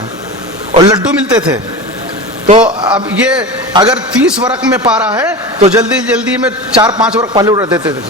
اور لڈو ملتے تھے. تو اب یہ اگر 30 ورق میں پارا ہے تو جلدی میں 4-5 ورق پہلے اڑ دیتے تھے،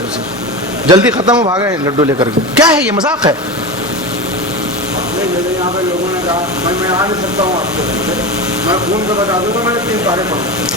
جلدی ختم ہو، بھاگے لڈو لے کر کے. کیا ہے یہ؟ مذاق ہے.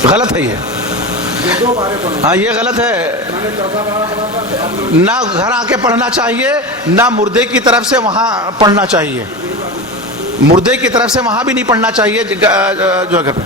غلط ہے یہ. ہاں یہ غلط ہے. نہ گھر آ کے پڑھنا چاہیے، نہ مردے کی طرف سے وہاں پڑھنا چاہیے. مردے کی طرف سے وہاں بھی نہیں پڑھنا چاہیے جو گھر پہ.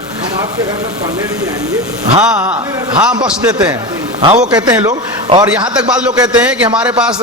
ہاں بخش دیتے ہیں. ہاں وہ کہتے ہیں لوگ. اور یہاں تک بعض لوگ کہتے ہیں کہ ہمارے پاس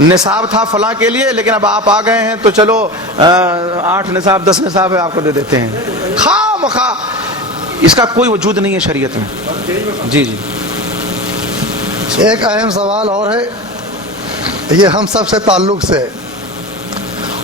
نصاب تھا فلاں کے لیے، لیکن اب آپ آ گئے ہیں تو چلو 8 نصاب 10 نصاب ہے آپ کو دے دیتے ہیں. خواہ مخواہ اس کا کوئی وجود نہیں ہے شریعت میں. جی. ایک اہم سوال اور ہے، یہ ہم سب سے تعلق سے.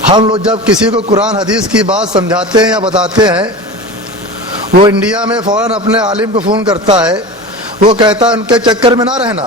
ہم لوگ جب کسی کو قرآن حدیث کی بات سمجھاتے ہیں یا بتاتے ہیں وہ انڈیا میں فوراً اپنے عالم کو فون کرتا ہے, وہ کہتا ہے ان کے چکر میں نہ رہنا,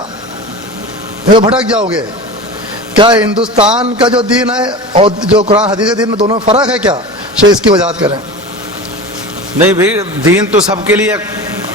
وہ بھٹک جاؤ گے. کیا ہندوستان کا جو دین ہے اور جو قرآن حدیث دین میں دونوں میں فرق ہے کیا؟ شاید اس کی وضاحت کریں. نہیں بھائی, دین تو سب کے لیے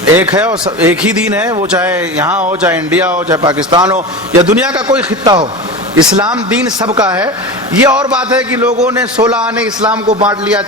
ایک ہے اور ایک ہی دین ہے, وہ چاہے یہاں ہو, چاہے انڈیا ہو, چاہے پاکستان ہو, یا دنیا کا کوئی خطہ ہو. اسلام دین سب کا ہے. یہ اور بات ہے کہ لوگوں نے 16 آنے اسلام کو بانٹ لیا,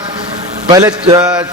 پہلے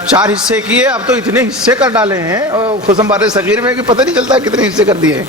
4 حصے کیے, اب تو اتنے حصے کر ڈالے ہیں اور خصم بار صغیر میں کہ پتہ نہیں چلتا کتنے حصے کر دیے.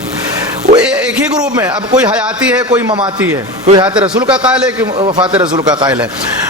وہ ایک ہی گروپ میں, اب کوئی حیاتی ہے, کوئی مماتی ہے, کوئی حیات رسول کا قائل ہے کہ وفات رسول کا قائل ہے.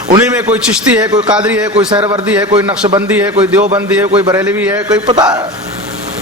انہیں میں کوئی چشتی ہے, کوئی قادری ہے, کوئی سہروردی ہے, کوئی نقش بندی ہے, کوئی دیوبندی ہے, کوئی بریلوی ہے, کوئی پتہ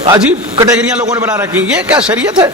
عجیب کیٹیگریاں لوگوں نے بنا رکھی. یہ کیا شریعت ہے؟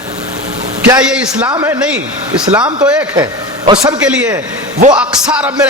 کیا یہ اسلام ہے؟ نہیں, اسلام تو ایک ہے اور سب کے لیے ہے. وہ اقصی عرب میں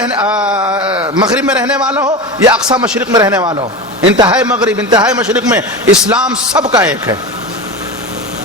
مغرب میں رہنے والا ہو یا اقصی مشرق میں رہنے والا ہو, انتہائی مغرب انتہائی مشرق میں, اسلام سب کا ایک ہے.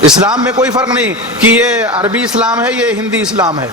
اسلام میں کوئی فرق نہیں کہ یہ عربی اسلام ہے, یہ ہندی اسلام ہے,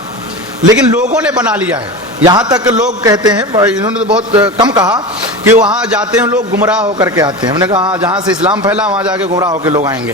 لیکن لوگوں نے بنا لیا ہے. یہاں تک لوگ کہتے ہیں, انہوں نے تو بہت کم کہا, کہ وہاں جاتے ہیں لوگ گمراہ ہو کر کے آتے ہیں. ہم نے کہا ہاں, جہاں سے اسلام پھیلا وہاں جا کے گمراہ ہو کے لوگ آئیں گے.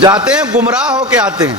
جاتے ہیں گمراہ ہو کے آتے ہیں.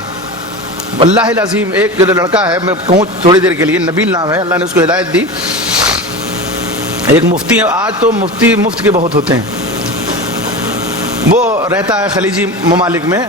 اللہ العظیم, ایک لڑکا ہے, میں کہوں تھوڑی دیر کے لیے, نبیل نام ہے, اللہ نے اس کو ہدایت دی. ایک مفتی ہے, آج تو مفتی مفت کے بہت ہوتے ہیں, وہ رہتا ہے خلیجی ممالک میں.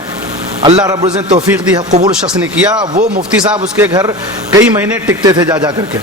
اللہ رب العزت نے توفیق دی, قبول شخص نے کیا. وہ مفتی صاحب اس کے گھر کئی مہینے ٹکتے تھے جا کر کے.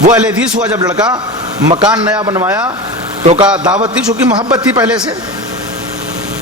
وہ اہل حدیث ہوا جب لڑکا, مکان نیا بنوایا تو کہا دعوت دی, چونکہ محبت تھی پہلے سے,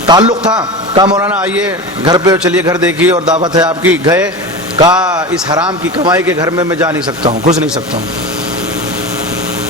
تعلق تھا. کہا مولانا آئیے گھر پہ, چلیے گھر دیکھیے اور دعوت ہے آپ کی. گئے, کہا اس حرام کی کمائی کے گھر میں جا نہیں سکتا ہوں, گھس نہیں سکتا ہوں.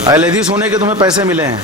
اہل حدیث ہونے کے تمہیں پیسے ملے ہیں.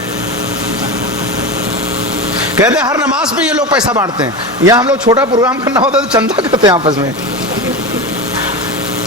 کہتے ہیں ہر نماز پہ یہ لوگ پیسہ بانٹتے ہیں. یہاں ہم لوگ چھوٹا پروگرام کرنا ہوتا ہے تو چندہ کرتے ہیں آپس میں.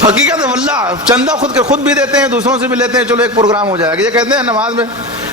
حقیقت ہے واللہ, چندہ خود بھی دیتے ہیں, دوسروں سے بھی لیتے ہیں, چلو ایک پروگرام ہو جائے گا. یہ کہتے ہیں نماز میں.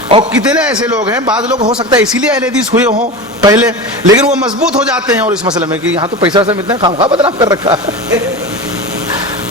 اور کتنے ایسے لوگ ہیں, بعض لوگ ہو سکتا ہے اسی لیے اہل حدیث ہوئے ہوں پہلے, لیکن وہ مضبوط ہو جاتے ہیں اور اس مسئلے میں کہ یہاں تو پیسہ سے ملتا ہے, خواہ بدنام کر رکھا ہے.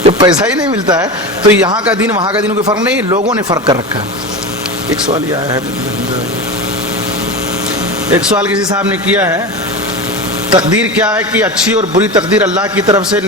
جب پیسہ ہی نہیں ملتا ہے تو یہاں کا دین وہاں کا دین کوئی فرق نہیں, لوگوں نے فرق کر رکھا ہے. ایک سوال یہ آیا ہے, ایک سوال کسی صاحب نے کیا ہے, تقدیر کیا ہے کہ اچھی اور بری تقدیر اللہ کی طرف سے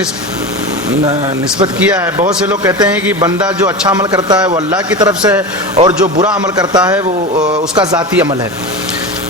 نسبت کیا ہے. بہت سے لوگ کہتے ہیں کہ بندہ جو اچھا عمل کرتا ہے وہ اللہ کی طرف سے ہے اور جو برا عمل کرتا ہے وہ اس کا ذاتی عمل ہے.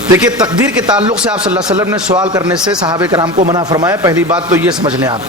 دیکھیے, تقدیر کے تعلق سے آپ صلی اللہ علیہ وسلم نے سوال کرنے سے صحابہ کرام کو منع فرمایا. پہلی بات تو یہ سمجھ لیں آپ,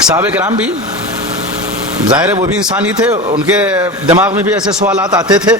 صحابہ کرام بھی ظاہر ہے وہ بھی انسانی تھے, ان کے دماغ میں بھی ایسے سوالات آتے تھے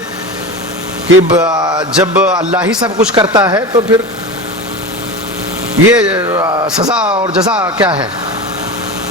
کہ جب اللہ ہی سب کچھ کرتا ہے تو پھر یہ سزا اور جزا کیا ہے.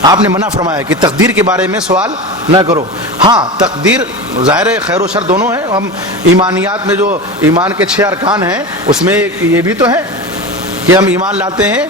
آپ نے منع فرمایا کہ تقدیر کے بارے میں سوال نہ کرو. ہاں, تقدیر ظاہر ہے خیر و شر دونوں ہیں. ہم ایمانیات میں جو ایمان کے 6 ارکان ہیں اس میں یہ بھی تو ہے کہ ہم ایمان لاتے ہیں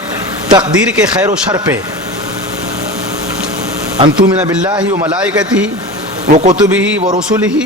تقدیر کے خیر و شر پہ. ان تؤمن باللہ وملائکتہ وکتبہ ورسلہ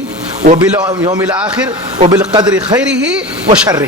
وبالیوم الآخر وبالقدر خیرہ وشرہ.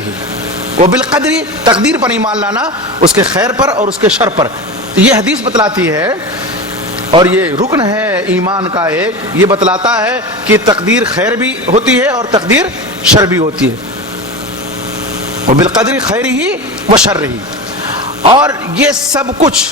وبالقدر, تقدیر پر ایمان لانا, اس کے خیر پر اور اس کے شر پر. یہ حدیث بتلاتی ہے اور یہ رکن ہے ایمان کا ایک, یہ بتلاتا ہے کہ تقدیر خیر بھی ہوتی ہے اور تقدیر شر بھی ہوتی ہے. وبالقدر خیرہ وشرہ. اور یہ سب کچھ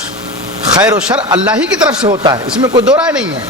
خیر و شر اللہ ہی کی طرف سے ہوتا ہے, اس میں کوئی دو رائے نہیں ہے.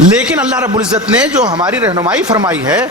لیکن اللہ رب العزت نے جو ہماری رہنمائی فرمائی ہے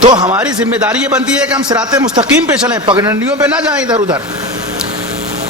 تو ہماری ذمہ داری یہ بنتی ہے کہ ہم صراط مستقیم پہ چلیں, پگڈنڈیوں پہ نہ جائیں ادھر ادھر.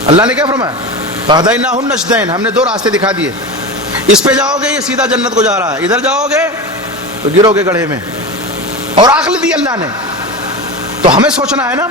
اللہ نے کیا فرمایا, فہدیناہ النجدین, ہم نے 2 راستے دکھا دیے. اس پہ جاؤ گے یہ سیدھا جنت کو جا رہا ہے, ادھر جاؤ گے تو گرو گے گڑھے میں. اور عقل دی اللہ نے, تو ہمیں سوچنا ہے نا.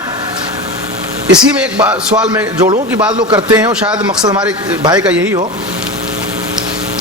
اسی میں ایک سوال میں جوڑوں کہ بعض لوگ کرتے ہیں, اور شاید مقصد ہمارے بھائی کا یہی ہو,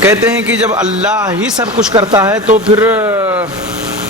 کہتے ہیں کہ جب اللہ ہی سب کچھ کرتا ہے تو پھر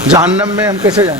جہنم میں ہم کیسے جائیں.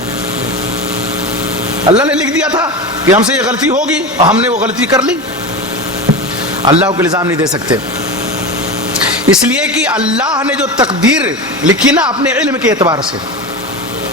اللہ نے لکھ دیا تھا کہ ہم سے یہ غلطی ہوگی اور ہم نے وہ غلطی کر لی. اللہ کو الزام نہیں دے سکتے, اس لیے کہ اللہ نے جو تقدیر لکھی نا اپنے علم کے اعتبار سے,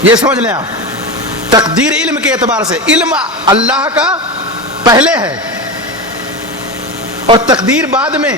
یہ سمجھ لیں آپ, تقدیر علم کے اعتبار سے. علم اللہ کا پہلے ہے اور تقدیر بعد میں.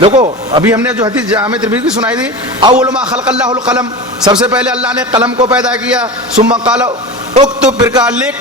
دیکھو ابھی ہم نے جو حدیث جامع ترمذی کی سنائی تھی, اول ما خلق اللہ القلم, سب سے پہلے اللہ نے قلم کو پیدا کیا. ثم قال اکتب, پھر کہا لکھ.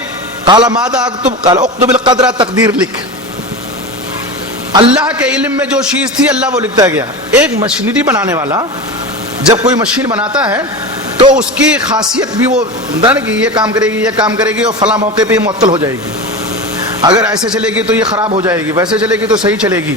قال ماذا اکتب قال اکتب القدر تقدیر لکھ. اللہ کے علم میں جو چیز تھی اللہ وہ لکھتا گیا. ایک مشینری بنانے والا جب کوئی مشین بناتا ہے تو اس کی خاصیت بھی وہ نا کہ یہ کام کرے گی یہ کام کرے گی اور فلاں موقع پہ معطل ہو جائے گی, اگر ایسے چلے گی تو یہ خراب ہو جائے گی, ویسے چلے گی تو صحیح چلے گی.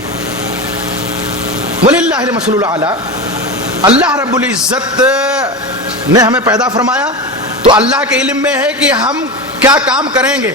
وَلِلَّهِ الْمَثَلُ الْأَعْلَىٰ, اللہ رب العزت نے ہمیں پیدا فرمایا تو اللہ کے علم میں ہے کہ ہم کیا کام کریں گے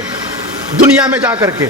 دنیا میں جا کر کے,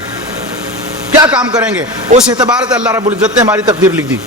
کیا کام کریں گے. اس اعتبار سے اللہ رب العزت نے ہماری تقدیر لکھ دی,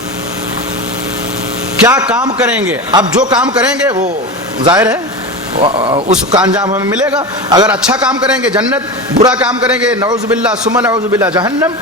کیا کام کریں گے. اب جو کام کریں گے وہ ظاہر ہے اس کا انجام ہمیں ملے گا. اگر اچھا کام کریں گے جنت, برا کام کریں گے نعوذ باللہ ثم نعوذ باللہ جہنم.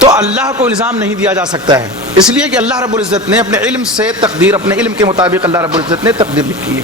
تو اللہ کو الزام نہیں دیا جا سکتا ہے, اس لیے کہ اللہ رب العزت نے اپنے علم سے تقدیر, اپنے علم کے مطابق اللہ رب العزت نے تقدیر لکھی ہے.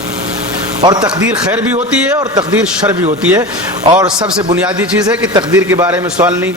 اور تقدیر خیر بھی ہوتی ہے اور تقدیر شر بھی ہوتی ہے. اور سب سے بنیادی چیز ہے کہ تقدیر کے بارے میں سوال نہیں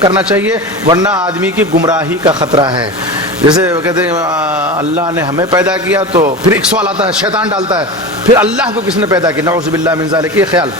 کرنا چاہیے, ورنہ آدمی کی گمراہی کا خطرہ ہے. جیسے وہ کہتے ہیں اللہ نے ہمیں پیدا کیا, تو پھر ایک سوال آتا ہے, شیطان ڈالتا ہے پھر اللہ کو کس نے پیدا کیا, نعوذ باللہ من ذالک. یہ خیال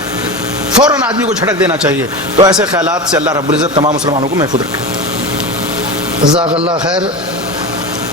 فوراً آدمی کو جھٹک دینا چاہیے. تو ایسے خیالات سے اللہ رب العزت تمام مسلمانوں کو محفوظ رکھے. جزاک اللہ خیر.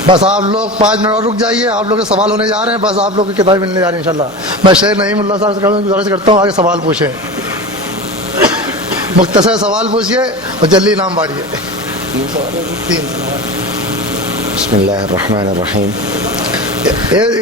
بس آپ لوگ 5 منٹ اور رک جائیے, آپ لوگ کے سوال ہونے جا رہے ہیں, بس آپ لوگ کی کتابیں ملنے جا رہی ہیں انشاءاللہ. میں شیخ نعیم اللہ صاحب سے گزارش کرتا ہوں آگے سوال پوچھیں, مختصر سوال پوچھیے اور جلدی نام بانٹیے. 3 سوال. بسم اللہ الرحمن الرحیم.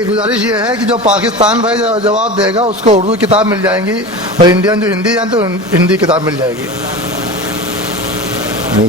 گزارش یہ ہے کہ جو پاکستان بھائی جواب دے گا اس کو اردو کتاب مل جائیں گی, اور انڈین جو ہندی جانتے تو ہندی کتاب مل جائے گی.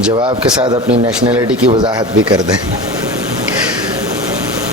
جواب کے ساتھ اپنی نیشنلٹی کی وضاحت بھی کر دیں.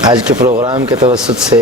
آج کے پروگرام کے توسط سے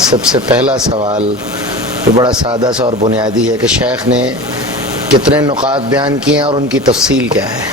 سب سے پہلا سوال جو بڑا سادہ سا اور بنیادی ہے کہ شیخ نے کتنے نقاط بیان کیے ہیں اور ان کی تفصیل کیا ہے.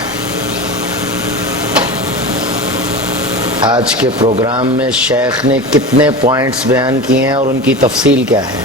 آج کے پروگرام میں شیخ نے کتنے پوائنٹس بیان کیے ہیں اور ان کی تفصیل کیا ہے.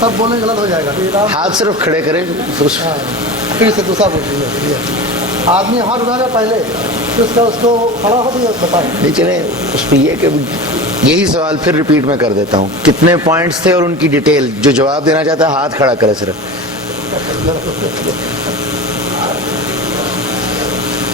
سب بولنے غلط ہو جائے گا. ہاتھ صرف کھڑے کریں, پھر سے دوسرا پوچھیے. آدمی ہاتھ اٹھا گا پہلے, اس کو کھڑا ہو دیا بتائیں. نہیں چلیں, اس پہ یہ کہ یہی سوال پھر ریپیٹ میں کر دیتا ہوں. کتنے پوائنٹس تھے اور ان کی ڈیٹیل. جو جواب دینا چاہتا ہے ہاتھ کھڑا کرے صرف.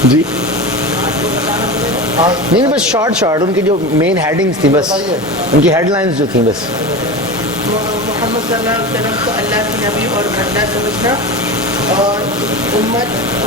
جی نہیں بس شارٹ ان کی جو مین ہیڈنگز تھیں, بس ان کی ہیڈ لائنز جو تھیں بس. محمد صلی اللہ علیہ وسلم کو اللہ کے نبی اور بندہ سمجھنا, اور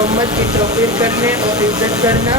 امت کی توقیر کرنے اور عزت کرنا,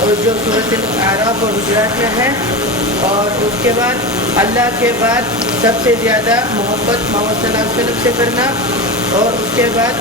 اور جو سورۃ الاعراف اور حجرات میں ہے. اور اس کے بعد اللہ کے بعد سب سے زیادہ محبت محمد صلی اللہ علیہ وسلم سے کرنا, اور اس کے بعد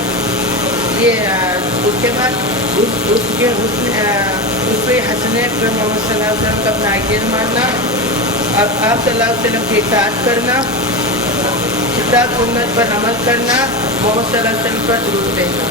اس کے حسن حسنے پر محمد صلی اللہ علیہ وسلم کا اپنا آئیڈیل ماننا, اب آپ صلی اللہ علیہ وسلم کی اطاعت کرنا, کتاب سنت پر عمل کرنا, محمد صلی اللہ علیہ وسلم پر درود بھیجنا.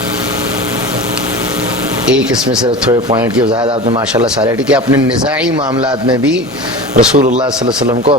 ایک اس میں صرف تھوڑے پوائنٹ کی وضاحت آپ نے ماشاءاللہ سارے کہ اپنے نزاعی معاملات میں بھی رسول اللہ صلی اللہ علیہ وسلم کو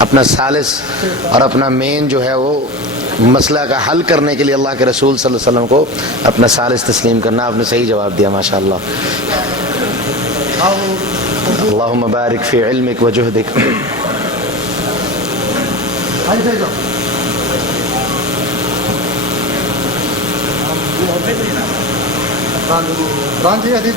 اپنا ثالث اور اپنا مین جو ہے وہ مسئلہ کا حل کرنے کے لیے اللہ کے رسول صلی اللہ علیہ وسلم کو اپنا ثالث تسلیم کرنا. آپ نے صحیح جواب دیا ماشاءاللہ. اللہم بارک فی علمک و جہدک.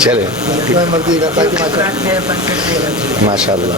چلے ماشاء اللہ.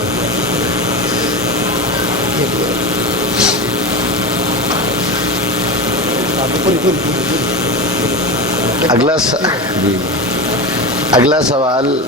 اگلا سوال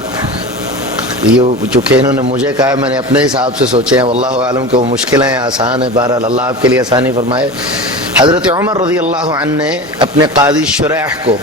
یہ جو کہ انہوں نے مجھے کہا ہے, میں نے اپنے حساب سے سوچے ہیں, واللہ عالم کہ وہ مشکل ہیں آسان ہے, بہرحال اللہ آپ کے لیے آسانی فرمائے. حضرت عمر رضی اللہ عنہ نے اپنے قاضی شریح کو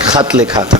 خط لکھا تھا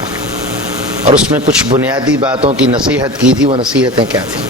اور اس میں کچھ بنیادی باتوں کی نصیحت کی تھی. وہ نصیحتیں کیا تھیں؟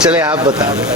چلے آپ بتا دیں.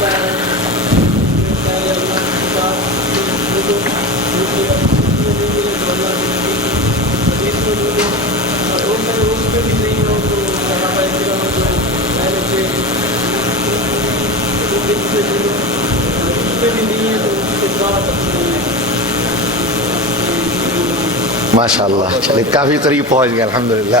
ماشاء اللہ، چلے کافی قریب پہنچ گئے الحمدللہ.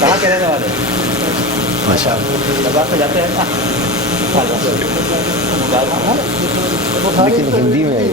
کہاں کے رہنے والے؟ ماشاء اللہ. جاتے ہیں لیکن ہندی میں ہے.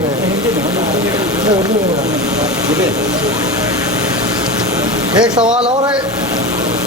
ایک سوال اور ہے.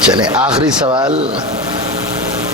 چلے آخری سوال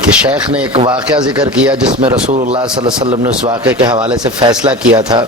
کہ شیخ نے ایک واقعہ ذکر کیا جس میں رسول اللہ صلی اللہ علیہ وسلم نے اس واقعے کے حوالے سے فیصلہ کیا تھا.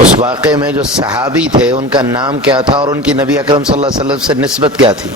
اس واقعے میں جو صحابی تھے ان کا نام کیا تھا اور ان کی نبی اکرم صلی اللہ علیہ وسلم سے نسبت کیا تھی؟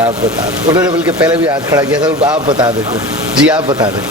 آپ بتا دیں. انہوں نے بلکہ پہلے بھی ہاتھ کھڑا کیا تھا. آپ بتا دیتے. جی آپ بتا دیں.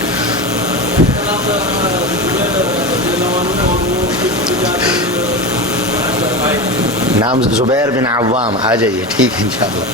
نام زبیر بن عوام. آ جائیے. ٹھیک ہے انشاءاللہ.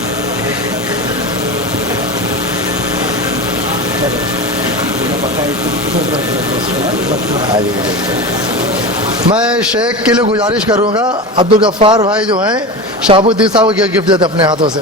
میں شیخ کے لیے گزارش کروں گا عبدالغفار بھائی جو ہیں شہاب الدین صاحب کو گفٹ دیتے اپنے ہاتھوں سے.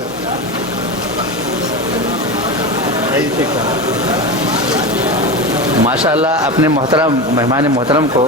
ماشاءاللہ اپنے محترم مہمان محترم کو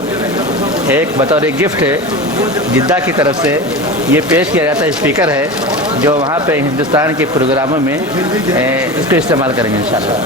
ایک بطور گفٹ جدہ کی طرف سے یہ پیش کیا جاتا ہے. اسپیکر ہے جو وہاں پہ ہندوستان کے پروگراموں میں اس کو استعمال کریں گے انشاءاللہ.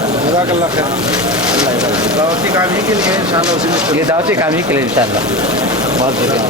دعوتی کام ہی کے لیے انشاءاللہ. یہ دعوتی کام ہی کے لیے انشاءاللہ. بہت شکریہ.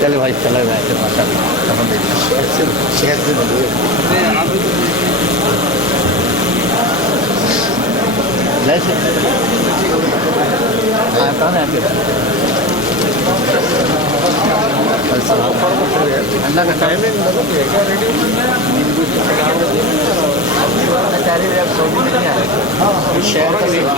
چلے بھائی چلے بھائی ماشاء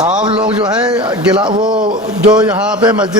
آپ لوگ جو ہے وہ جو یہاں پہ مسجد